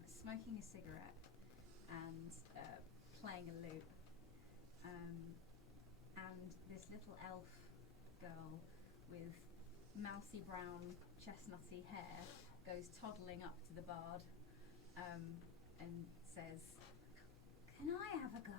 smoking a cigarette and playing a lute. And this little elf girl with mousy brown chestnutty hair goes toddling up to the bard and says, "Can I have a go?"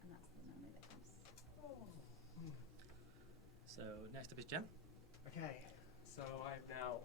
And that's the memory that comes. So, next up is Jen. Okay, so I've now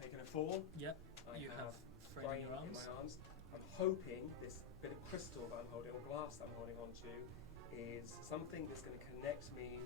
taken a fall. Yep. I You have have Frayne in your in arms. my arms. I'm hoping this bit of crystal that I'm holding, or glass that I'm holding on to, is something that's going to connect me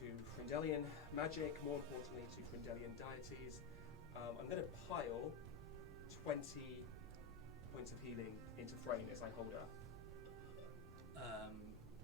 to Frindelian magic, more importantly to Frindelian deities. I'm going to pile 20 points of healing into Frayne as I hold her.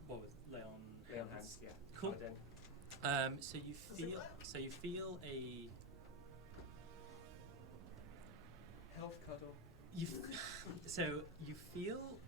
What was lay on Lay on hands, yeah. Cool. Paladin. So you feel a Health cuddle. so you feel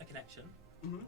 a connection. Mm-hmm.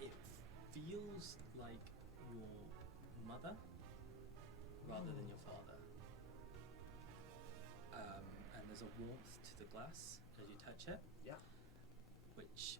It feels like your mother rather than your father. And there's a warmth to the glass as you touch it. Yeah. Which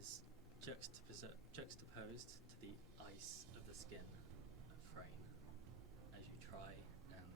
is juxtaposed to the ice of the skin of Frayne as you try and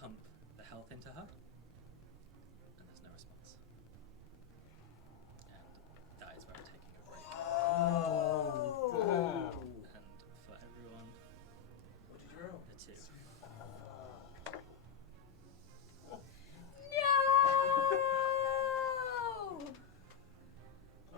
pump the health into her, and there's no response. And that is where I'm taking a break. Oh. And for everyone, What did you roll? a 2. No!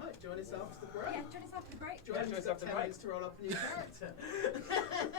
Right, join us after the break. Yeah, join us after the break. Join Yeah, us join us got after 10 the break. minutes to roll up a new character.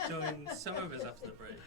Join some of us after the break.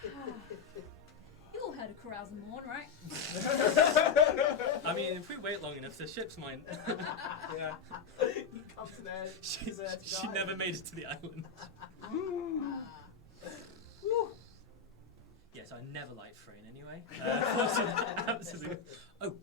You all heard of Carouse and Mourn, right? I mean, if we wait long enough, the ship's mine. Yeah. You come to their she deserted island. never made it to the island. Woo. Yeah, so I never liked Frayne anyway. Absolutely. Oh,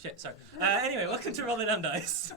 shit, sorry. Anyway, welcome to Roll the Damn Dice.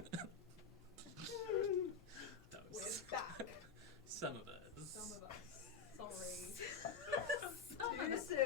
That was We're back. some of us. Some of us. Sorry. Some Too of us. soon.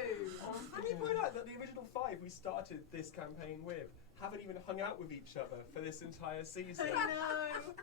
Can you point out that the original 5 we started this campaign with haven't even hung out with each other for this entire season? I know.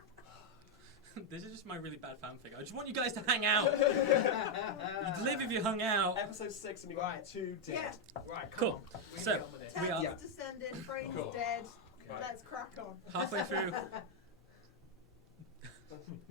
This is just my really bad fanfic. I just want you guys to hang out. You'd live if you hung out. Episode 6 and we got Right. 2 dead. Yeah. Right, come Cool. on. We So, get on with it. we Ted's are descended, Frayne's Cool. dead. Okay. Let's crack on. halfway through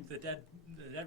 the dead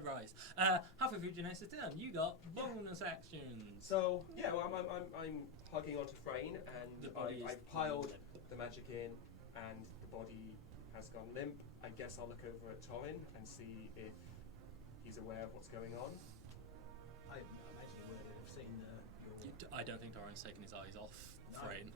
rise. Halfway through Geneius is done. You got bonus actions. So yeah, well, I'm hugging onto Frayne and The body is I've piled the magic in and the body has gone limp. I guess I'll look over at Torin and see if he's aware of what's going on. I imagine you would have seen your... I don't think Doran's taken his eyes off No. Frayne.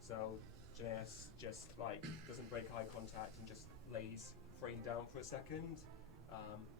So Geneius just like doesn't break eye contact and just lays Frayne down for a second,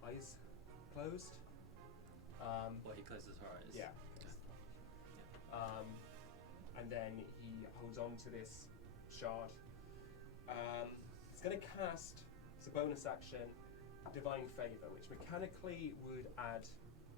eyes closed. Well, he closes her eyes. Yeah. And then he holds on to this shard. It's going to cast, it's a bonus action, Divine Favour, which mechanically would add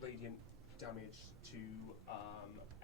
radiant damage to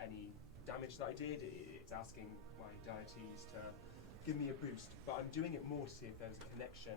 any damage that I did. It's asking my deities to give me a boost, but I'm doing it more to see if there's a connection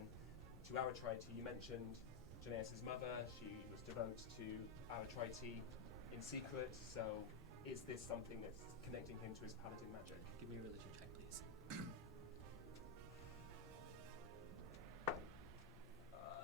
to Aratrite. You mentioned Geneius' mother, she was devoted to Aratrite in secret, so is this something that's connecting him to his paladin magic? Give me a religion check, please.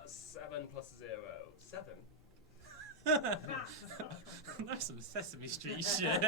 7 plus 0. 7. That's some Sesame Street shit.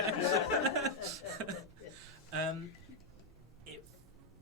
It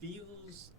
feels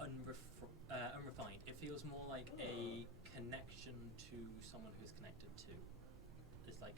unrefined. It feels more like a connection to someone who's connected to. It's like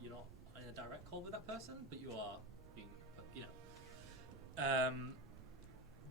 you're not in a direct call with that person, but you are being,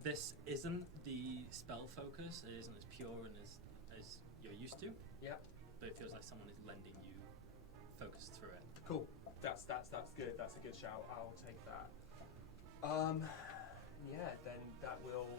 this isn't the spell focus. It isn't as pure and as you're used to. Yeah. But it feels like someone is lending you focus through it. Cool. That's good. That's a good shout. I'll take that. Yeah. Then that will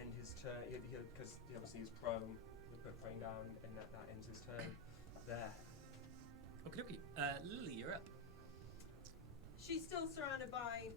end his turn. Because he obviously is prone. We'll put Frayne down, and that ends his turn. There. Okay, okay. Lilli, you're up. She's still surrounded by.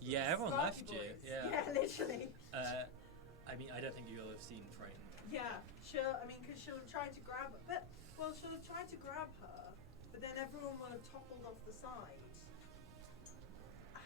Yeah, everyone Sparky left you. boys. Yeah. Yeah, literally. I mean, I don't think you'll have seen Frayne. Yeah, because she'll have tried to grab her. She'll have tried to grab her, but then everyone will have toppled off the side.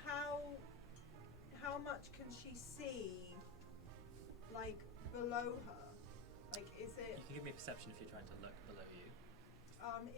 How much can she see, like, below her? Like, is it... You can give me a perception if you're trying to look below you.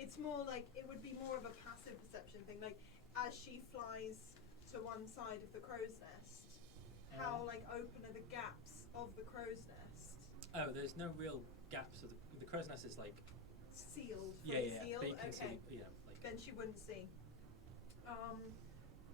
It's more like, it would be more of a passive perception thing, like, as she flies to one side of the crow's nest, how, like, open are the gaps of the crow's nest? Oh, there's no real gaps. So the crow's nest is like Sealed. yeah, fully Sealed. but you can Okay. see, like Then she wouldn't see.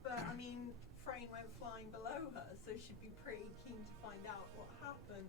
But I mean, Frayne went flying below her, so she'd be pretty keen to find out what happened.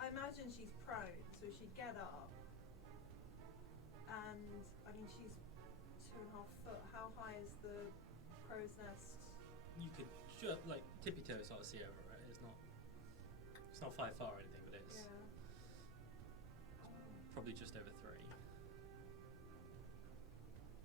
I imagine she's prone, so she'd get up. And I mean, she's 2.5 foot. How high is the crow's nest? you could like tippy toe sort of see over it. It's not 5 far or anything, but it's Yeah. probably just over 3. I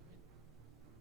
mean,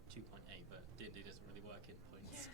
2.8, but D&D doesn't really work in points.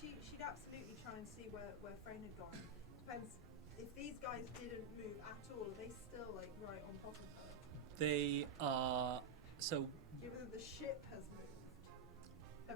She'd absolutely try and see where Frayne had gone. Depends if these guys didn't move at all. Are they still like right on top of her? They are so. Given that the ship has moved,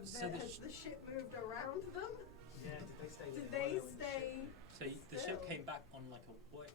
So the has the ship moved around them? Yeah, did they stay? Did they stay? So the ship Still. came back on like a way.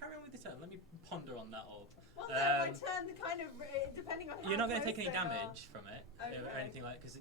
Carry on with your turn. Let me ponder on that orb. Well, no, my turn kind of depending on how You're not going to close take any they are. damage from it or Okay. anything like because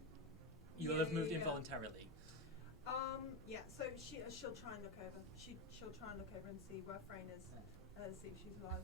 you'll Yeah, have moved yeah, yeah. involuntarily. Yeah. So she'll try and look over. She'll try and look over and see where Frayne is. See if she's alive.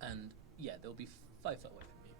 And yeah, they'll be 5 foot away from you.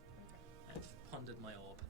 I've pondered my orb.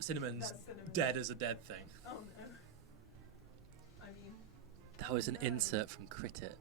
Cinnamon's That's Cinnamon. dead as a dead thing. Oh no. I mean. That was an No. insert from Critit.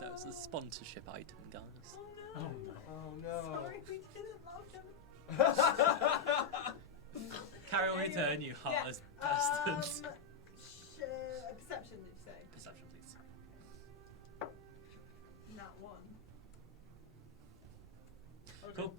That was a sponsorship item, guys. Oh no. Oh no. Sorry, we didn't love him. Carry on with your Anyway, turn, you heartless yeah, bastards. Perception, did you say? Perception, please. Not 1. Okay. Cool.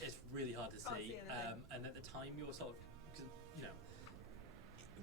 It's really hard to Can't see. see anything. And at the time, you're sort of, 'cause, you know,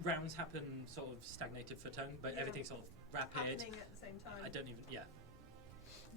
rounds happen sort of stagnated for tone, but Yeah. everything's sort of rapid. Happening at the same time. I don't even, yeah.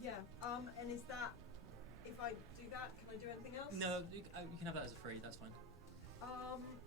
Yeah. And is that if I do that, can I do anything else? No, you can have that as a free, that's fine.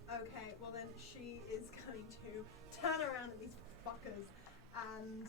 Okay, well then she is going to turn around at these fuckers and,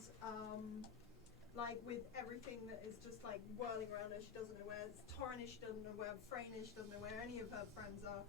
like with everything that is just like whirling around her, she doesn't know where Torin is, she doesn't know where Frayne is, she doesn't know where any of her friends are,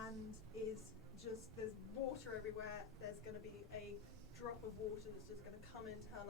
and is just, there's water everywhere, there's going to be a drop of water that's just going to come into her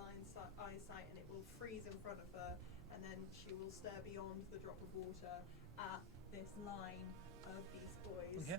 eyesight and it will freeze in front of her, and then she will stare beyond the drop of water at this line of these boys. Okay.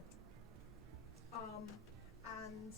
And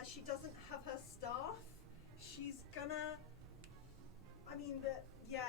as she doesn't have her staff, she's gonna. I mean,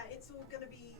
it's all gonna be.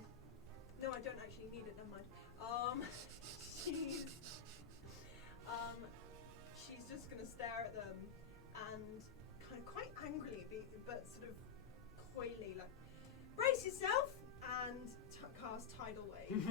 No, I don't actually need it. Never mind. She's just gonna stare at them and kind of quite angrily, but sort of coyly, like, brace yourself, and cast Tidal Wave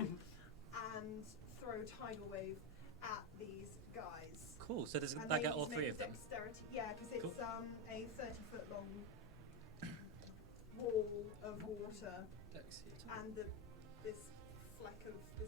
and throw Tidal Wave at these guys. Cool, so does And that they get need all to 3 make of them? Dexterity, yeah, because it's Cool. a 30-foot long wall of water, and this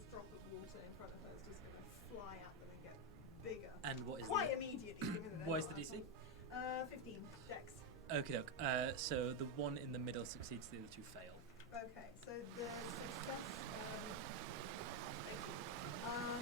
drop of water in front of her is just going to fly at them and get bigger. And what is Quite the, immediately. Given that what is they're the DC? not 15 Dex. Okie doke. So the one in the middle succeeds, the other 2 fail. Okay, so the success.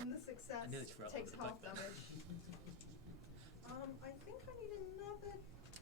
The success I nearly forgot takes what it half was like damage. I think I need another.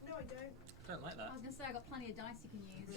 No, I don't. Don't like I that. was going to say, I've got plenty of dice you can use.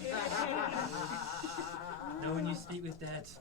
No one you speak with dead. So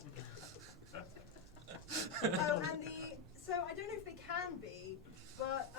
I don't know if they can be, but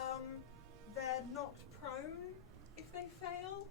they're knocked prone if they fail.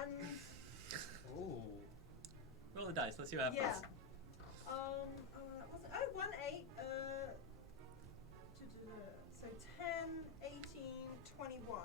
And Ooh. Roll the dice, let's see what happens. yeah. What's it? 1, 8. So 10, 18, 21.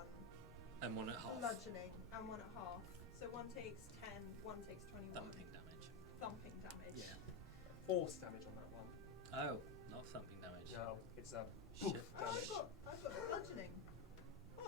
And 1 at half. Bludgeoning and 1 at half. So 1 takes 10, 1 takes 21. Thumping damage. Thumping damage. Yeah. Force damage on that one. Oh, not thumping damage. No, it's a Shit. Oh, damage. I've got the bludgeoning.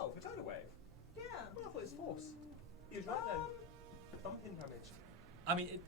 Oh, for tidal wave. Yeah. Oh, I thought it was force. He was right then. Thumping damage. I mean, it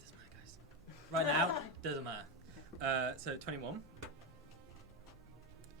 doesn't matter, guys. Right now, doesn't matter. So 21.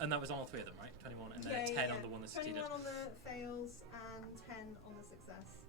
And that was on all 3 of them, right? 21 and then a 10 on the one that succeeded. 21 on the fails and 10 on the success.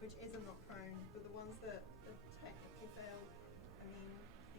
which isn't not prone, but the ones that technically fail, I mean,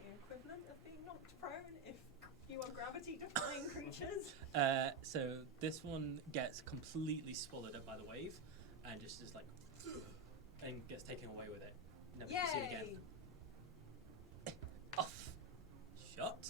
the equivalent of being knocked prone if you are gravity-defying creatures. So this one gets completely swallowed up by the wave, and just is like, and gets taken away with it. Never to see it again. Yay! Off. Shot.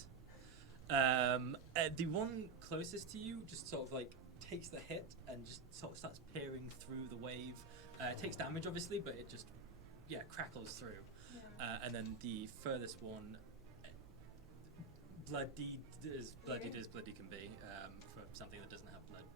The one closest to you just sort of like takes the hit and just sort of starts peering through the wave. Takes damage obviously, but it just crackles through. Yeah. And then the furthest one, bloodied as bloody can be, for something that doesn't have blood.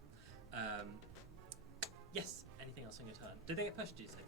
Yes. Anything else on your turn? Did they get pushed? Do you say?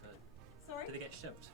Sorry? Did they get shoved?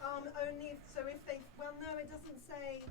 Only so if they. Well, no, it doesn't say.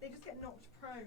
They just get knocked prone.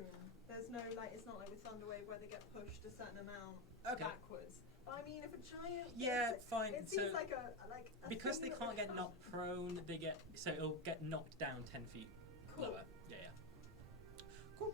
There's no like. It's not like with Thunderwave where they get pushed a certain amount backwards. But I mean, if a giant. Fine. It seems like a because they thing that can't would get happen. knocked prone, they get it'll get knocked down 10 feet Cool. lower. Yeah. Cool.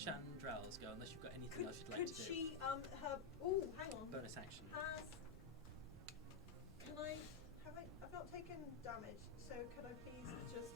Chandrell's go unless you've got anything else you'd like Could to do. she hang on. Bonus action. I've not taken damage, so could I please just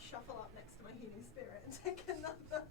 shuffle up next to my healing spirit and take another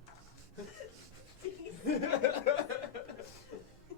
piece? If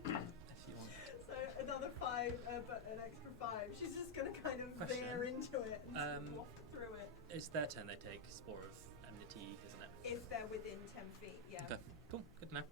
you want. So another 5, but an extra 5. She's just gonna kind of Question. veer into it and waft through it. It's their turn. They take Spore of Enmity, isn't it? If they're within 10 feet, yeah. Okay. Cool. Good to know.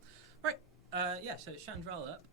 Right. So it's Chandrell up.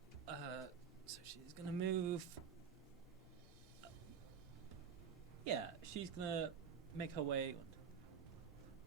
So she's gonna move. She's gonna make her way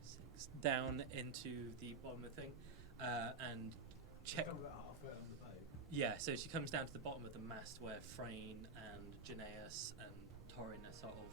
6 down into the bottom of the thing, and check. Come about halfway on the boat. Yeah, so she comes down to the bottom of the mast where Frayne and Geneius and Torin are sort of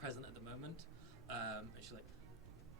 present at the moment, and she's like,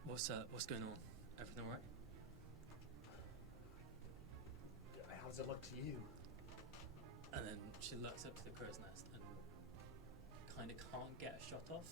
"What's going on? Everything all right?" How does it look to you? And then she looks up to the crow's nest and kind of can't get a shot off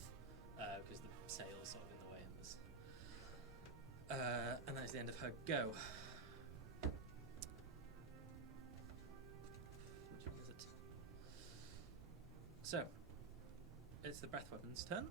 because the sail's sort of in the way and this. And that's the end of her go. Which one is it? So, it's the breath weapon's turn.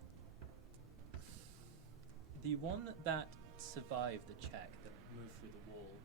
The one that survived the check, that moved through the wall,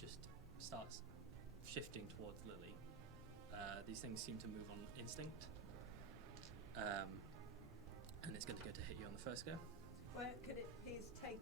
just starts shifting towards Lilli. These things seem to move on instinct. And it's going to go to hit you on the first go. Well, could it please take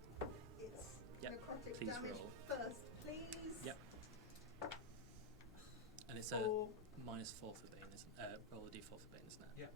its Yep, necrotic please damage roll. first, please? Yep. And it's Four. a -4 for Bane, isn't it? Roll a d4 for Bane, isn't it? Yeah.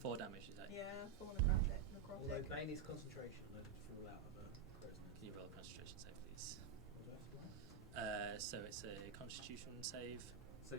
4 damage, is that? Yeah, 4 necrotic. Although Bane is concentration, I did fall out of a crow's nest. Can you roll a concentration save, please? What do I have to roll? So it's a constitution save. So,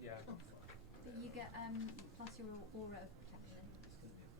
yeah. Oh, fuck. So you get plus your aura of protection. It's going to be a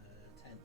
fail. 10.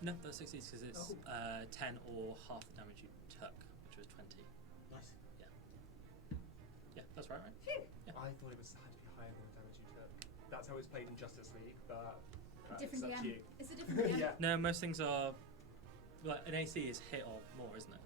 No, that succeeds because it's Oh. 10 or half the damage you took, which was 20. Nice. Yeah, that's right? Phew. Yeah. I thought it was had to be higher than the damage you took. That's how it's played in Justice League, but Different it's up to DM. you. It's a different DM. Yeah. No, most things are like an AC is hit or more, isn't it?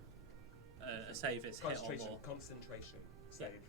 A save is hit or more. Concentration save.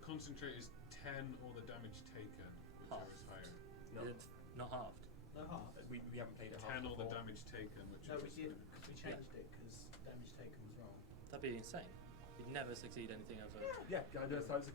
Concentrate is 10 or the damage taken, Half. whichever is higher. No, Is it not halved? No half. we haven't played it 10 half or the before. damage taken, No, whichever we is did, higher. because we changed it, because damage taken was wrong. That'd be insane. You'd never succeed anything over. Yeah, I know that was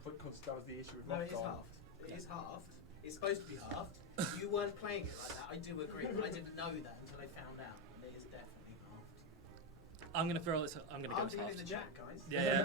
the issue with No, Rogg it is on. halved. It is halved. It's supposed to be halved. You weren't playing it like that. I do agree. I didn't know that until I found out. And it is definitely halved. I'm gonna throw this. I'm gonna go I'm with doing halved. the chat, guys. Yeah,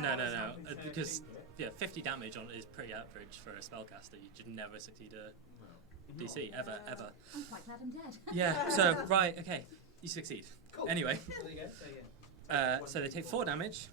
no. There's something fair Because to 50 damage on is pretty average for a spellcaster. You should never succeed a No. DC ever. I'm quite glad I'm dead. Yeah. So right, okay, you succeed. Cool. Anyway, There you go. So yeah. so they take 4 damage.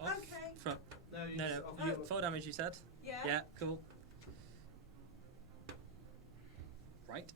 Off Okay. From No, no, it's- you, 4 damage. You said. Yeah. Yeah. Cool. Right,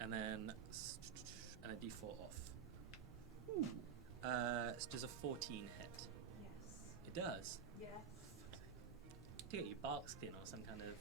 and then and a D4 off. Does a 14 hit? Yes. It does. Yes. To get you bark skin or some kind of.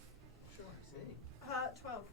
Sure, I see. 12.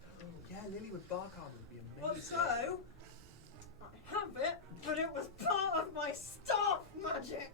Yeah, Lilli with bark armor would be Well, amazing. so I have it, but it was part of my staff magic,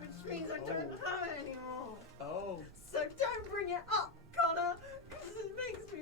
which means I don't have it anymore. Oh. So don't bring it get up, Connor, because it makes me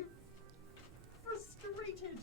frustrated.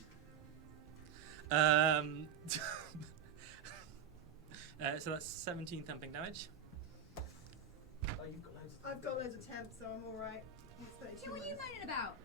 So that's 17 thumping damage. Oh, you've got loads. I've got loads of temps, so I'm alright. What's 32 What are you minus? moaning about?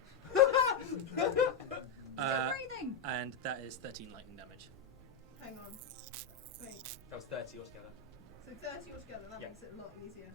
Stop breathing. And that is 13 lightning damage. Hang on. Wait. That was 30 altogether. So 30 altogether, that Yeah. makes it a lot easier.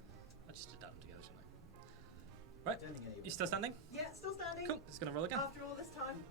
I just did that one together, shouldn't I? Right. Standing anyway. You still standing? Yeah, still standing. Cool. Just gonna roll again. After all this time.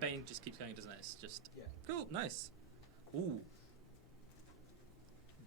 Bane just keeps going, doesn't it? It's just Yeah. cool. Nice. Ooh.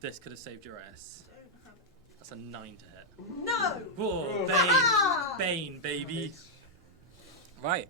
This could have saved your ass. Don't have it. That's a 9 to hit. No! Whoa, Ah! Bane, baby. Right.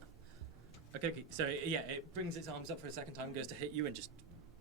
Okay. So yeah, it brings its arms up for a second time, goes to hit you, and just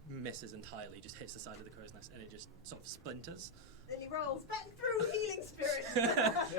misses entirely. Just hits the side of the crow's nest, and it just sort of splinters. Lilli rolls back through healing spirit.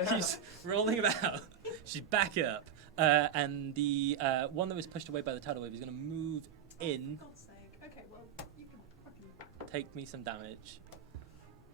She's rolling about. She's back up, and the one that was pushed away by the tidal wave is going to move in, For God's sake. Okay, well, you can fucking. take me some damage,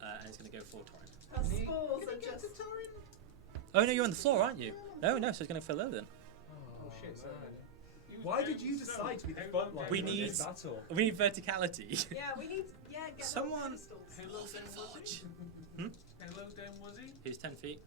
and it's going to go for Torin. Her Can you- spores can are you get just. to Torin? Oh no, you're on the floor, aren't you? No, so it's going to fill low then. Oh, shit, sorry. Why did you decide to be the front line We in need- this battle? We need verticality. Yeah, we need. Yeah, get Someone- those pedestals. How low down was he? Hmm? How low down was he? He's 10 feet,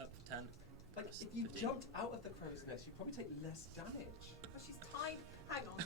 up 10. Like, if you 15. jumped out of the crow's nest, you'd probably take less damage. Oh, she's tied. Hang on.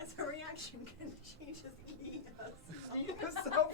As a reaction, can she just eat herself? Eat herself?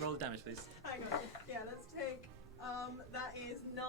Roll the damage, please. Hang on. Yeah, let's take. That is 9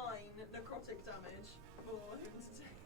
necrotic damage for him to take.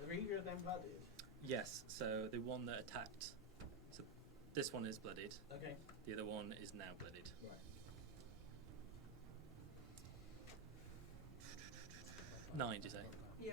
The reader then blooded. Yes. So the one that attacked. So this one is bloodied. Okay. The other one is now bloodied. Right. 9, do you say? Yeah.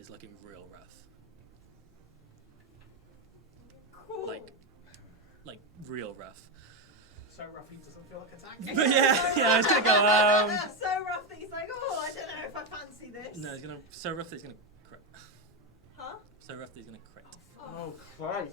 Is looking real rough. Cool. Like real rough. So rough he doesn't feel like attacking. But yeah, I was gonna go. So rough that he's like, oh, I don't know if I fancy this. No, he's gonna so rough that he's gonna crit. Huh? So rough that he's gonna crit. Oh, Christ.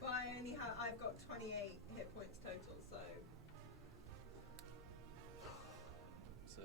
But I only have. I've got 28 hit points total, so So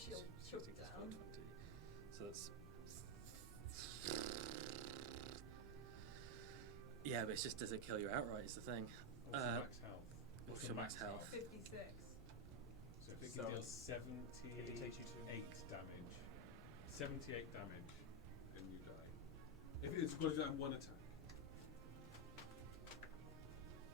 she'll be 60 plus down. 420. So that's. Yeah, but it's just does it kill you outright? Is the thing. What's your max health? What's your max health? 56. So if it So can deal if it takes you to 78 damage, 78 damage, then you die. If it's got to do that in one attack.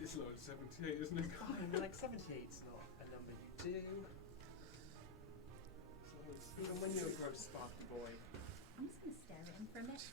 It's lower than 78, isn't it? Fine, like 78's not a number you do. So even when you're a gross sparky boy. I'm just going to stare at him for a minute.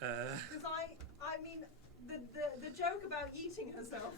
Because I mean, the joke about eating herself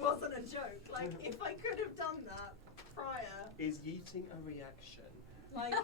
wasn't a joke. Like, if I could have done that prior, Is yeeting a reaction? like,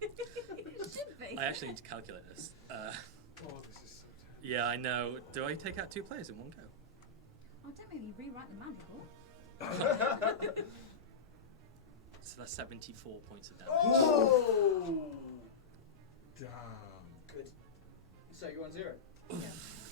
It should be. I actually need to calculate this. Oh, this is so terrible. Yeah, I know. Do I take out 2 players in one go? Oh, don't make me rewrite the manual. So that's 74 points of damage. Oh! Damn. Good. So you're on 0.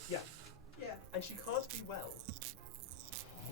Yeah, yeah. and she can't be well.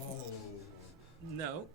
Oh. No,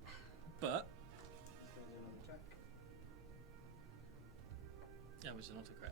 but He's going to do another attack. yeah, which is not a crit.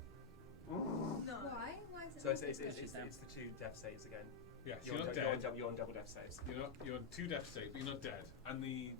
No. Why? Why is it So not it's a crit? the 2 death saves again. Yeah, so You're you're not you're dead. you're on double death saves. You're on 2 death saves, but you're not dead. And the.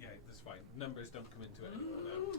Yeah, that's fine. Numbers don't come into it anymore now.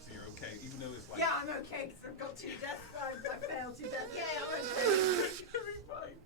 So you're okay, even though it's like. Yeah, I'm okay because I've got 2 deaths. I failed 2 deaths. Yeah, I'm okay. You're fine.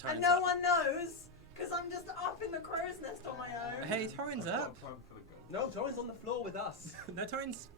Torin's And no up. one knows because I'm just up in the crow's nest on my own. Hey, Torin's I've got up. a plan for the goal. No, Torin's on the floor with us. No, Torin's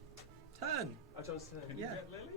turn. Oh, Torin's turn. Can Yeah. you get Lilli?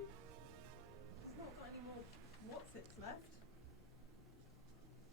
There's not got any more what's-its left.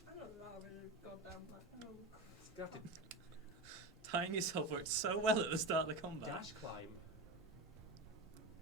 I don't know really goddamn plan. Oh. You have to Tying yourself worked so well at the start of the combat. dash climb.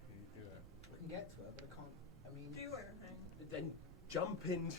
Can you do it? I can get to her, but I can't. I mean. Do anything. Then jump and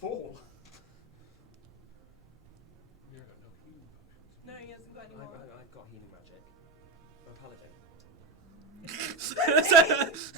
fall. You're got no healing potions. No, he hasn't got any more. I've got healing magic. I'm a paladin.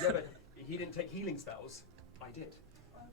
Yeah, but he didn't take healing spells. I did. Okay.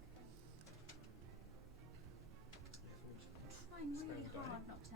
Trying really Spend die. hard not to.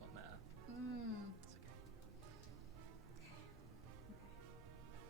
What matter?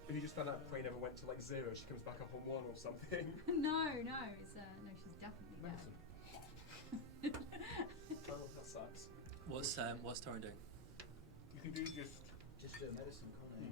If you just found out Frayne never went to like 0, she comes back up on 1 or something. No, it's no, she's definitely dead. Oh, that sucks. What's Torin doing? You can do just. Just do a medicine, can't I?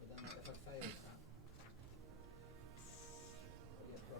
But then if I fail that, I get +4,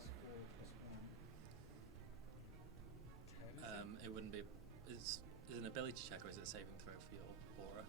+1. It wouldn't be. Is it an ability check or is it a saving throw for your aura?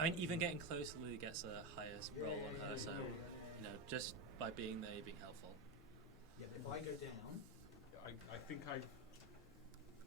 I mean, even getting close, Lilli gets a highest roll on her, so you know, just by being there, you're being helpful. Yeah, but if I go down, I think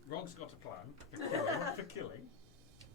Rogg's got a plan for killing.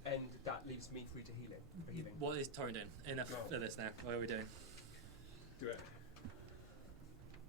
And that leaves me free to for healing. What is Torin doing? Enough of this now. What are we doing? Do it.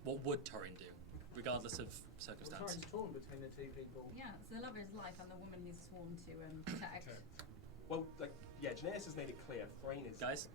What would Torin do, regardless of well, circumstance? Torin's torn between the two people. Yeah, it's the love of his life and the woman he's sworn to protect. Well, like, yeah, Geneius has made it clear. Frayne is Guys,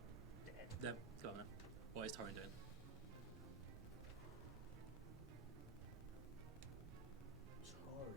dead. no, come on, man. What is Torin doing? Torin.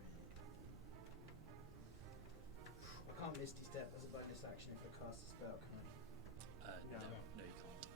I can't Misty Step as a bonus action if I cast a spell, can I? No, No. no, you can't.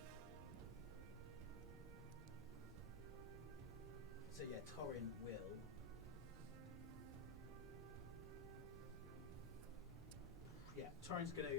So yeah, Torin will. Yeah, Torin's gonna.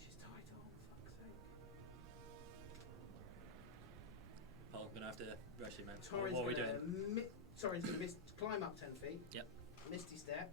She's tied on, fuck's sake. Paul, I'm gonna have to rush you, man. Torin's What are we gonna doing? Torin's gonna climb up 10 feet. Yep. Misty Step.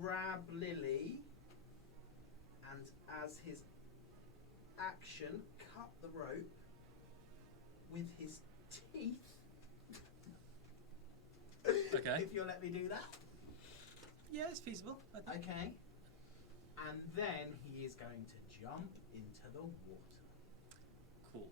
Grab Lilli. And as his action, cut the rope with his teeth. Okay. If you'll let me do that. Yeah, it's feasible. I think. Okay. And then he is going to jump into the water. Cool.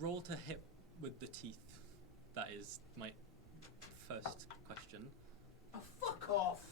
Roll to hit with the teeth. That is my first question. Oh, fuck off!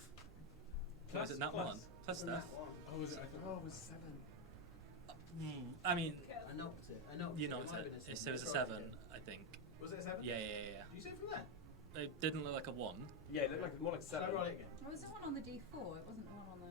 Was it that one? Plus Wasn't stuff. that one? Oh, is it? Oh, it was 7. I mean, I knocked it. I knocked you it. know, It might have been a so it was a seven. 7, I think. Was it a 7? Yeah. Did you say from there? It didn't look like a 1. Yeah, it looked like more like Shall 7. I roll it again? Well, it was the one on the D4. It wasn't the one on the.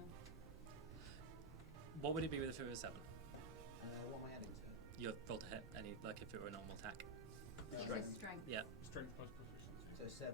What would it be if it was 7? What am I adding to it? You roll to hit any, like if it were a normal attack. It Strength. was strength. Yeah. Strength plus proficiency. So 7.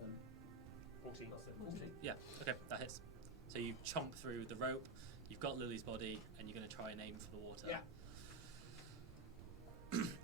14. 14. Yeah. Okay, that hits. So you chomp through the rope. You've got Lilli's body, and you're going to try and aim for the water. Yeah.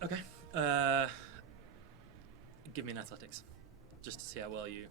Okay. Give me an athletics, just to see how well you.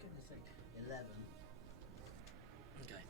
Goodness sake. 11. Okay.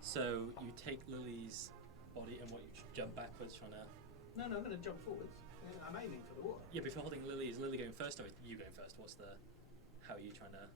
So you take Lilli's body, and what you jump backwards, trying to. No, I'm going to jump forwards. I'm aiming for the water. Yeah, but if you're holding Lilli, is Lilli going first, or are you going first? What's the? How are you trying to?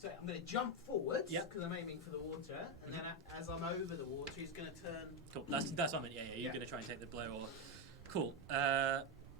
So I'm going to jump forwards Yep. because I'm aiming for the water, and then as I'm over the water, he's going to turn. Cool. That's what I meant. Yeah. You're Yeah. going to try and take the blow, or. Cool.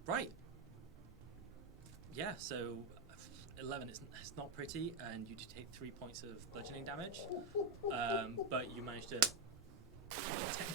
Right. Yeah. So 11. It's not pretty, and you do take 3 points of bludgeoning damage. But you manage to.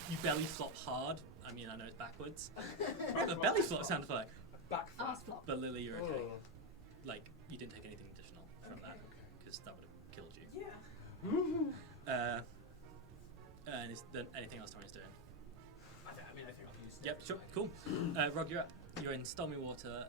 You belly flop hard. I mean, I know it's backwards. The belly flop sounded like. Back Arse flop. But Lilli, you're okay. Oh. Like you didn't take anything additional from Okay. that, because that would have killed you. Yeah. And is there anything else Torin's doing? I think I've used it. Yep, sure, cool. Rogg, you're up. You're in stormy water.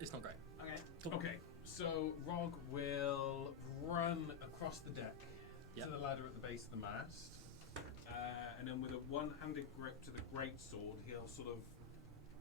It's not great. Okay. Cool. Okay, so Rogg will run across the deck Yep. to the ladder at the base of the mast, and then with a one-handed grip to the greatsword, he'll sort of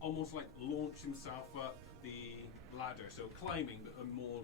almost like launch himself up the ladder, so climbing but on more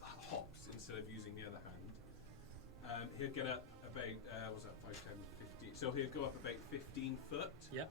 hops instead of using the other hand. He'll get up about, was that 5, 10, 15? So he'll go up about 15 foot. Yep.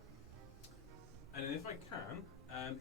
And then if I can,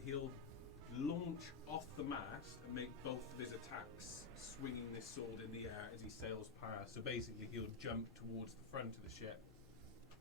he'll launch off the mast and make both of his attacks swinging this sword in the air as he sails past. So basically he'll jump towards the front of the ship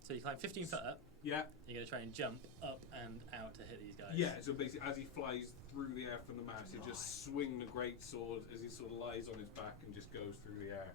So you climb 15 foot up. Yeah. You're going to try and jump up and out to hit these guys. Yeah, so basically as he flies through the air from the mast, he just swing the great sword as he sort of lies on his back and just goes through the air.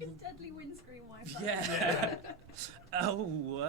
It's deadly windscreen Wi-Fi. Yeah. Oh,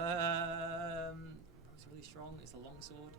it's really strong. It's a long sword.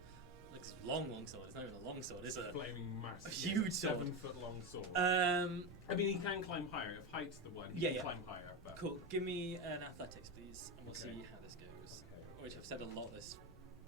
Like it's a long sword. It's not even a long sword. It's a Flaming massive. a huge sword. 7 foot long sword. I mean, he can climb higher. If height's the one, he can climb higher. But Cool. Give me an athletics, please, and we'll Okay. see how this goes. Which I've said a lot this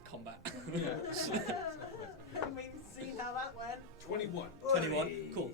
combat. We've seen how that went. 21. 21. Cool.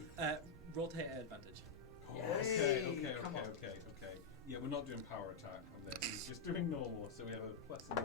Roll to hit at advantage. Oh, Yes. Come on. Okay. Yeah, we're not doing power attack on this. He's just doing normal, so we have a +9.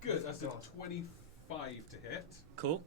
Good. That's a 25 to hit. Cool.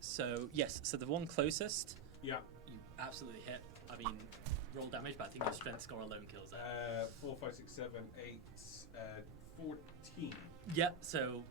So yes. So the one closest, Yeah. you absolutely hit. I mean, roll damage, but I think your strength score alone kills that. 4, 5, 6, 7, 8, 14. Yep. So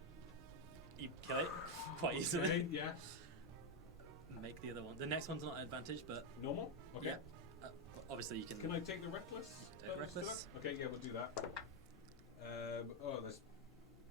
you kill it quite easily. Okay, yeah. Make the other one. The next one's not an advantage, but Normal? Okay. yeah. Obviously you can. Can I take the reckless? Take reckless. Okay, yeah, we'll do that. That's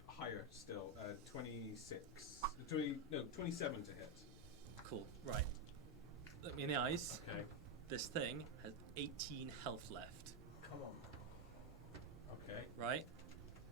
higher still. 26. 27 to hit. Cool. Right. Look me in the eyes. Okay. This thing has 18 health left. Come on. Okay. Right.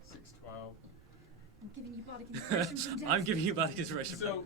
6, 12. I'm giving you bardic inspiration from death. I'm giving you bardic inspiration. So,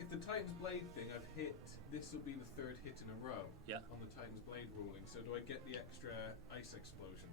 if the Titan's Blade thing I've hit, this will be the 3rd hit in a row. Yeah. On the Titan's Blade ruling. So do I get the extra ice explosion?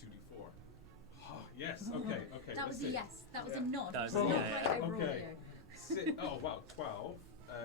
The 2d4. Oh, yes. Okay. That was a let's see. yes. That was Yeah. a nod. That was Not a yeah, quite yeah. over Okay. audio. Oh wow, 12.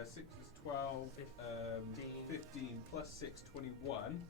6 is 12. 15. 15 plus 6, 21. I'm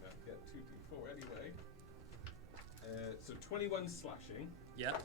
gonna get 2d4 anyway. So 21 slashing Yeah.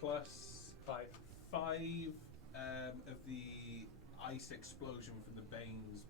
plus 5. 5 of the ice explosion from the Bane's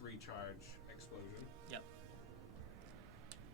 3-charge explosion. Yep.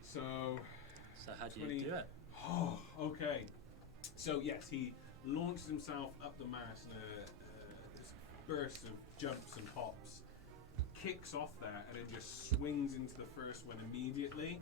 So So how do 20. you do it? Oh, okay. So yes, he launches himself up the mast in this burst of jumps and hops, kicks off there, and then just swings into the first one immediately.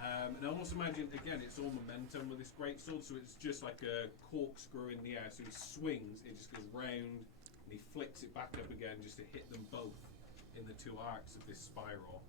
And I almost imagine, again, it's all momentum with this greatsword, so it's just like a corkscrew in the air. So he swings, it just goes round, and he flicks it back up again just to hit them both in the 2 arcs of this spiral.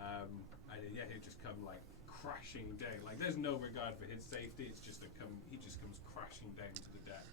And yeah, he'll just come like crashing down. Like there's no regard for his safety. It's just he just comes crashing down to the deck.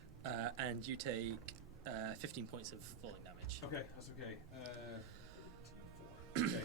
And you take 15 points of falling damage. Okay, that's okay. 4. Okay.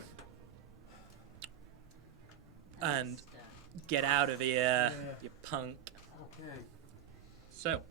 And get out of here, Yeah. you punk. Okay. So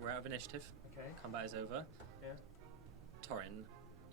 we're out of initiative. Okay. Combat is over. Yeah. Torin,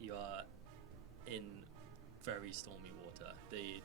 you are in very stormy water. The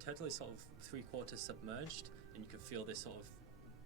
turtle is sort of 3/4 submerged, and you can feel this sort of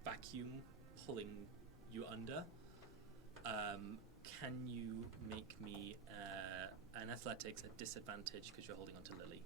vacuum pulling you under. Can you make me an athletics at disadvantage because you're holding on to Lilli?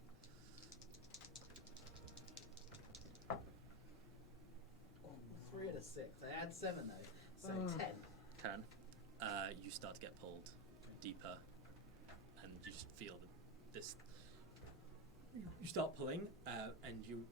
Oh, 3 out of 6. I had 7 though, so 10. Can you start to get pulled deeper, and you just feel this. You start pulling, and you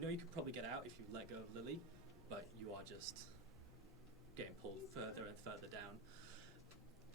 know you could probably get out if you let go of Lilli, but you are just getting pulled further and further down.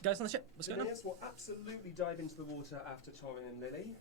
Guys on the ship, what's going on? Geneius will absolutely dive into the water after Torin and Lilli,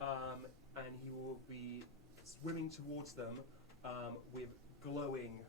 and he will be swimming towards them with glowing,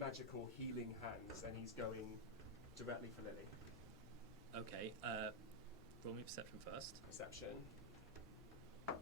magical healing hands, and he's going directly for Lilli. Okay, roll me perception first. Perception. I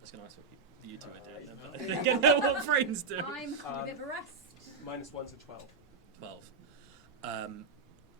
was going to ask what you two are doing, then, but I think I know what Frayne's doing. I'm having a bit of a rest. -1 to 12. 12.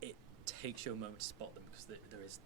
It takes you a moment to spot them because there is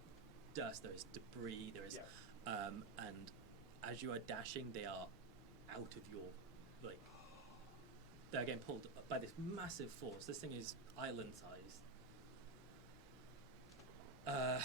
dust, there is debris, there is, and as you are dashing, they are out of your, like, they're getting pulled by this massive force. This thing is island-sized. How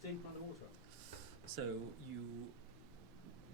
deep underwater? So you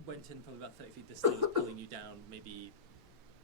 went in probably about 30 feet. This thing is pulling you down. Maybe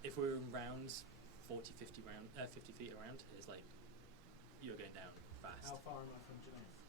if we were in rounds, 40, 50 feet around, it's like you're going down fast. How far am I from Geneius?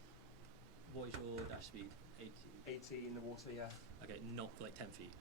What is your dash speed? 80. 80 in the water, yeah. Okay, not like 10 feet.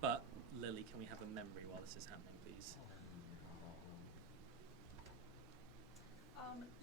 But Lilli, can we have a memory while this is happening, please?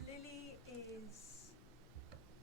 Lilli is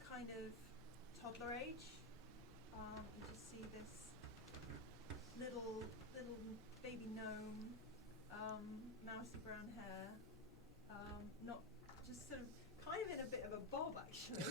kind of toddler age. You just see this little baby gnome, mousy brown hair, not just sort of kind of in a bit of a bob actually.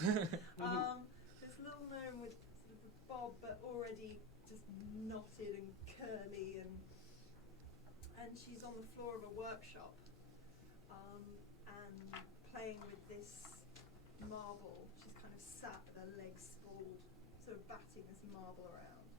This little gnome with sort of a bob, but already just knotted and curly, and she's on the floor of a workshop, and playing with this marble. She's kind of sat with her legs sprawled, sort of batting this marble around.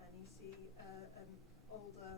And you see an older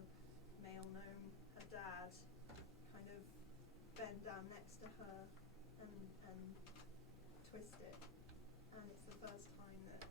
male gnome, her dad, kind of bend down next to her and twist it. And it's the first time that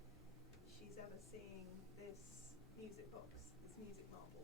she's ever seeing this music box, this music marble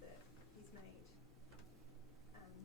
that he's made. And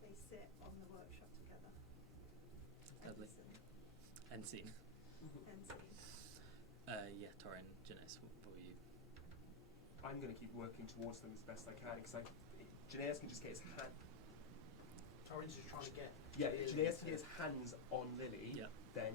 they sit on the workshop together. Lovely. End scene. End scene. Yeah, Torin, Geneius, what were you? I'm going to keep working towards them as best I can, because Geneius can just get his hand. Torin's just trying to get. Yeah, if Geneius can get his hands on Lilli, Yeah. then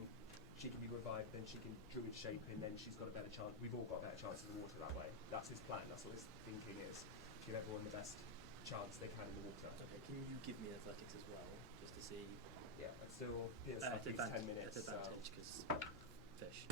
she can be revived, then she can druid shape, and then she's got a better chance. We've all got a better chance in the water that way. That's his plan, that's what his thinking is. Give everyone the best chance they can in the water. Okay, can you give me athletics as well, just to see? Yeah, and still Pierce at least 10 minutes. At advantage, because fish.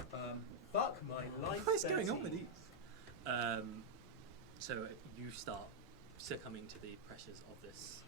Fuck my life. What is going on 13. with these? So you start succumbing to the pressures of this.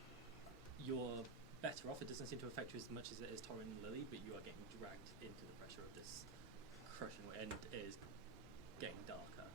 You're better off. It doesn't seem to affect you as much as it is Torin and Lilli, but you are getting dragged into the pressure of this crushing weight, and it is getting darker.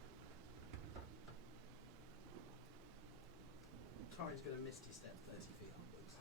Torin's going to misty step 30 feet upwards.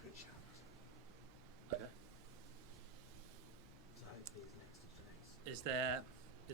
Good shout. Okay. So hopefully he's next to Geneius. Is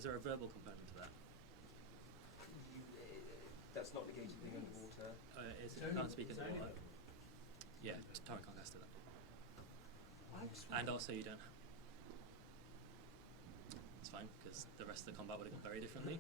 there a verbal component to that? That's not negating being underwater. Is It's it only- can't speak it's underwater? only- Yeah, Torin can't cast it. I swear. And also you don't. It's fine because the rest of the combat would have gone very differently.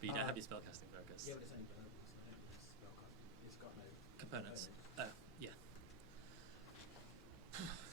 But you don't have your spellcasting focus. Yeah, but it's only verbal, so I don't think it's spellcasting. It's got no Components. Yeah.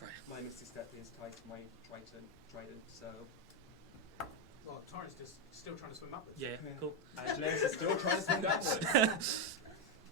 Right. My misty step is tied to my trident, so. Well, Torin's just still trying to swim upwards. Yeah, Yeah. cool. And Geneius is still trying to swim downwards.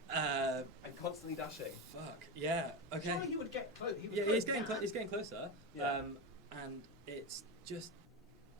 And constantly dashing. Fuck. Yeah. Okay. Surely he would get close. He was Yeah, close he's getting now. he's getting closer. Yeah. And it's just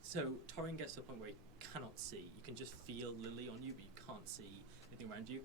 so Torin gets to a point where he cannot see. You can just feel Lilli on you, but you can't see anything around you.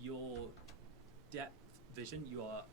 Your depth vision,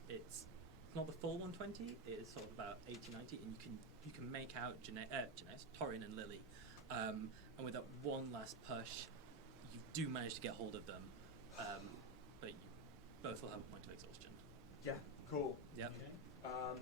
it's not the full 120. It is sort of about 80, 90, and you can make out Geneius, Torin, and Lilli. And with that one last push, you do manage to get hold of them, but you both will have a point of exhaustion. Yeah, cool. Yep. Okay.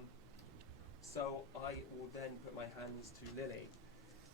So I will then put my hands to Lilli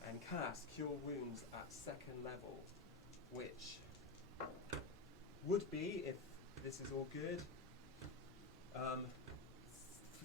and cast Cure Wounds at 2nd level, which would be, if this is all good,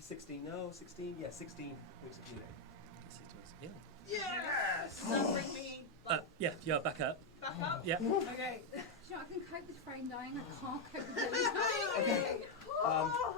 16, no, 16, yeah, 16 points of healing. Yeah. Yes! Does that bring me Yeah, you're back up. back up? Yeah. Okay. Do you know, I can cope with Frayne dying. I can't cope with Lilli dying. Okay.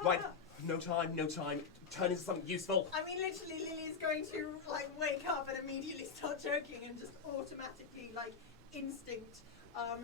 Right, no time. Turn into something useful. I mean, literally, Lily is going to like wake up and immediately start joking and just automatically, like instinct,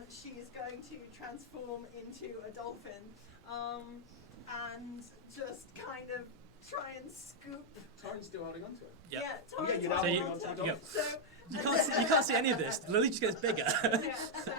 she is going to transform into a dolphin, and just kind of try and scoop. Torin's still holding on to it. Yeah. Torin's Yeah, you're now holding holding onto onto a it. dolphin. So You can't see any of this. Lilli just gets bigger. yeah, so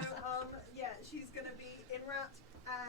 she's gonna be in rat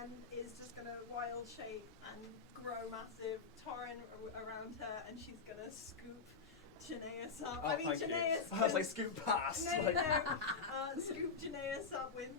and is just gonna wild shape and grow massive. Torin around her, and she's gonna scoop Geneius up. Oh, I mean, thank you. Geneius. I was like, scoop past. No, like, scoop Geneius up with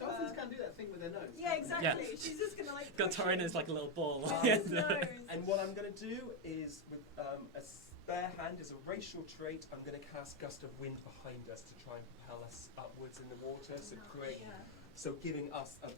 Dolphins can do that thing with their nose. Yeah, exactly. Yeah. She's just gonna like. Got push Torin him as like a little ball. with Yeah. his nose. And what I'm going to do is, with a spare hand as a racial trait, I'm going to cast Gust of Wind behind us to try and propel us upwards in the water, so create, Yeah. so giving us a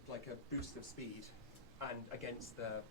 boost of speed, and against the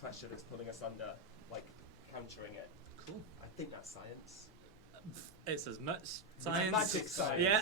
pressure that's pulling us under. like countering it. Cool. I think that's science. It's as much science. Magic science. Yeah.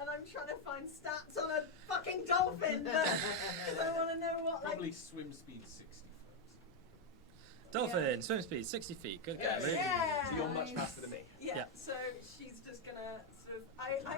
And I'm trying to find stats on a fucking dolphin, because I want to know what like. Probably swim speed 60 foot. Dolphin, swim speed 60 feet. Good Yes. guess. Yeah. So you're much Nice. faster than me. Yeah. Yeah. So she's just gonna sort of I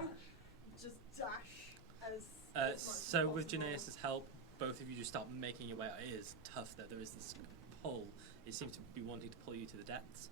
just dash as. much So as with possible. Geneius' help, both of you just start making your way out. It is tough though. There is this pull. It seems to be wanting to pull you to the depths.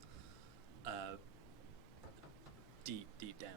Deep down.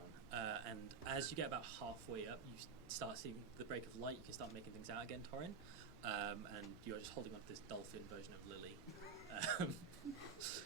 And as you get about halfway up, you start seeing the break of light. You can start making things out again, Torin. And you're just holding on to this dolphin version of Lilli.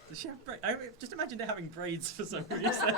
Does she have I mean, just imagine her having braids for some reason.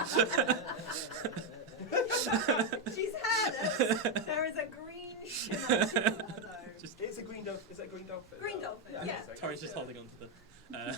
She's hairless. There is a green shimmer to her though. Just It's a green dolphin. Is that a green dolphin? Green dolphin, I yeah. think so. Torin's just holding on to the. No.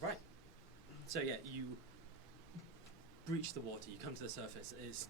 Right. So yeah, you breach the water. You come to the surface. It's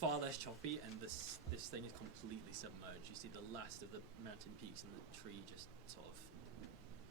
far less choppy, and this thing is completely submerged. You see the last of the mountain peaks and the tree just sort of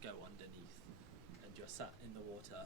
go underneath, and you're sat in the water.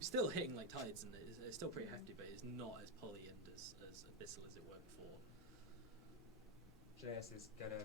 Still hitting like tides, and it's still pretty hefty, but it's not as pulley and as abyssal as it were before. Geneius is gonna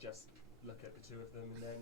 just look at the two of them and then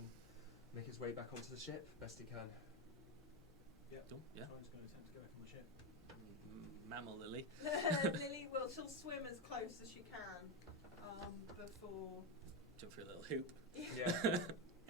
make his way back onto the ship best he can. Cool, yeah. Torin's going to attempt to go back on the ship. Mammal Lilli. Lilli will. She'll swim as close as she can before. Jump through a little hoop. Yeah.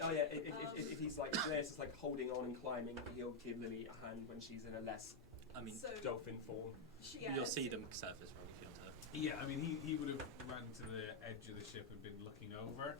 Oh yeah. If he's like Geneius is like holding on and climbing, he'll give Lilli a hand when she's in a less I mean, So dolphin form. you'll see them surface from if you want to. Yeah, I mean, he would have run to the edge of the ship and been looking over.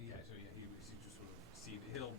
He just sort of see. He'll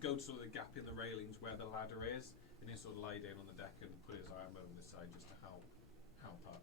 go to sort of the gap in the railings where the ladder is, and he'll sort of lie down on the deck and put his arm over the side just to help up.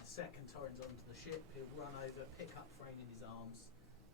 The second Torin's onto the ship, he'll run over, pick up Frayne in his arms,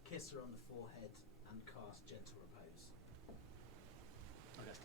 kiss her on the forehead, and cast Gentle Repose. Okay.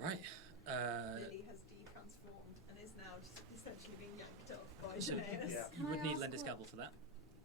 Right. Lilli has de-transformed and is now just essentially being yanked off by So Geneius. Yeah. you Can would I need ask Lendiscabble for that.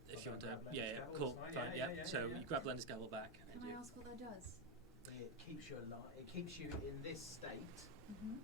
If you want to. grab Yeah, Lendiscabble, cool. that's Fine, fine. yeah. Yeah, So yeah. you grab Lendiscabble back and Can I you. ask what that does? It keeps you alive. It keeps you in this state Mm-hmm.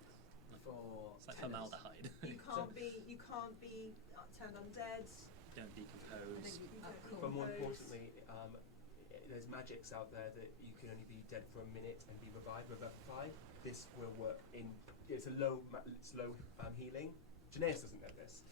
for. It's like 10 minutes. formaldehyde. You can't be turned undead. Don't decompose. Cool. But more importantly, there's magics out there that you can only be dead for a minute and be revived, revivified. This will work in. It's a slow healing. Geneius doesn't know this.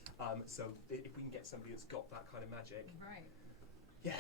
So if we can get somebody that's got that kind of magic, Right. yeah.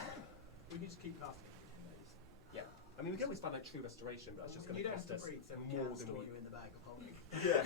We need to keep casting it for 10 days. Yeah. I mean, we can always find like true restoration, but that's just going You to don't cost have us to breathe, so we more can than store we. you in the bag of holding. Yeah.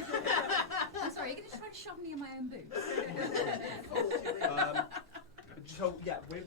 I'm sorry, you're going to try to shove me in my own boots? So yeah, with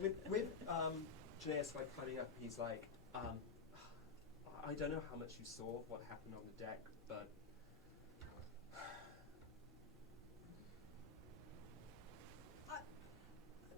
Geneius like climbing up, he's like, I don't know how much you saw what happened on the deck, but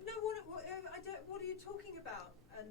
No, what are you talking about? And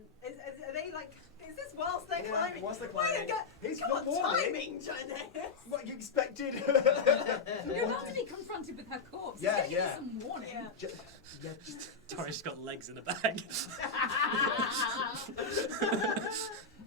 are they like? Is this whilst they're Yeah, climbing? whilst they're Why climbing. you He's got warning. timing, Geneius. What you expected? You're about to be confronted with her corpse. Yeah, It's gonna yeah. give you some warning. Yeah. Just Tori's got legs in a bag.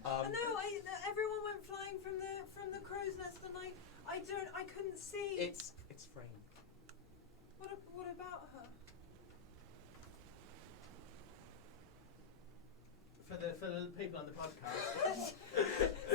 No, everyone went flying from the crow's nest, and I couldn't see. it's Frayne. What about her? For the people on the podcast,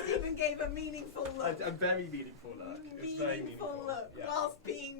Stephen gave a meaningful look. A very meaningful look. It's very meaningful. look. Yeah.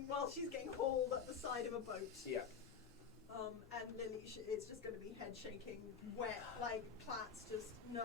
While she's getting hauled up the side of a boat. Yeah. And Lilli, it's just going to be head shaking, wet, like plaits. Just no.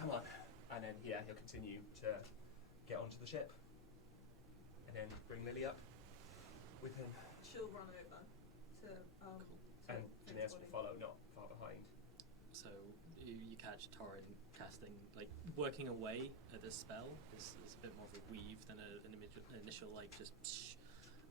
Come on. And then he'll continue to get onto the ship, and then bring Lilli up with him, She'll run over to. and to Geneius Finn's will follow, not far behind. So you catch Torin casting, like working away at the spell. Is a bit more of a weave than an initial like just.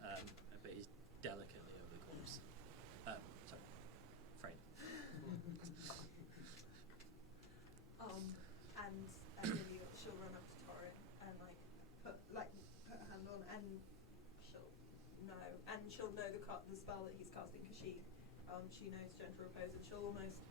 But he's delicately over the corpse. Sorry, Frayne. And Lilli, she'll run up to Torin and put her hand on, and and she'll know the spell that he's casting because she knows gentle repose, and she'll almost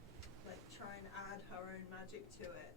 like try and add her own magic to it,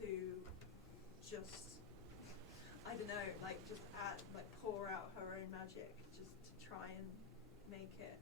to just, I don't know, like just pour out her own magic just to try and make it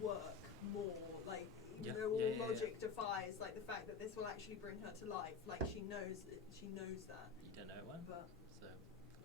work more, like even though all logic defies like the fact that this will actually bring her to life, like she knows that. You don't know it when. But so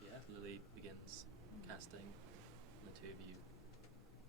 yeah, Lilli begins casting, and the two of you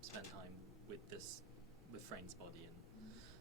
spend time with Frayne's body and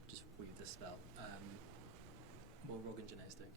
just weave this spell. What Rogg and Geneius doing?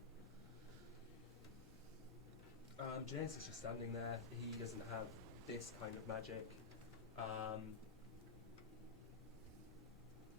Geneius is just standing there. He doesn't have this kind of magic.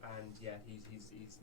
And yeah, he's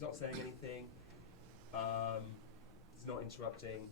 not saying anything. He's not interrupting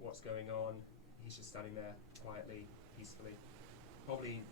what's going on. He's just standing there quietly, peacefully, probably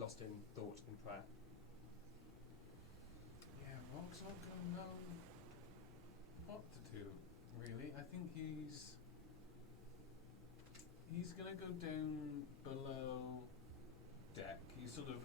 lost in thought and prayer. Yeah, Rogg's not gonna know what to do, really. I think he's gonna go down below deck. He's sort of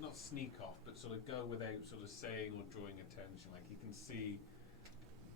not sneak off, but sort of go without sort of saying or drawing attention. Like he can see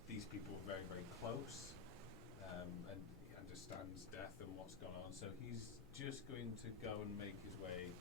these people are very, very close, and he understands death and what's gone on. So he's just going to go and make his way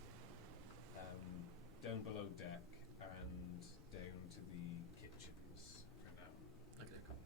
down below deck and down to the kitchens for now. Okay, cool.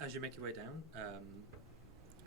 As you make your way down,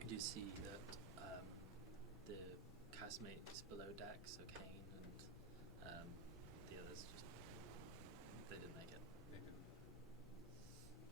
you do see that the castmates below deck, so Kane and the others, they didn't make it. They didn't.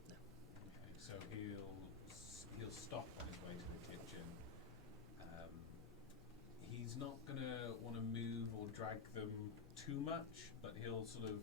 No. Okay, so he'll stop on his way to the kitchen. He's not gonna want to move or drag them too much, but he'll sort of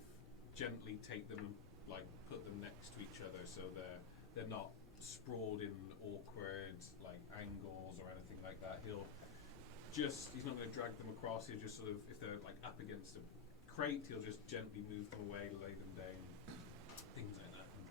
gently take them and like put them next to each other so they're not sprawled in awkward like angles or anything like that. He's not going to drag them across. He'll just sort of, if they're like up against a crate, he'll just gently move them away, lay them down, things like that. And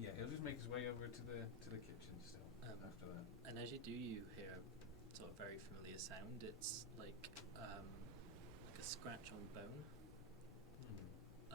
yeah, he'll just make his way over to the kitchen still after that. And as you do, you hear sort of very familiar sound. It's like a scratch on bone,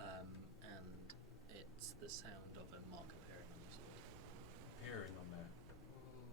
and it's the sound of a mark appearing on your sword. Appearing on there.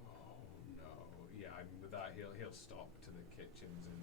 Oh no! Yeah, I mean, with that he'll stop to the kitchens and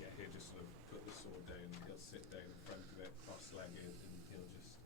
yeah, he'll just sort of put the sword down. He'll sit down in front of it, cross-legged, and he'll just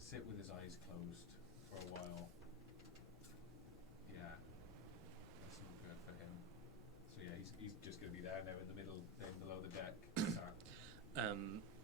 sit with his eyes closed for a while. Yeah, that's not good for him. So yeah, he's just going to be there now in the middle, down below the deck.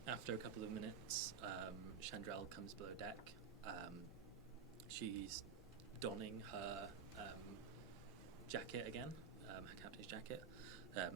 After a couple of minutes, Chandrell comes below deck. She's donning her jacket again, her captain's jacket. Her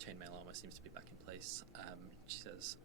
chainmail armor seems to be back in place. She says,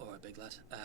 "All right, big lad. I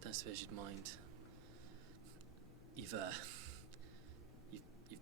don't suppose you'd mind. You've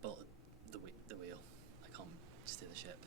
bolted the wheel. I can't steer the ship."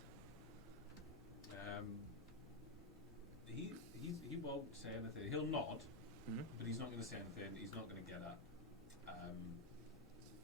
He won't say anything. He'll nod, Mm-hmm. but he's not going to say anything. He's not going to get up,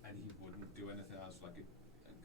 and he wouldn't do anything else for like a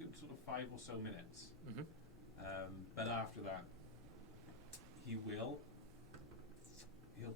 good sort of 5 or so minutes. Mm-hmm. But after that, he'll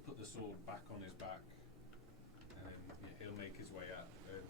put the sword back on his back, and then he'll make his way up, and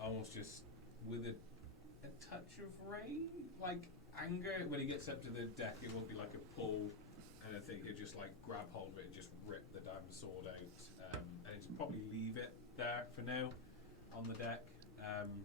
almost just with a touch of like anger. When he gets up to the deck, it won't be like a pull. And I think he'll just like grab hold of it and just rip the damn sword out, and just probably leave it there for now on the deck. And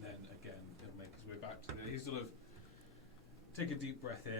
then again, he'll make his way back to he'll sort of take a deep breath in,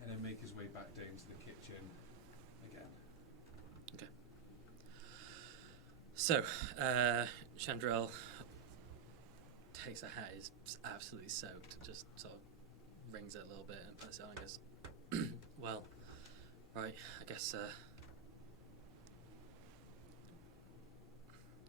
and then make his way back down to the kitchen again. Okay. So, Chandrell takes a hat, is absolutely soaked, just sort of wrings it a little bit and puts it on and goes, "Well, right, I guess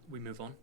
we move on."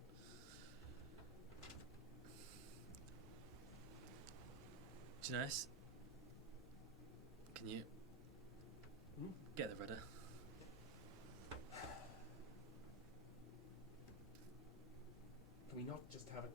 Geneius, can you get the rudder? Can we not just have a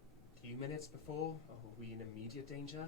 few minutes before? Are we in immediate danger?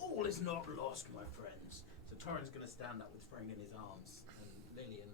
All is not lost, my friends. So Torin's going to stand up with Frayne in his arms, and Lilli and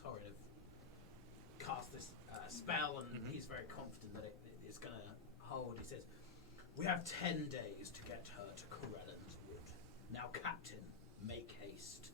Torin have cast this spell, and he's very confident that it's going to hold. He says, "We have 10 days to get her to Corellan's Wood. Now, Captain, make haste."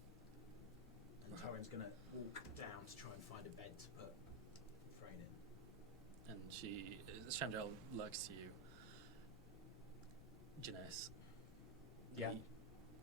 And Torin's going to walk down to try and find a bed to put Frayne in. And Chandrell looks to you. Geneius. Yeah.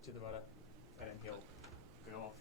To the rudder. And then he'll go off.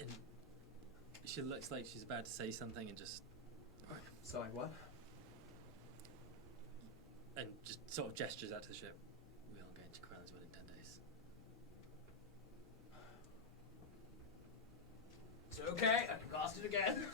And she looks like she's about to say something and just... Sorry, what? And just sort of gestures out to the ship. We are going to Corellan's Wood in 10 days. It's okay, I can cast it again.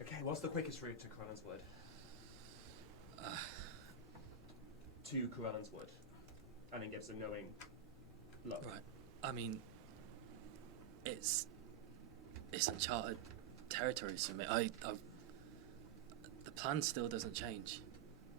Okay, what's the quickest route to Corellan's Wood? To Corellan's Wood. And then gives a knowing look. Right. I mean, it's uncharted territory for me. The plan still doesn't change.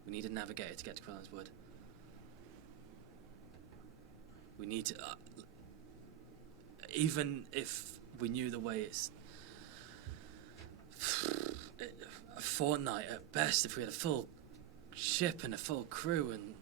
We need a navigator to get to Corellan's Wood. We need to... even if we knew the way, it's... a fortnight at best if we had a full ship and a full crew, and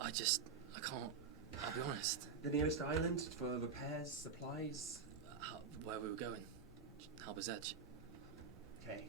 I can't, I'll be honest. The nearest island for repairs, supplies? Where we were going. Harbour's Edge. Okay.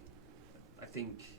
I think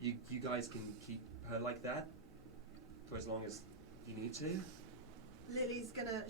you guys can keep her like that for as long as you need to. Lilli's gonna.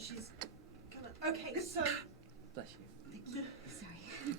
Okay, so. Bless you. Sorry.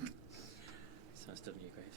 So I stood in your grave.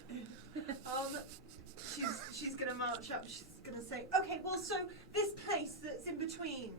She's gonna march up. She's gonna say, "Okay, well, so this place that's in between,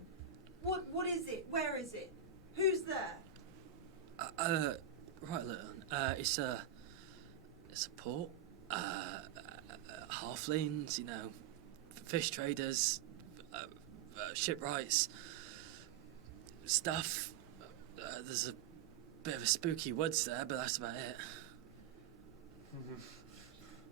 what is it? Where is it? Who's there?" Right, Lilli. It's a port. Halflings, fish traders, shipwrights, stuff. There's a bit of a spooky woods there, but that's about it.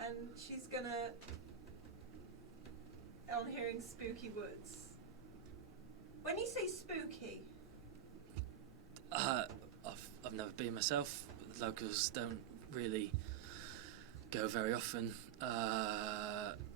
And she's gonna, on hearing spooky woods. When you say spooky, I've never been myself. The locals don't really go very often.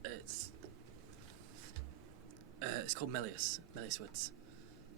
It's called Myerson Woods.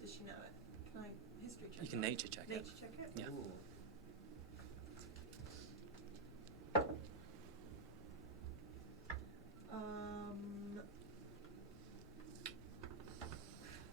does she know it? Can I history check? You can nature check it. Nature check it. Yeah. Ooh.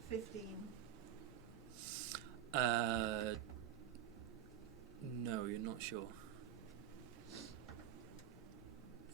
15. No, you're not sure.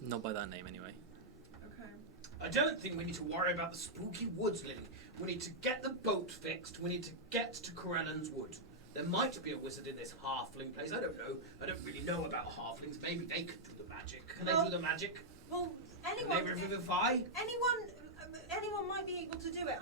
Not by that name, anyway. Okay. I don't think we need to worry about the spooky woods, Lilli. We need to get the boat fixed. We need to get to Corellan's Wood. There might be a wizard in this halfling place. I don't know. I don't really know about halflings. Maybe they could do the magic. Can they do the magic? Well, Can anyone. they revivify? Anyone might be able to do it.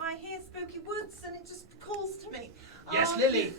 I hear spooky woods and it just calls to me. Yes, Lilli.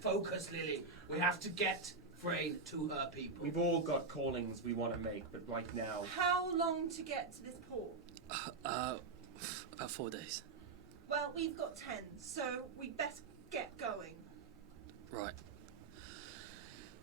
Focus, Lilli. We have to get Frayne to her people. We've all got callings we want to make, but right now... How long to get to this port? About 4 days. Well, we've got 10, so we best get going. Right.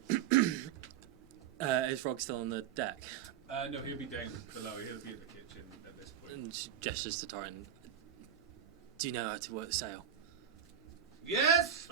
Is Rogg still on the deck? No, he'll be down below. He'll be in the kitchen at this point. And she gestures to Torin. Do you know how to work the sail? Yes.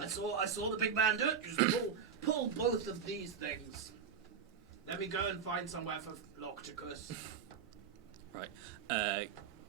I saw the big man do it. Just pull both of these things. Let me go and find somewhere for Locticus. Right.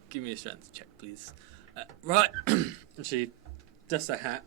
Give me a strength check, please. Right. And she dusts her hat.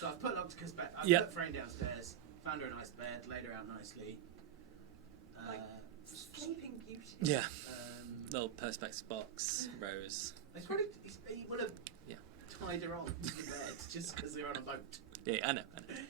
So I've put Locticus back. I've Yep. put Frayne downstairs. Found her a nice bed. Laid her out nicely. Like Sleeping Beauty. Yeah. Little perspex box, rose. He would have Yeah. tied her on to the bed just because they're on a boat. Yeah, I know.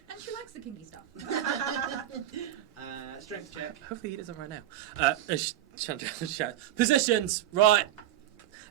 And she likes the kinky stuff. Strength check. Hopefully he doesn't right now. Chandrell shouts, "Positions! Right!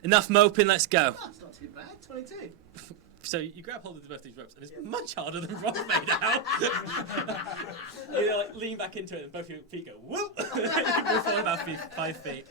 Enough moping, let's go." Oh, it's not too bad. 22. So you grab hold of both these ropes, and it's much harder than Rogg made out. You like lean back into it, and both your feet go whoop. You fall about 5 feet.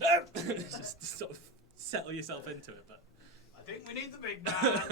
No, just sort of settle yourself into it. But I think we need the big man.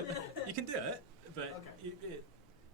you can do it, but Okay.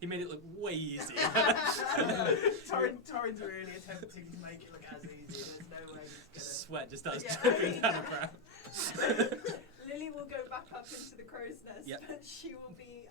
he made it look way easier. Torin's really attempting to make it look as easy. There's no way he's Sweat just starts Yeah. dripping down her brow. Lilli will go back up into the crow's nest, Yep. but she will be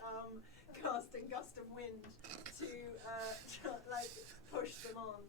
casting gust of wind to like push them on,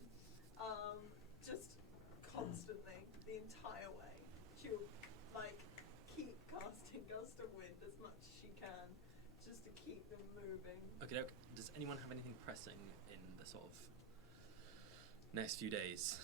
just constantly the entire way. She'll like keep casting gust of wind as much as she can, just to keep them moving. Okay, does anyone have anything pressing in the sort of next few days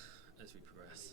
as we progress?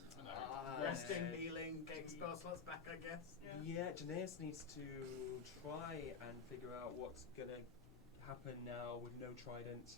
resting, healing, getting spell slots back, I guess. Yeah, Geneius needs to try and figure out what's going to happen now with no trident.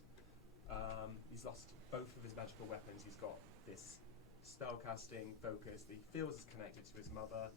He's lost both of his magical weapons. He's got this spellcasting focus that he feels is connected to his mother,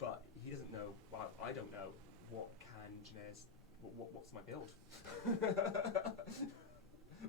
but he doesn't know, well, I don't know, what can Geneius, what's my build?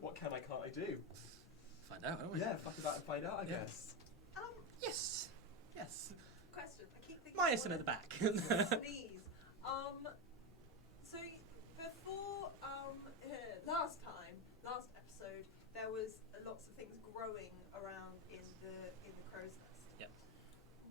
What can I, can't I do? Find out, won't we? Yeah, fuck about and find out, I guess. Yes. Yes. Question. I keep thinking. Myerson at the back. Sneeze. So before last episode, there was lots of things growing around in the crow's nest. Yep.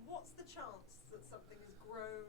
What's the chance that something has grown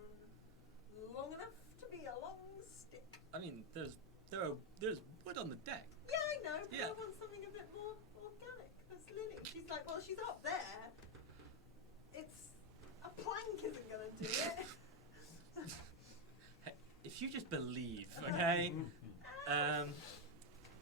long enough to be a long stick? I mean, there's wood on the deck. Yeah, I know, but Yeah. I want something a bit more organic. That's Lilli. She's like, well, she's up there. It's a plank isn't gonna do it. Hey, if you just believe, okay?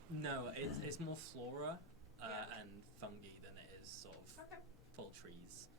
No, it's more flora and fungi than it is sort of Okay. full trees,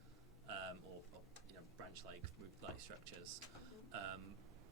or you know, branch-like, root-like structures.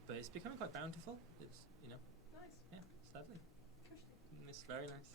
But it's becoming quite bountiful. It's Nice. yeah, it's lovely. Cushy. It's very nice.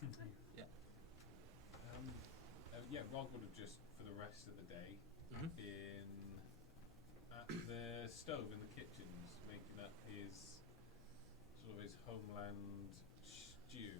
Yeah. Yeah, Rogg would have just, for the rest of the day, been at the stove in the kitchens, making up his homeland stew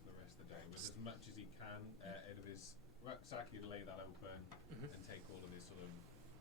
for the rest of the day, with as much as he can out of his rucksack. He'd lay that open and take all of his sort of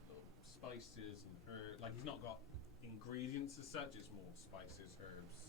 little spices and herbs. Like, he's not got ingredients as such; it's more spices, herbs,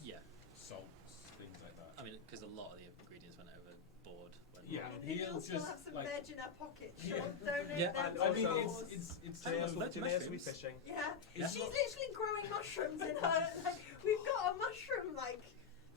salts, things like that. I mean, because a lot of the ingredients went overboard. Yeah, He'll still just have some like veg in her pocket. Yeah. She'll donate Yeah, them and to I the mean, also- cause. it's Geneius will mushrooms. be fishing. Yeah, It's she's not- literally growing mushrooms in her. Like, we've got a mushroom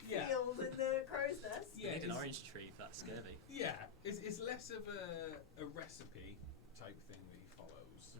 field in the crow's nest. You need an orange tree for that scurvy. Yeah, it's less of a recipe type thing that he follows.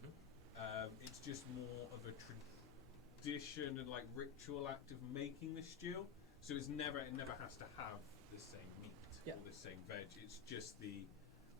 It's just more of a tradition and like ritual act of making the stew. So it never has to have the same meat or the same veg. It's just the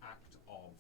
act of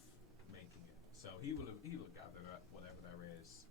making it. So he will gather up whatever there is,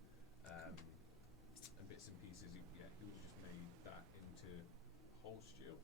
and bits and pieces. He would have just made that into whole stew.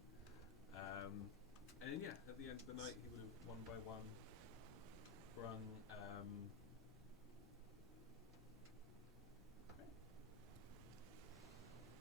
And then at the end of the night, he would have one by one brung.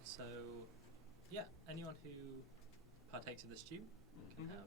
So, anyone who partakes of the stew can have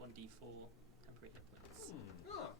1d4 temporary hit points. Oh.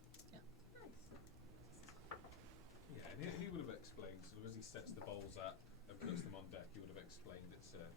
Yeah, and he would have explained, sort of as he sets the bowls up and puts them on deck, he would have explained it's a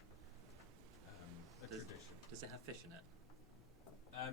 tradition. Does it have fish in it?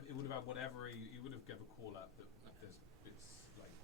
It would have had whatever he would have given a call up that there's bits like.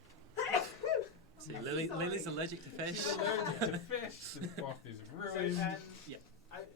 See, Lilli's allergic to fish. She's allergic to fish, the broth is ruined.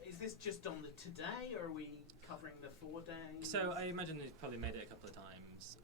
Is this just on the today, or are we covering the 4 days? So I imagine he's probably made it a couple of times.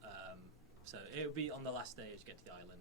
So it would be on the last day as you get to the island.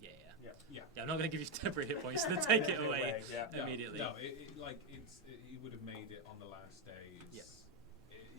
Yeah. I'm not going to give you temporary hit points to take it away immediately. No, he would have made it on the last day.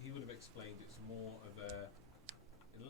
He would have explained it's more of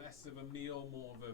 less of a meal, more of a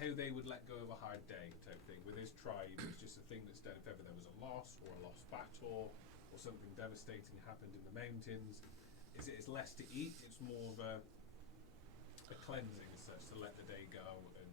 how they would let go of a hard day type thing. With his tribe, it's just a thing that's done if ever there was a loss or a lost battle or something devastating happened in the mountains. It's less to eat, it's more of a cleansing as such, to let the day go and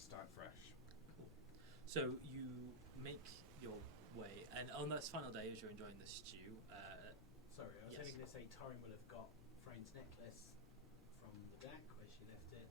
start fresh. So you make your way. And on this final day, as you're enjoying the stew, Sorry, I was Yes. only going to say Torin will have got Frayne's necklace from the deck where she left it,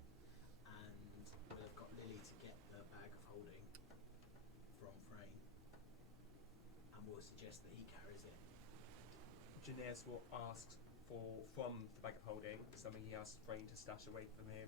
and will have got Lilli to get the bag of holding from Frayne, and will suggest that he carries it. Geneius will ask from the bag of holding something he asked Frayne to stash away from him,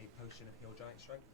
a potion of heal giant strength.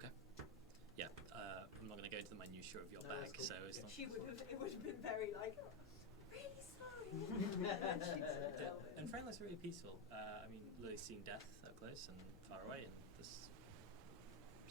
okay. Yeah, I'm not going to go into the minutiae of your No, bag, that's cool. so it's not. It would have been very like, really sorry. And then she'd sort of tell And him. Frayne looks really peaceful. I mean, Lilli's seen death up close and far away, and this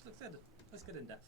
looks good. Looks good in depth.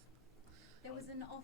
There was an off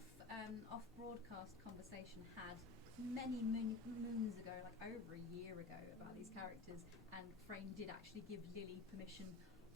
broadcast conversation had many moons ago, like over a year ago, about these characters, and Frayne did actually give Lilli permission,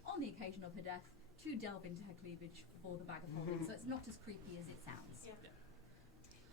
on the occasion of her death, to delve into her cleavage for the bag of holding. So it's not as creepy as it sounds. Yeah. Yeah.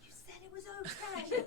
You said it was okay.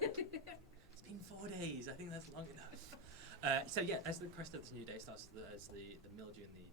It's been 4 days. I think that's long enough. So yeah, as the crest of this new day starts, as the mildew in the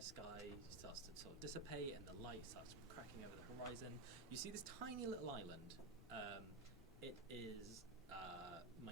sky starts to sort of dissipate and the light starts cracking over the horizon, you see this tiny little island. It is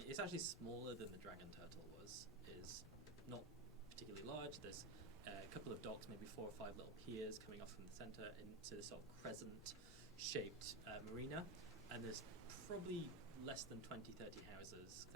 it's actually smaller than the dragon turtle was. Is not particularly large. There's a couple of docks, maybe 4 or 5 little piers coming off from the centre into this sort of crescent-shaped marina, and there's probably less than 30 houses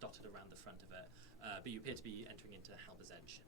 dotted around the front of it, but you appear to be entering into Harbour's Edge.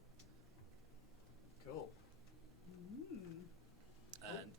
Cool. And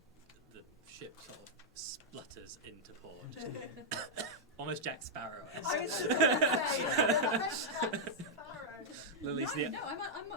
the ship sort of splutters into port. Almost Jack Sparrow-esque. I was just going to say, Sparrow. Lily's No,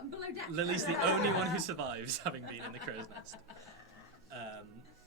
I'm below deck. Lily's the only one who survives, having been in the crow's nest.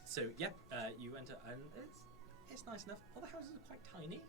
So yeah, you enter, and it's nice enough. All the houses are quite tiny,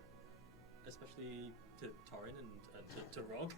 especially to Torin and to Rogg,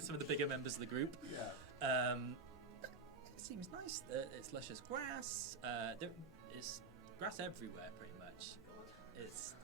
some of the bigger members of the group. Yeah. It seems nice. It's luscious grass. There is grass everywhere, pretty much. It's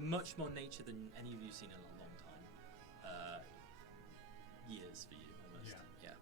much more nature than any of you've seen in a long time. Years for you, almost. Yeah.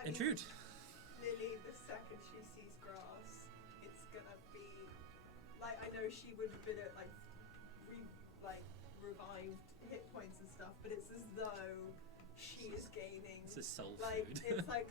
I mean, Intrude. Lilli, the second she sees grass, it's gonna be like, I know she would have been at revived hit points and stuff, but it's as though she is gaining. It's a soul Like food. it's like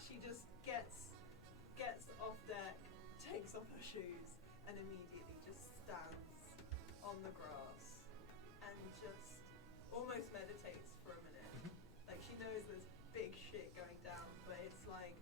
she just gets off deck, takes off her shoes, and immediately just stands on the grass and just almost meditates for a minute. Like she knows there's big shit going down, but it's like,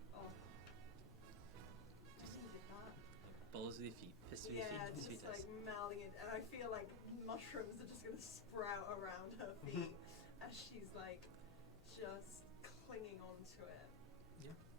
just needed that. Balls with your feet, piss with your Yeah, feet, piss with just your like toes. melding it, and I feel like mushrooms are just gonna sprout around her feet as she's like just clinging onto it.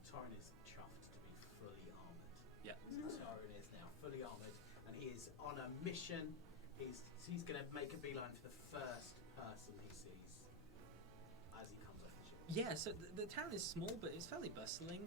Torin is chuffed to be fully armoured. Yeah. Torin is now fully armoured, and he is on a mission. He's going to make a beeline for the first person he sees as he comes off the ship. Yeah, so the town is small, but it's fairly bustling.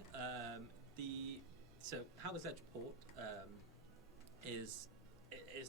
So Harbour's Edge Port is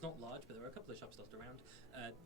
not large, but there are a couple of shops dotted around.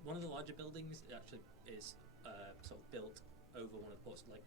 One of the larger buildings actually is sort of built over one of the ports, like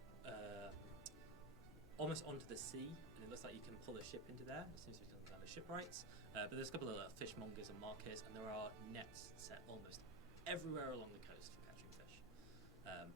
almost onto the sea, and it looks like you can pull a ship into there. It seems to be some kind of shipwrights. But there's a couple of fishmongers and markets, and there are nets set almost everywhere along the coast for catching fish.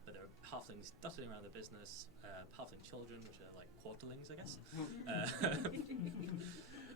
But there are halflings dotted around the business, halfling children, which are like quarterlings, I guess.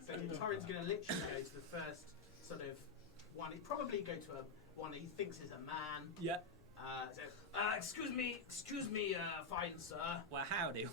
So Torin's going to literally go to the first sort of one. He'd probably go to one he thinks is a man. Yeah. Excuse me, fine sir. Well, howdy.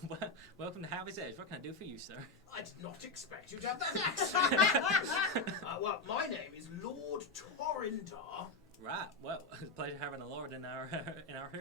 Welcome to Harbour's Edge. What can I do for you, sir? I did not expect you to have that accent. Well, my name is Lord Torin Darr. Right. Well, it's a pleasure having a lord in our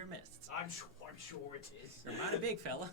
midst. I'm sure it is. You're a mighty big fella.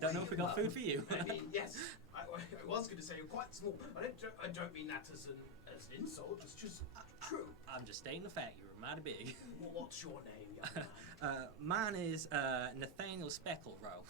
Don't know if we got food for you. I mean, yes. I was going to say you're quite small. I don't mean that as an insult. It's just true. I'm just stating the fact you're mighty big. Well, what's your name, young man? Mine is Nathaniel Specklerow.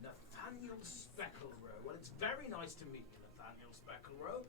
Nathaniel Specklerow. Well, it's very nice to meet you, Nathaniel Specklerow.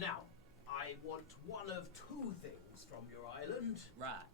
Now, I want one of two things from your island. Right.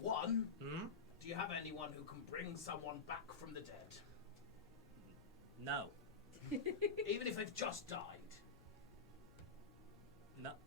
One, Hmm? do you have anyone who can bring someone back from the dead? No. Even if they've just died.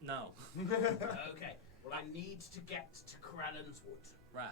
No. Okay. Well, I need to get to Corellan's Wood. Right.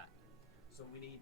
So we need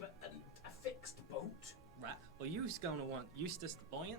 a fixed boat. Right. Well, you're going to want Eustace the Buoyant.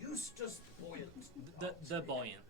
Eustace Buoyant. The Buoyant.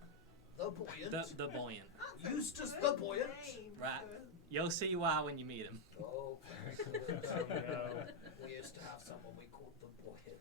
The Buoyant. The Buoyant. That's a Eustace good the Buoyant. name Right. for- You'll see why when you meet him. Oh, very good. Oh, no. We used to have someone we called the Buoyant.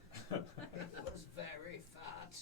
He was very fat.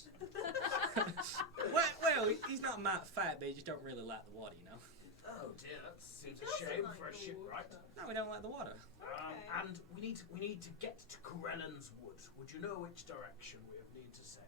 Well, he's not that fat, but he just don't really like the water, you know. Oh dear, that seems He a doesn't shame like for a the shipwright. water. No, we don't like the water. Okay. And we need to get to Corellan's Wood. Would you know which direction we would need to sail?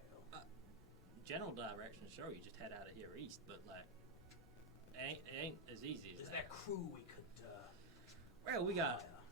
General direction, sure, you just head out of here east, but like, it ain't as easy as Is there that. crew we could Well, we got. hire?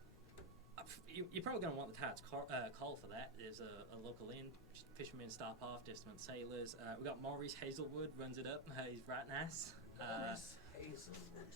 You're probably going to want the tide's call for that. There's a local inn. Fishermen stop off, distant sailors. We got Maurice Hazelwood, runs it up. He's right nice. Maurice Hazelwood.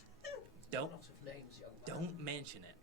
Don't A lot of names, young man. don't mention it.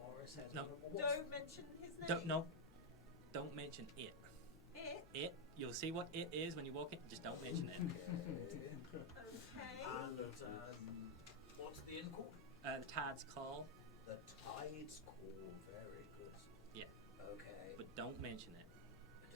Maurice No. Hazelwood. Don't mention his name. Don't mention it. It. It. You'll see what it is when you walk in. Just don't mention it. Okay. And what's the inn called? The tide's call, The Tide's Call. Very good. Yeah. Okay. but don't mention it.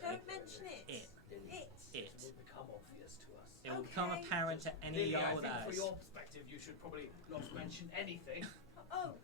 Don't mention it. It. It. It. will become obvious to us. It will become Okay. apparent to any Lilli, I old think eyes. from your perspective, you should probably not mention anything. Oh,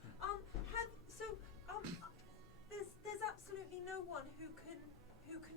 there's absolutely no one who can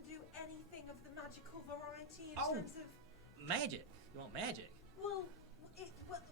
do anything of the magical variety in Oh. terms of. Magic. You want magic? Well,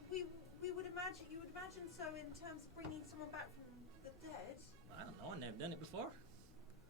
we would imagine you would imagine so in terms of bringing someone back from the dead. I don't know. I've never done it before.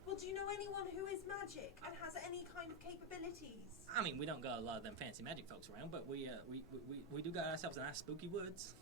Well, do you know anyone who is magic and has any kind of capabilities? I mean, we don't got a lot of them fancy magic folks around, but we do got ourselves a nice spooky woods.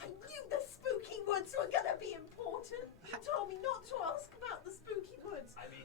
I knew the spooky woods were gonna be important. You told me not to ask about the spooky woods. I mean,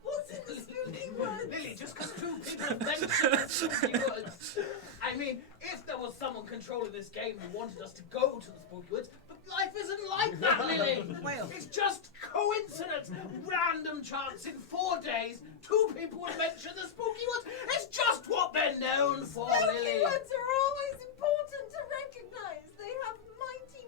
What's in the spooky woods? Lilli, just because two people have mentioned the Spooky Woods. I mean, if there was someone controlling this game who wanted us to go to the Spooky Woods, but life isn't like that, Lilli. Well. It's just coincidence, random chance. In 4 days, 2 people would mention the Spooky Woods. It's just what they're known for, Spooky Lilli. woods are always important to recognize. They have mighty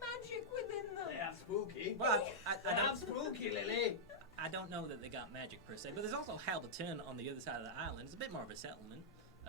magic within them. They have spooky. Well, They have spooky, Lilli. I don't know that they got magic per se, but there's also Halberton on the other side of the island. It's a bit more of a settlement.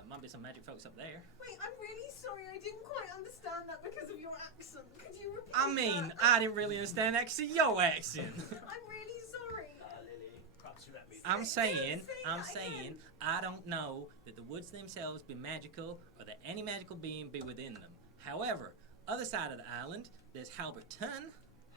Might be some magic folks up there. Wait, I'm really sorry. I didn't quite understand that because of your accent. Could you repeat I mean, that? I didn't really understand that 'cause of your accent. I'm really sorry. Lilli, perhaps you let me. I'm saying, Say that again. I don't know that the woods themselves be magical or that any magical being be within them. However, other side of the island, there's Halberton.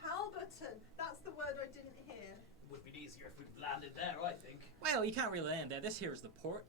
Halberton. That's the word I didn't hear. It would be easier if we'd landed there, I think. Well, you can't really land there. This here is the port.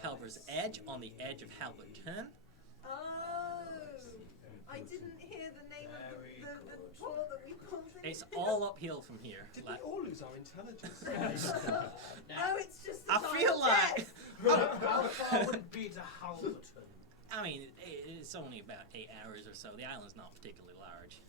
Halber's I Edge on the see. edge of Halberton. Oh. I didn't hear the name Very of the good. port that we pulled into. It's all uphill from here. Did Like, we all lose our intelligence? No, it's just I that feel I'm like- deaf. How far would it be to Halberton? I mean, it's only about 8 hours or so. The island's not particularly large.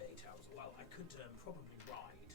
8 hours. Well, I could probably ride.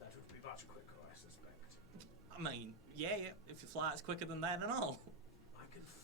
That would be much quicker, I suspect. I mean, yeah, if you fly, it's quicker than that and all. I can fly.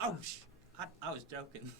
Oh, I was joking.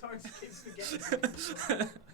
Torrance keeps forgetting. I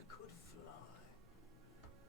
could fly.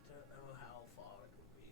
Don't know how far it would be.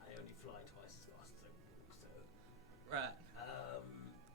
I only fly twice as fast as I walk, so. Right.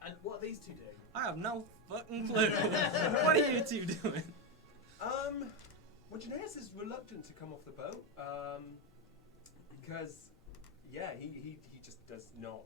And what are these two doing? I have no fucking clue. What are you two doing? Well, Geneius is reluctant to come off the boat, because, yeah, he just does not.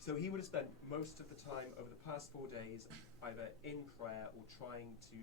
So he would have spent most of the time over the past 4 days either in prayer or trying to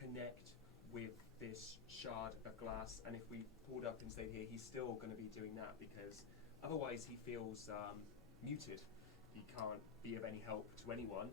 connect with this shard of glass, and if we pulled up and stayed here, he's still going to be doing that, because otherwise he feels muted. He can't be of any help to anyone,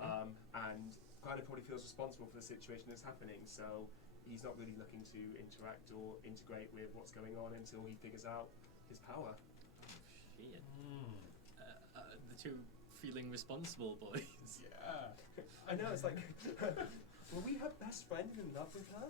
and kind of probably feels responsible for the situation that's happening, so he's not really looking to interact or integrate with what's going on until he figures out his power. Shit. The two feeling responsible boys. Yeah. I know, it's like, will we have best friend in love with her?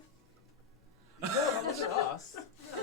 No, that wasn't us.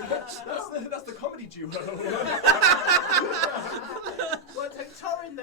That's the comedy duo. Well, so Torin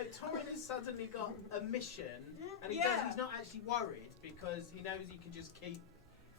has suddenly got a mission, and he's not actually worried because he knows he can just keep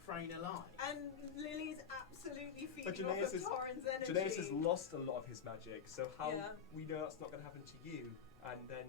Frayne alive. And Lilli's absolutely But feeding off of Torin's energy. Geneius has lost a lot of his magic, so how Yeah. we know that's not going to happen to you, and then...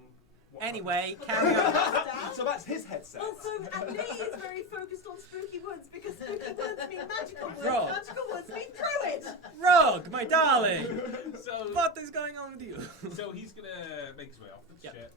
what Anyway, carry on. happens? So that's his headset. Also, and Lee is very focused on spooky woods because spooky woods mean magical woods. Rogg. Magical woods mean druid. Rogg, my darling! So, What is going on with you? so he's gonna make his way off the Yep. ship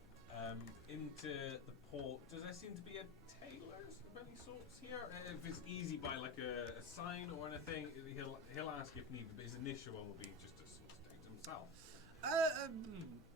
into the port. Does there seem to be a tailor of any sorts here? If it's easy by like a sign or anything, he'll ask if needed, but his initial one will be just to sort of state himself.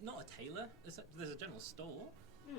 Not a tailor. There's a general store. That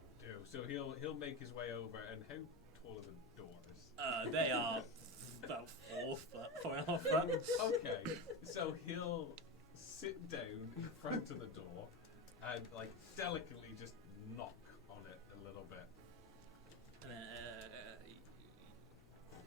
would do. So he'll make his way over. And how tall are the doors? They are about 4 foot, 4.5 foot. Okay, so he'll sit down in front of the door and like delicately just knock on it a little bit. And then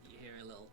you hear a little.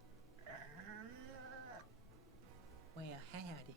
Well, howdy.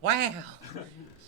Wow,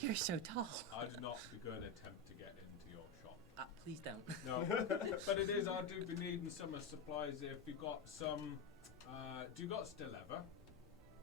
you're so tall. I'd not be going to attempt to get into your shop. Please don't. No, but it is. I do be needing some supplies. If you got some, do you got still leather?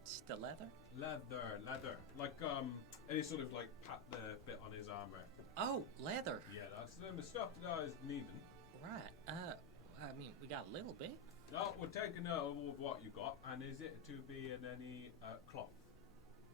Still leather? Leather. Like and he sort of like pat the bit on his armor. Oh, leather. Yeah, that's the stuff that I was needing. Right. I mean, we got a little bit. No, we'll take a note of what you got, and is it to be in any cloth?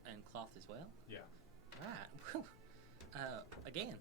And cloth as well. Yeah. Right. Whew. Again,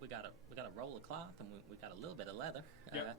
we got a roll of cloth, and we got a little bit of leather. Yep.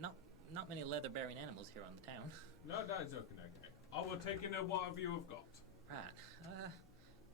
Not many leather-bearing animals here on the town. No, that's okay. I will take in whatever you have got. Right.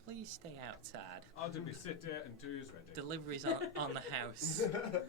Please stay outside. I'll do be sit there until you're ready. Deliveries on the house. Okay.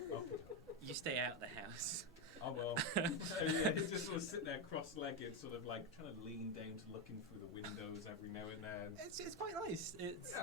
You stay out the house. I will. Yeah, he's just sort of sitting there cross-legged, sort of like trying to lean down to looking through the windows every now and then. It's quite nice. It's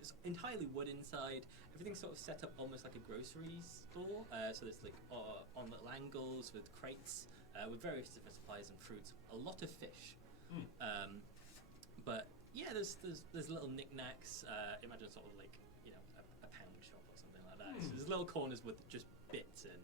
it's entirely wood inside. Everything's sort of set up almost like a grocery store. So there's like on little angles with crates with various different supplies and fruits. A lot of fish. But yeah, there's little knickknacks. Imagine sort of like a pound shop or something like that. So there's little corners with just bits and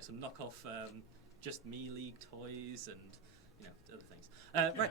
some knockoff just me league toys and other things. Right.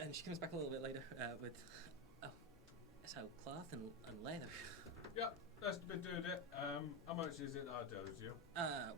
And she comes back a little bit later with so cloth and leather. Yeah, that's the bit doing it. How much is it I does you?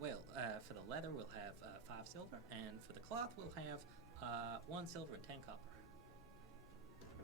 Well, for the leather we'll have 5 silver, and for the cloth we'll have 1 silver and 10 copper.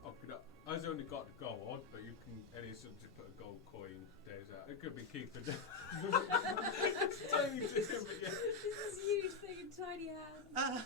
Okay, I've only got the gold, but you can sort of just put a gold coin there. It could be keeping. Tiny different, but yeah. This huge thing in tiny hands.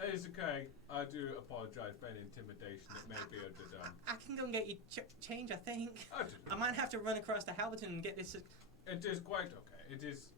It's okay. I do apologise for any intimidation that may be overdone. I can go and get you change, I think. I I might have to run across to Halberton and get this. It is quite okay. It is.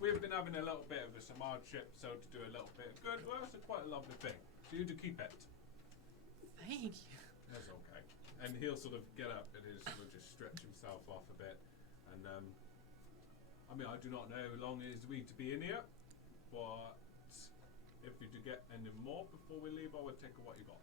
We've been having a little bit of some hardship, so to do a little bit of good, well, it's quite a lovely thing. So you do keep it. Thank you. That's okay. And he'll sort of get up and he'll sort of just stretch himself off a bit. And I mean, I do not know how long it is we to be in here, but if you do get any more before we leave, I would take what you got.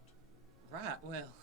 Right. Well,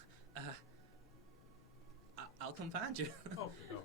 I'll come find you. Okay, no.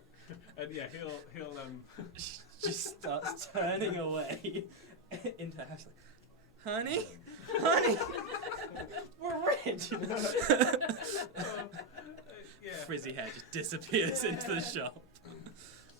And yeah, he'll She just starts turning away into the house. Honey, we're rich. yeah. Frizzy hair just disappears into the shop.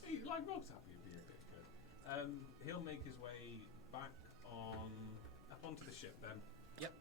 He, like Rob's happy to be a bit good. He'll make his way back up onto the ship then. Yep.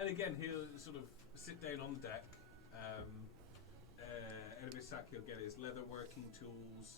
And again, he'll sort of sit down on deck. Out of his sack, he'll get his leather working tools.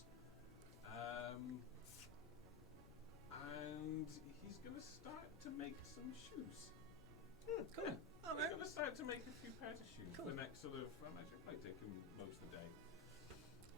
And he's going to start to make some shoes. Cool. Yeah. He's going to start to make a few pairs of shoes. Cool. The next sort of, it might take him most of the day.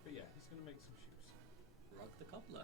But yeah, he's going to make some shoes. Rogg the cobbler.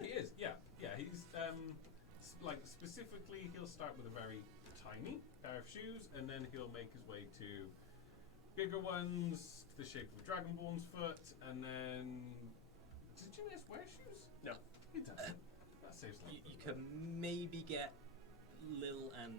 He is, yeah. He's like specifically, he'll start with a very tiny pair of shoes, and then he'll make his way to bigger ones, the shape of a dragonborn's foot, and then. Did Geneius wear shoes? No. He doesn't. That saves life. you can maybe get Lil and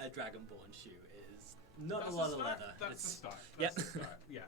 a dragonborn shoe is not That's a lot the of start. leather. That's It's- the start. Yep. That's the start. Yeah.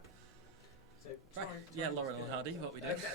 So, Right. Torin- Yeah, Torin's Laurel and gonna- Hardy, what we do? Okay,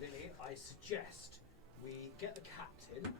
Lilli, I suggest we get the captain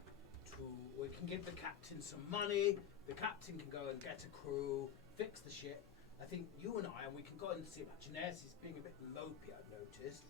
we can give the captain some money. The captain can go and get a crew, fix the ship. I think you and we can go and see about Geneius. He's being a bit mopey, I've noticed.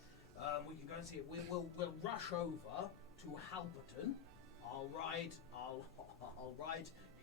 We can go and see it. We'll rush over to Halberton. I'll ride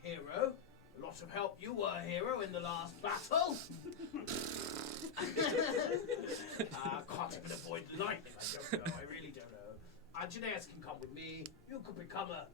Hero. A lot of help you were, Hero, in the last battle. Can't even avoid lightning. I don't know. I really don't know. Geneius can come with me. You could become an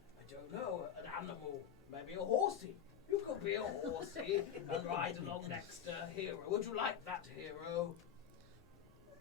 animal, maybe a horsey. You could be a horsey and ride along next to Hero. Would you like that, Hero?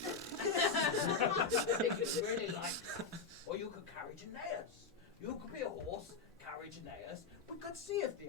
I could really like that. Or you could carry Geneius. You could be a horse, carry Geneius. We could see if the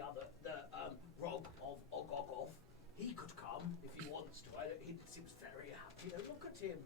Rogg of Ogogov, he could come if he wants to. He seems very happy. Look at him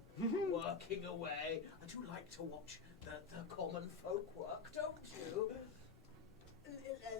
working away. I do like to watch the common folk work, don't you?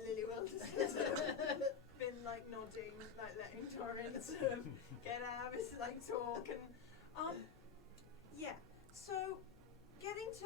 Lily will just been like nodding, like letting Torin sort of get out of his like talk and yeah. So getting to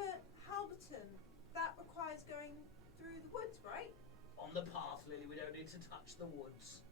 Halberton, that requires going through the woods, right? On the path, Lily, we don't need to touch the woods.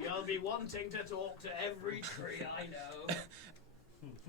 You'll be wanting to talk to every tree I know.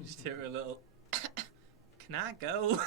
Just hear a little. Can I go?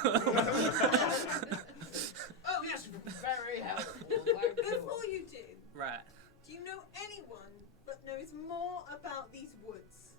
Oh yes, very helpful. Thank Before you. you do, Right. do you know anyone that knows more about these woods?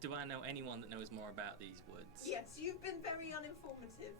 Do I know anyone that knows more about these woods? Yes, you've been very uninformative.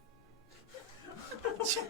Do you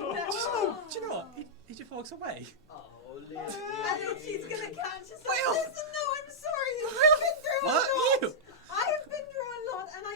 know what? He just walks away. Oh, Lily. And then she's gonna catch us. Like, Well- listen, no, I'm sorry. I've been through a What? lot. You? I have been through a lot, and I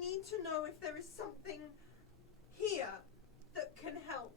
need to know if there is something here that can help.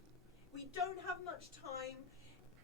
We don't have much time.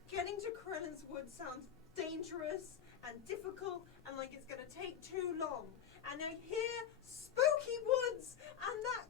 Getting to Krellin's Wood sounds dangerous and difficult and like it's gonna take too long. And I hear spooky woods, and that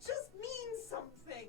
just means something.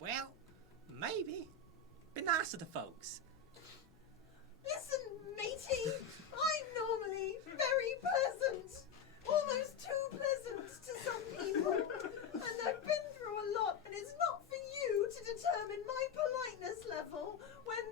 Well, maybe. Be nice to the folks. Listen, matey, I'm normally very pleasant. Almost too pleasant to some people. And I've been through a lot, and it's not for you to determine my politeness level when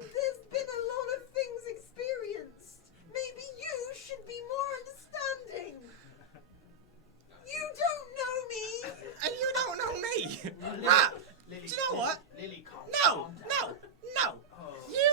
there's been a lot of things experienced. Maybe you should be more understanding. You don't know me. And you don't know me. Lily, Ah, Lily, do you know what? Lily, calm No, down. no. Oh, You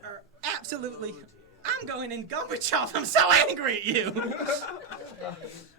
dear. are absolutely. Oh, dear. I'm going in Gorbachev. I'm so angry at you.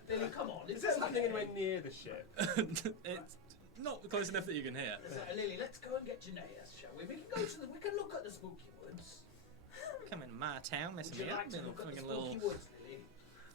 Lily, come on. Is there something anywhere near the ship? It's not close enough that you can hear. Lily, let's go and get Geneius, shall we? We can look at the spooky woods. Come in my town, messing Would me you up. like to Little look at the fucking spooky little. woods, Lily?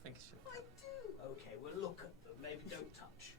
Think shit. I do. Okay, we'll look at them. Maybe don't touch.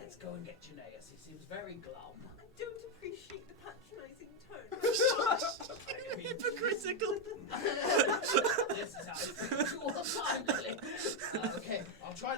Let's go and get Geneius. He seems very glum. I don't appreciate the patronising tone. I mean, Hypocritical. this is how it's been all the time, Lily. Okay, I'll try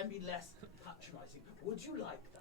and be less patronising. Would you like that?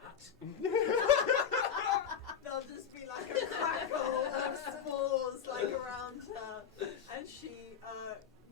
There'll just be like a crackle of spores like around her, and she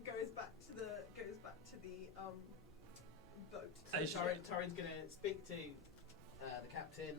goes back to the boat. So As you- Torin's gonna speak to the captain.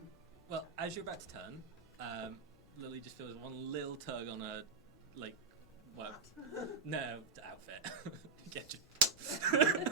Well, as you're about to turn, Lily just feels one little tug on her, like, well, no, the outfit. Get you.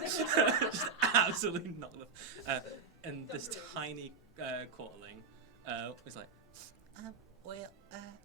Just absolutely knocked off. And this tiny quarterling was like,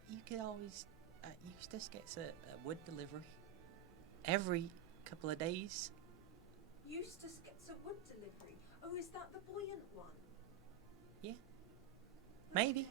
you could always, Eustace gets a wood delivery every couple of days. Eustace gets a wood delivery. Oh, is that the buoyant one? Yeah. Maybe.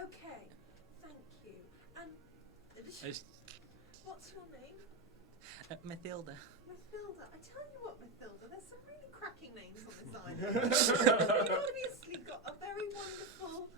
Okay, thank you. And what's your name? Mathilda. Mathilda. I tell you what, Mathilda, there's some really cracking names on this island. You've obviously got a very wonderful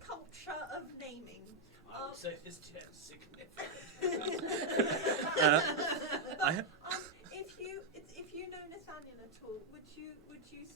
culture of naming. I would say this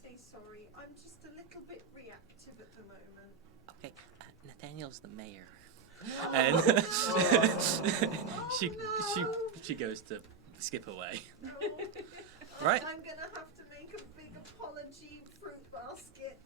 say sorry. I'm just a little bit reactive at the moment. Okay, Nathaniel's the mayor. Oh, And no. she Oh, no. she goes to skip away. No. Right. I'm gonna have to make a big apology fruit basket.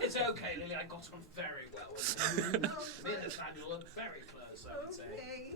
It's okay, Lilli. I got on very well with you. Me and Nathaniel are very close, I would say. Okay.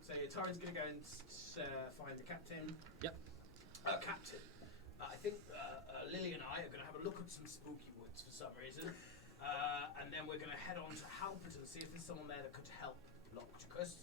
So Torin's going to go and find the captain. Yep. Captain. I think Lilli and I are going to have a look at some spooky woods for some reason. And then we're going to head on to Halpert and see if there's someone there that could help Locticus.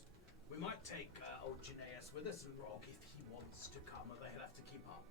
We might take old Geneius with us and Rogg if he wants to come, although he'll have to keep up.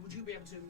Would you be able to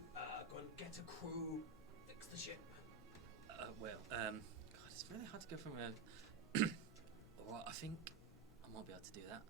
go and get a crew, fix the ship? God, it's really hard to go from a. Well, I think I might be able to do that.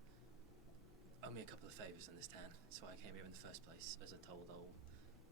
Owe me a couple of favours in this town. That's why I came here in the first place, as I told old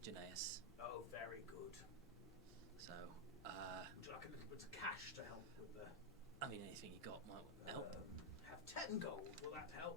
Geneius. Oh, very good. So, Would you like a little bit of cash to help with the... I mean, anything you got might help. Have 10 gold, will that help?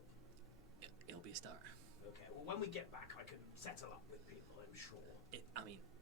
It'll be a start. Okay, well when we get back I can settle up with people, I'm sure.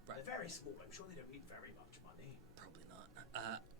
Right. They're very small, I'm sure they don't need very much money. Probably not.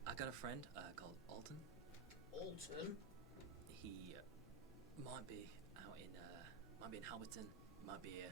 I got a friend called Alton. Alton? He might be out in Halberton. Might be here.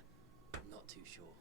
I'm not too sure.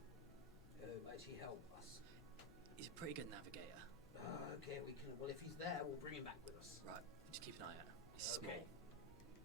Might he help us? He's a pretty good navigator. Okay, we can. Well, if he's there, we'll bring him back with us. Right. Just keep an eye out. He's Okay. small.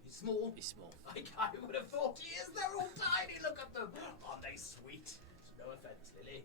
He's small? He's small. I would have thought he is. They're all tiny. Look at them. Aren't they sweet? No offence, Lilli.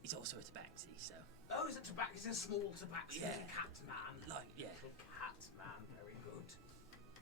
He's also a tabaxi, so. Oh, he's a tabaxi. He's a small tabaxi. Yeah. He's a cat man. Yeah. Little cat man. Very good.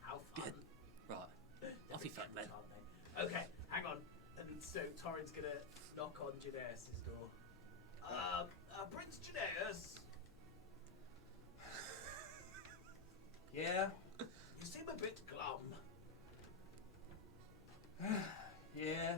How fun. Good. Right. Off you fuck then. Aren't they? Okay, hang on. And so Torin's gonna knock on Geneius' door. Prince Geneius. Yeah? You seem a bit glum. Yeah?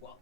Well,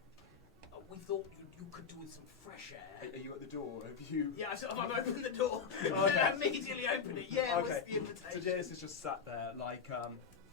we thought you could do with some fresh air. Are you at the door? Have you... Yeah, so I've opened the door. Okay. Immediately open it. Yeah, Okay. what's the So invitation? Geneius has just sat there like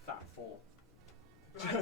Fat 4. Right.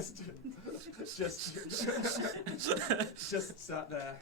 Just sat there.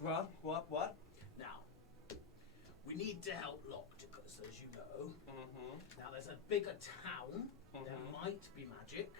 What? Now, we need to help Locticus, as you know. Mm-hmm. Now, there's a bigger town. There might be magic.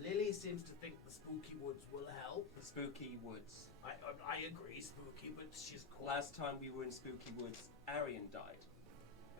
Lilli seems to think the spooky woods will help. The Spooky Woods. I agree, spooky, but she's quite... Last time we were in Spooky Woods, Arian died.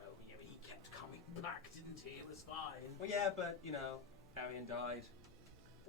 Oh, yeah, but he kept coming back, didn't he? It was fine. Well, yeah, but, you know, Arian died.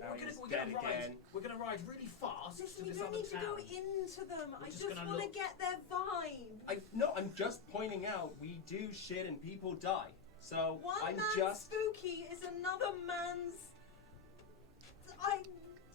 Arian's dead again. We're gonna ride really fast Listen, to you this don't other need to town. go into them. We're I just just gonna want to look. get their vibe. I'm just pointing out we do shit and people die. So One I'm man's just spooky is another man's...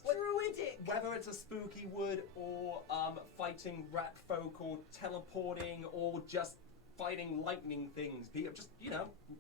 What- druidic. whether it's a spooky wood or fighting rat folk or teleporting or just fighting lightning things. Just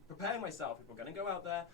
preparing myself. If we're gonna go out there,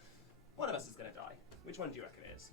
one of us is gonna die. Which one do you reckon it is?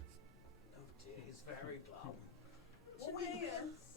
Oh dear, he's very glum. Well, Geneius.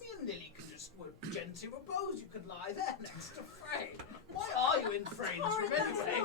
me and Lilli can just gently repose. You could lie there next to Frayne. Why are you in Frayne's room anyway?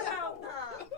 About that.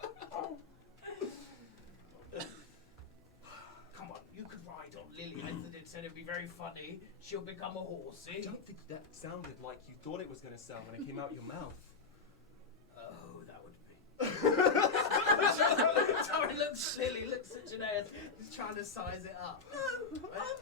Come on, you could ride on Lilli. I said it'd be very funny. She'll become a I horsey. don't think that sounded like you thought it was gonna sound when it came out your mouth. Oh, that would be. Torin looks at Lilli, looks at Geneius. He's trying to size it up. No,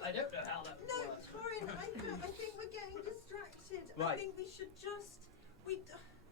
I don't know how that would no, work. Torin, I think we're getting distracted. I Right. think we should just...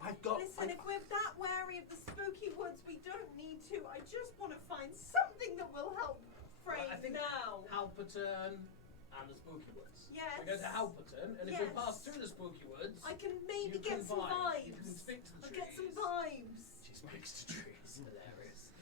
I've got. Listen, if we're that wary of the spooky woods, we don't need to. I just want to find something that will help Frayne I think now. Halperton and the Spooky Woods. Yes. We go to Halperton, and if we Yes. pass through the Spooky Woods, I can maybe you get can some vibe. vibes. You can speak to the I'll trees. get some vibes. She speaks to trees. Hilarious.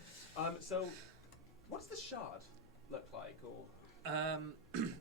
So, what's the shard look like? Or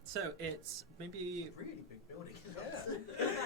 So it's maybe Really big building.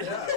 yeah.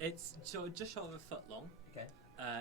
it's just short of a foot long. Okay.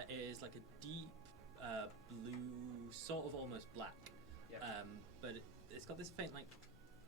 It is like a deep blue, sort of almost black. Yep. But it's got this faint like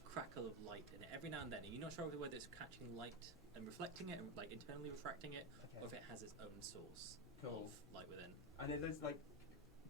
crackle of light in it every now and then. And you're not sure whether it's catching light and reflecting it, and like internally refracting it, or if it has its own source Cool. of light within. And it is like,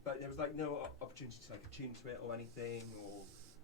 but there was like no opportunity to like attune to it or anything, or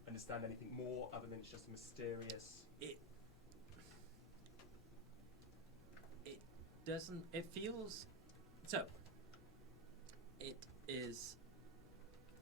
understand anything more other than it's just mysterious. It doesn't. It feels. So. It is.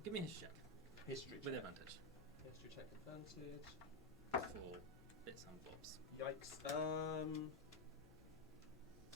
Give me a history check. History With check. advantage. History check advantage. For bits and bobs. Yikes.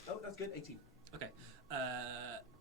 Oh, that's good. 18. Okay.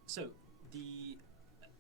So the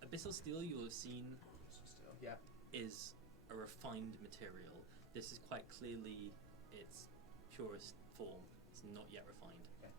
abyssal steel you'll have seen Still, yeah. is a refined material. This is quite clearly its purest form. It's not yet refined. Okay.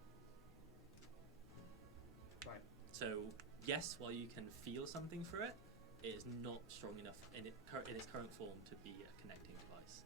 Right. So yes, while you can feel something for it, it is not strong enough in its current form to be a connecting device.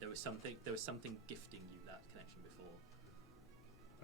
There was something gifting you that connection before,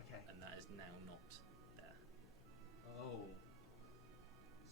Okay. and that is now not there. Oh.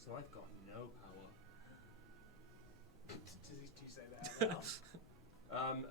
So I've got no power. Do you say that out loud?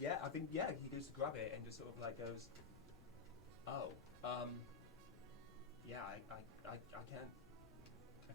Yeah, I think he goes to grab it and just sort of like goes, oh, yeah, I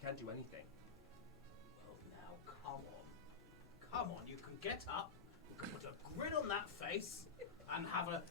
can't do anything. Well, now, come on, you can get up, you can put a grin on that face, and have a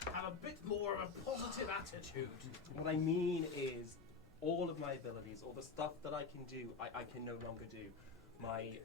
bit more of a positive attitude. What I mean is, all of my abilities, all the stuff that I can do, I can no longer do. My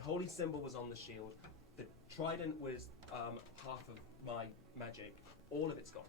holy symbol was on the shield. The trident was half of my magic. All of it's gone.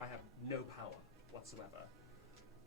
I have no power whatsoever.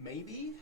Maybe?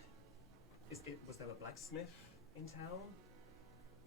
Was there a blacksmith in town?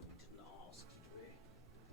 We didn't ask, did we?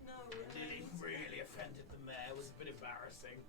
No, Lilli really offended the mayor. It was a bit embarrassing.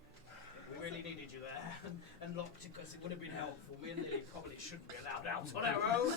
We really needed you there. And Locticus, it would have been helpful. Me and Lilli probably shouldn't be allowed out on our own.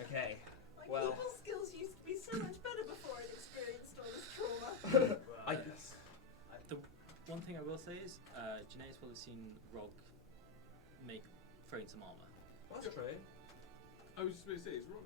Okay, My well... people skills used to be so much better before I'd experienced all this trauma. The one thing I will say is, Geneius will have seen Rogg make Frayne some armor. That's true. I was just going to say, is Rogg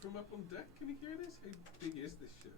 from up on deck? Can he hear this? How big is this ship?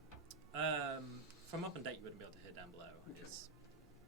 From up on deck, you wouldn't be able to hear down below. Okay. It's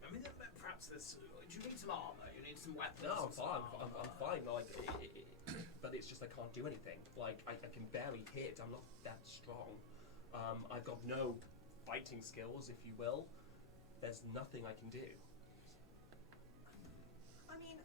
I mean, perhaps there's... Do you need some armour? You need some weapons? No, I'm and some fine. armour? I'm fine. Like, but it's just I can't do anything. Like, I can barely hit. I'm not that strong. I've got no fighting skills, if you will. There's nothing I can do. I mean,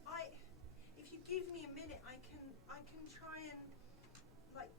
if you give me a minute, I can try and like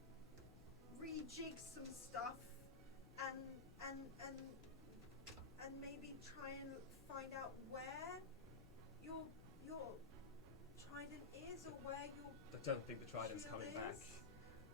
rejig some stuff and maybe try and find out where your trident is or where your I don't think the trident's shield coming back. is.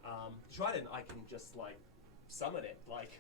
The trident, I can just like summon it. Like,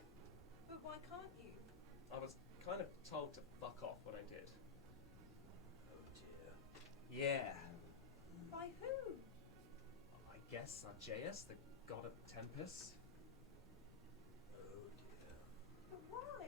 But why can't you? I was kind of told to fuck off when I did. Oh dear. Yeah. By who? I guess Geneius, the god of Tempest. Oh dear. But why?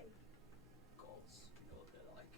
Gods, you know what they're like.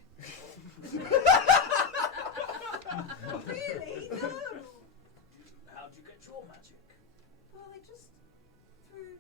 Really? No. How'd you get your magic? Well, I just through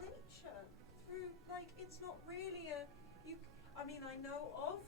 nature, through like it's not really a you. I mean, I know of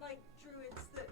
like druids that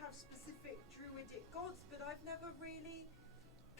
have specific druidic gods, but I've never really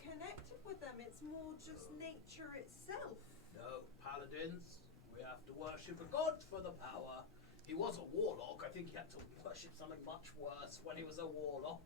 connected with them. It's more just nature itself. No, paladins, we have to worship a god for the power. He was a warlock. I think he had to worship something much worse when he was a warlock.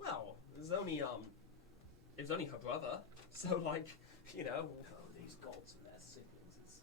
Well, it was only her brother. So like, you know. Oh, these gods and their siblings.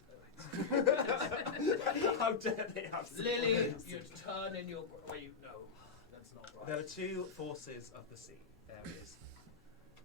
How dare they have Lilli, siblings? you'd turn in your... Wait, no, that's not right. There are two forces of the sea. There is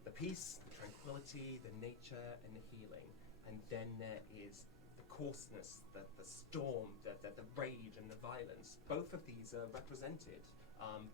the peace, the tranquility, the nature, and the healing. And then there is the coarseness, the storm, the rage, and the violence. Both of these are represented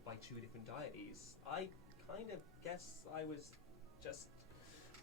by two different deities. I kind of guess I was just...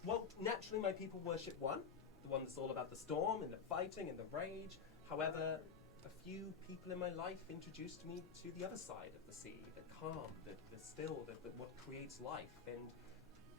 Well, naturally my people worship one. The one that's all about the storm and the fighting and the rage. However, a few people in my life introduced me to the other side of the sea, the calm, the still, the what creates life. And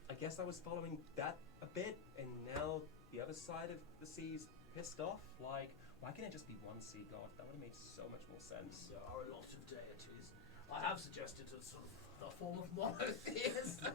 I guess I was following that a bit, and now the other side of the sea's pissed off. Like, why can't it just be one sea god? That would have made so much more sense. There are a lot of deities. I have suggested a sort of the form of monotheism.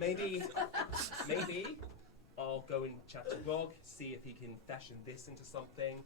Maybe I'll go and chat to Rogg, see if he can fashion this into something.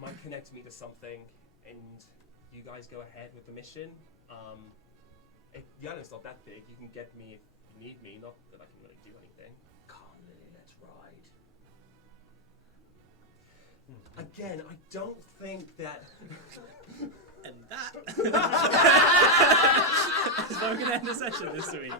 Might connect me to something, and you guys go ahead with the mission. The island's not that big. You can get me if you need me. Not that I can really do anything. Come on, Lilli, let's ride. Again, I don't think that. And that is how we're going to end the session this week.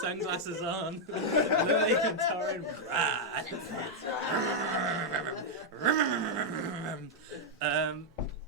Sunglasses on. Lilli and Torin.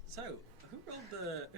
So, who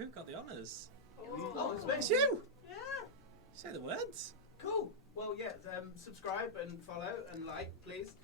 got the honours? Oh, it's me. It's you! Yeah. Say the words. Cool. Well, yeah, subscribe and follow and like, please.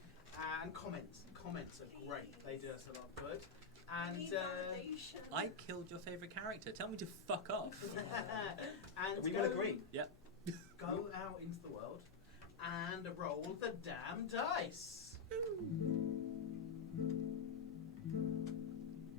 And comments. Comments are great. They do us a lot of good. And Need validation. I killed your favourite character. Tell me to fuck off. and We will agree. Yep. Go out into the world and roll the damn dice.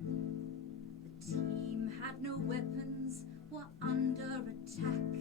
The team had no weapons, were under attack.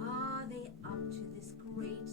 Are they up to this great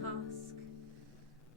task?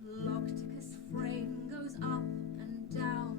Locticus' frame goes up and down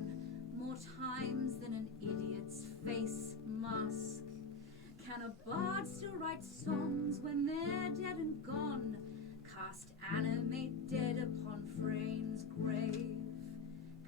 more times than an idiot's face mask. Can a bard still write songs when they're dead and gone? Cast animate dead upon Frayne's grave.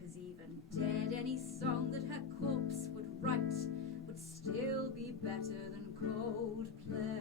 'Cause even dead, any song that her corpse would write would still be better than Coldplay.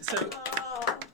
So,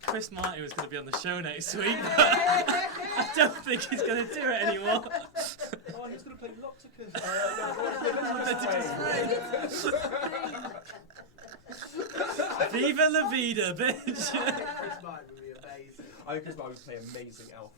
Chris Martin was going to be on the show next week, but I don't think he's going to do it anymore. Oh, he's going to play Locticus. Viva la vida, bitch! Chris Martin would be amazing. I think Chris Martin would play amazing elf.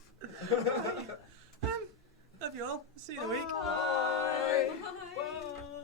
Love you all. See you in a week. Bye. Bye. Bye.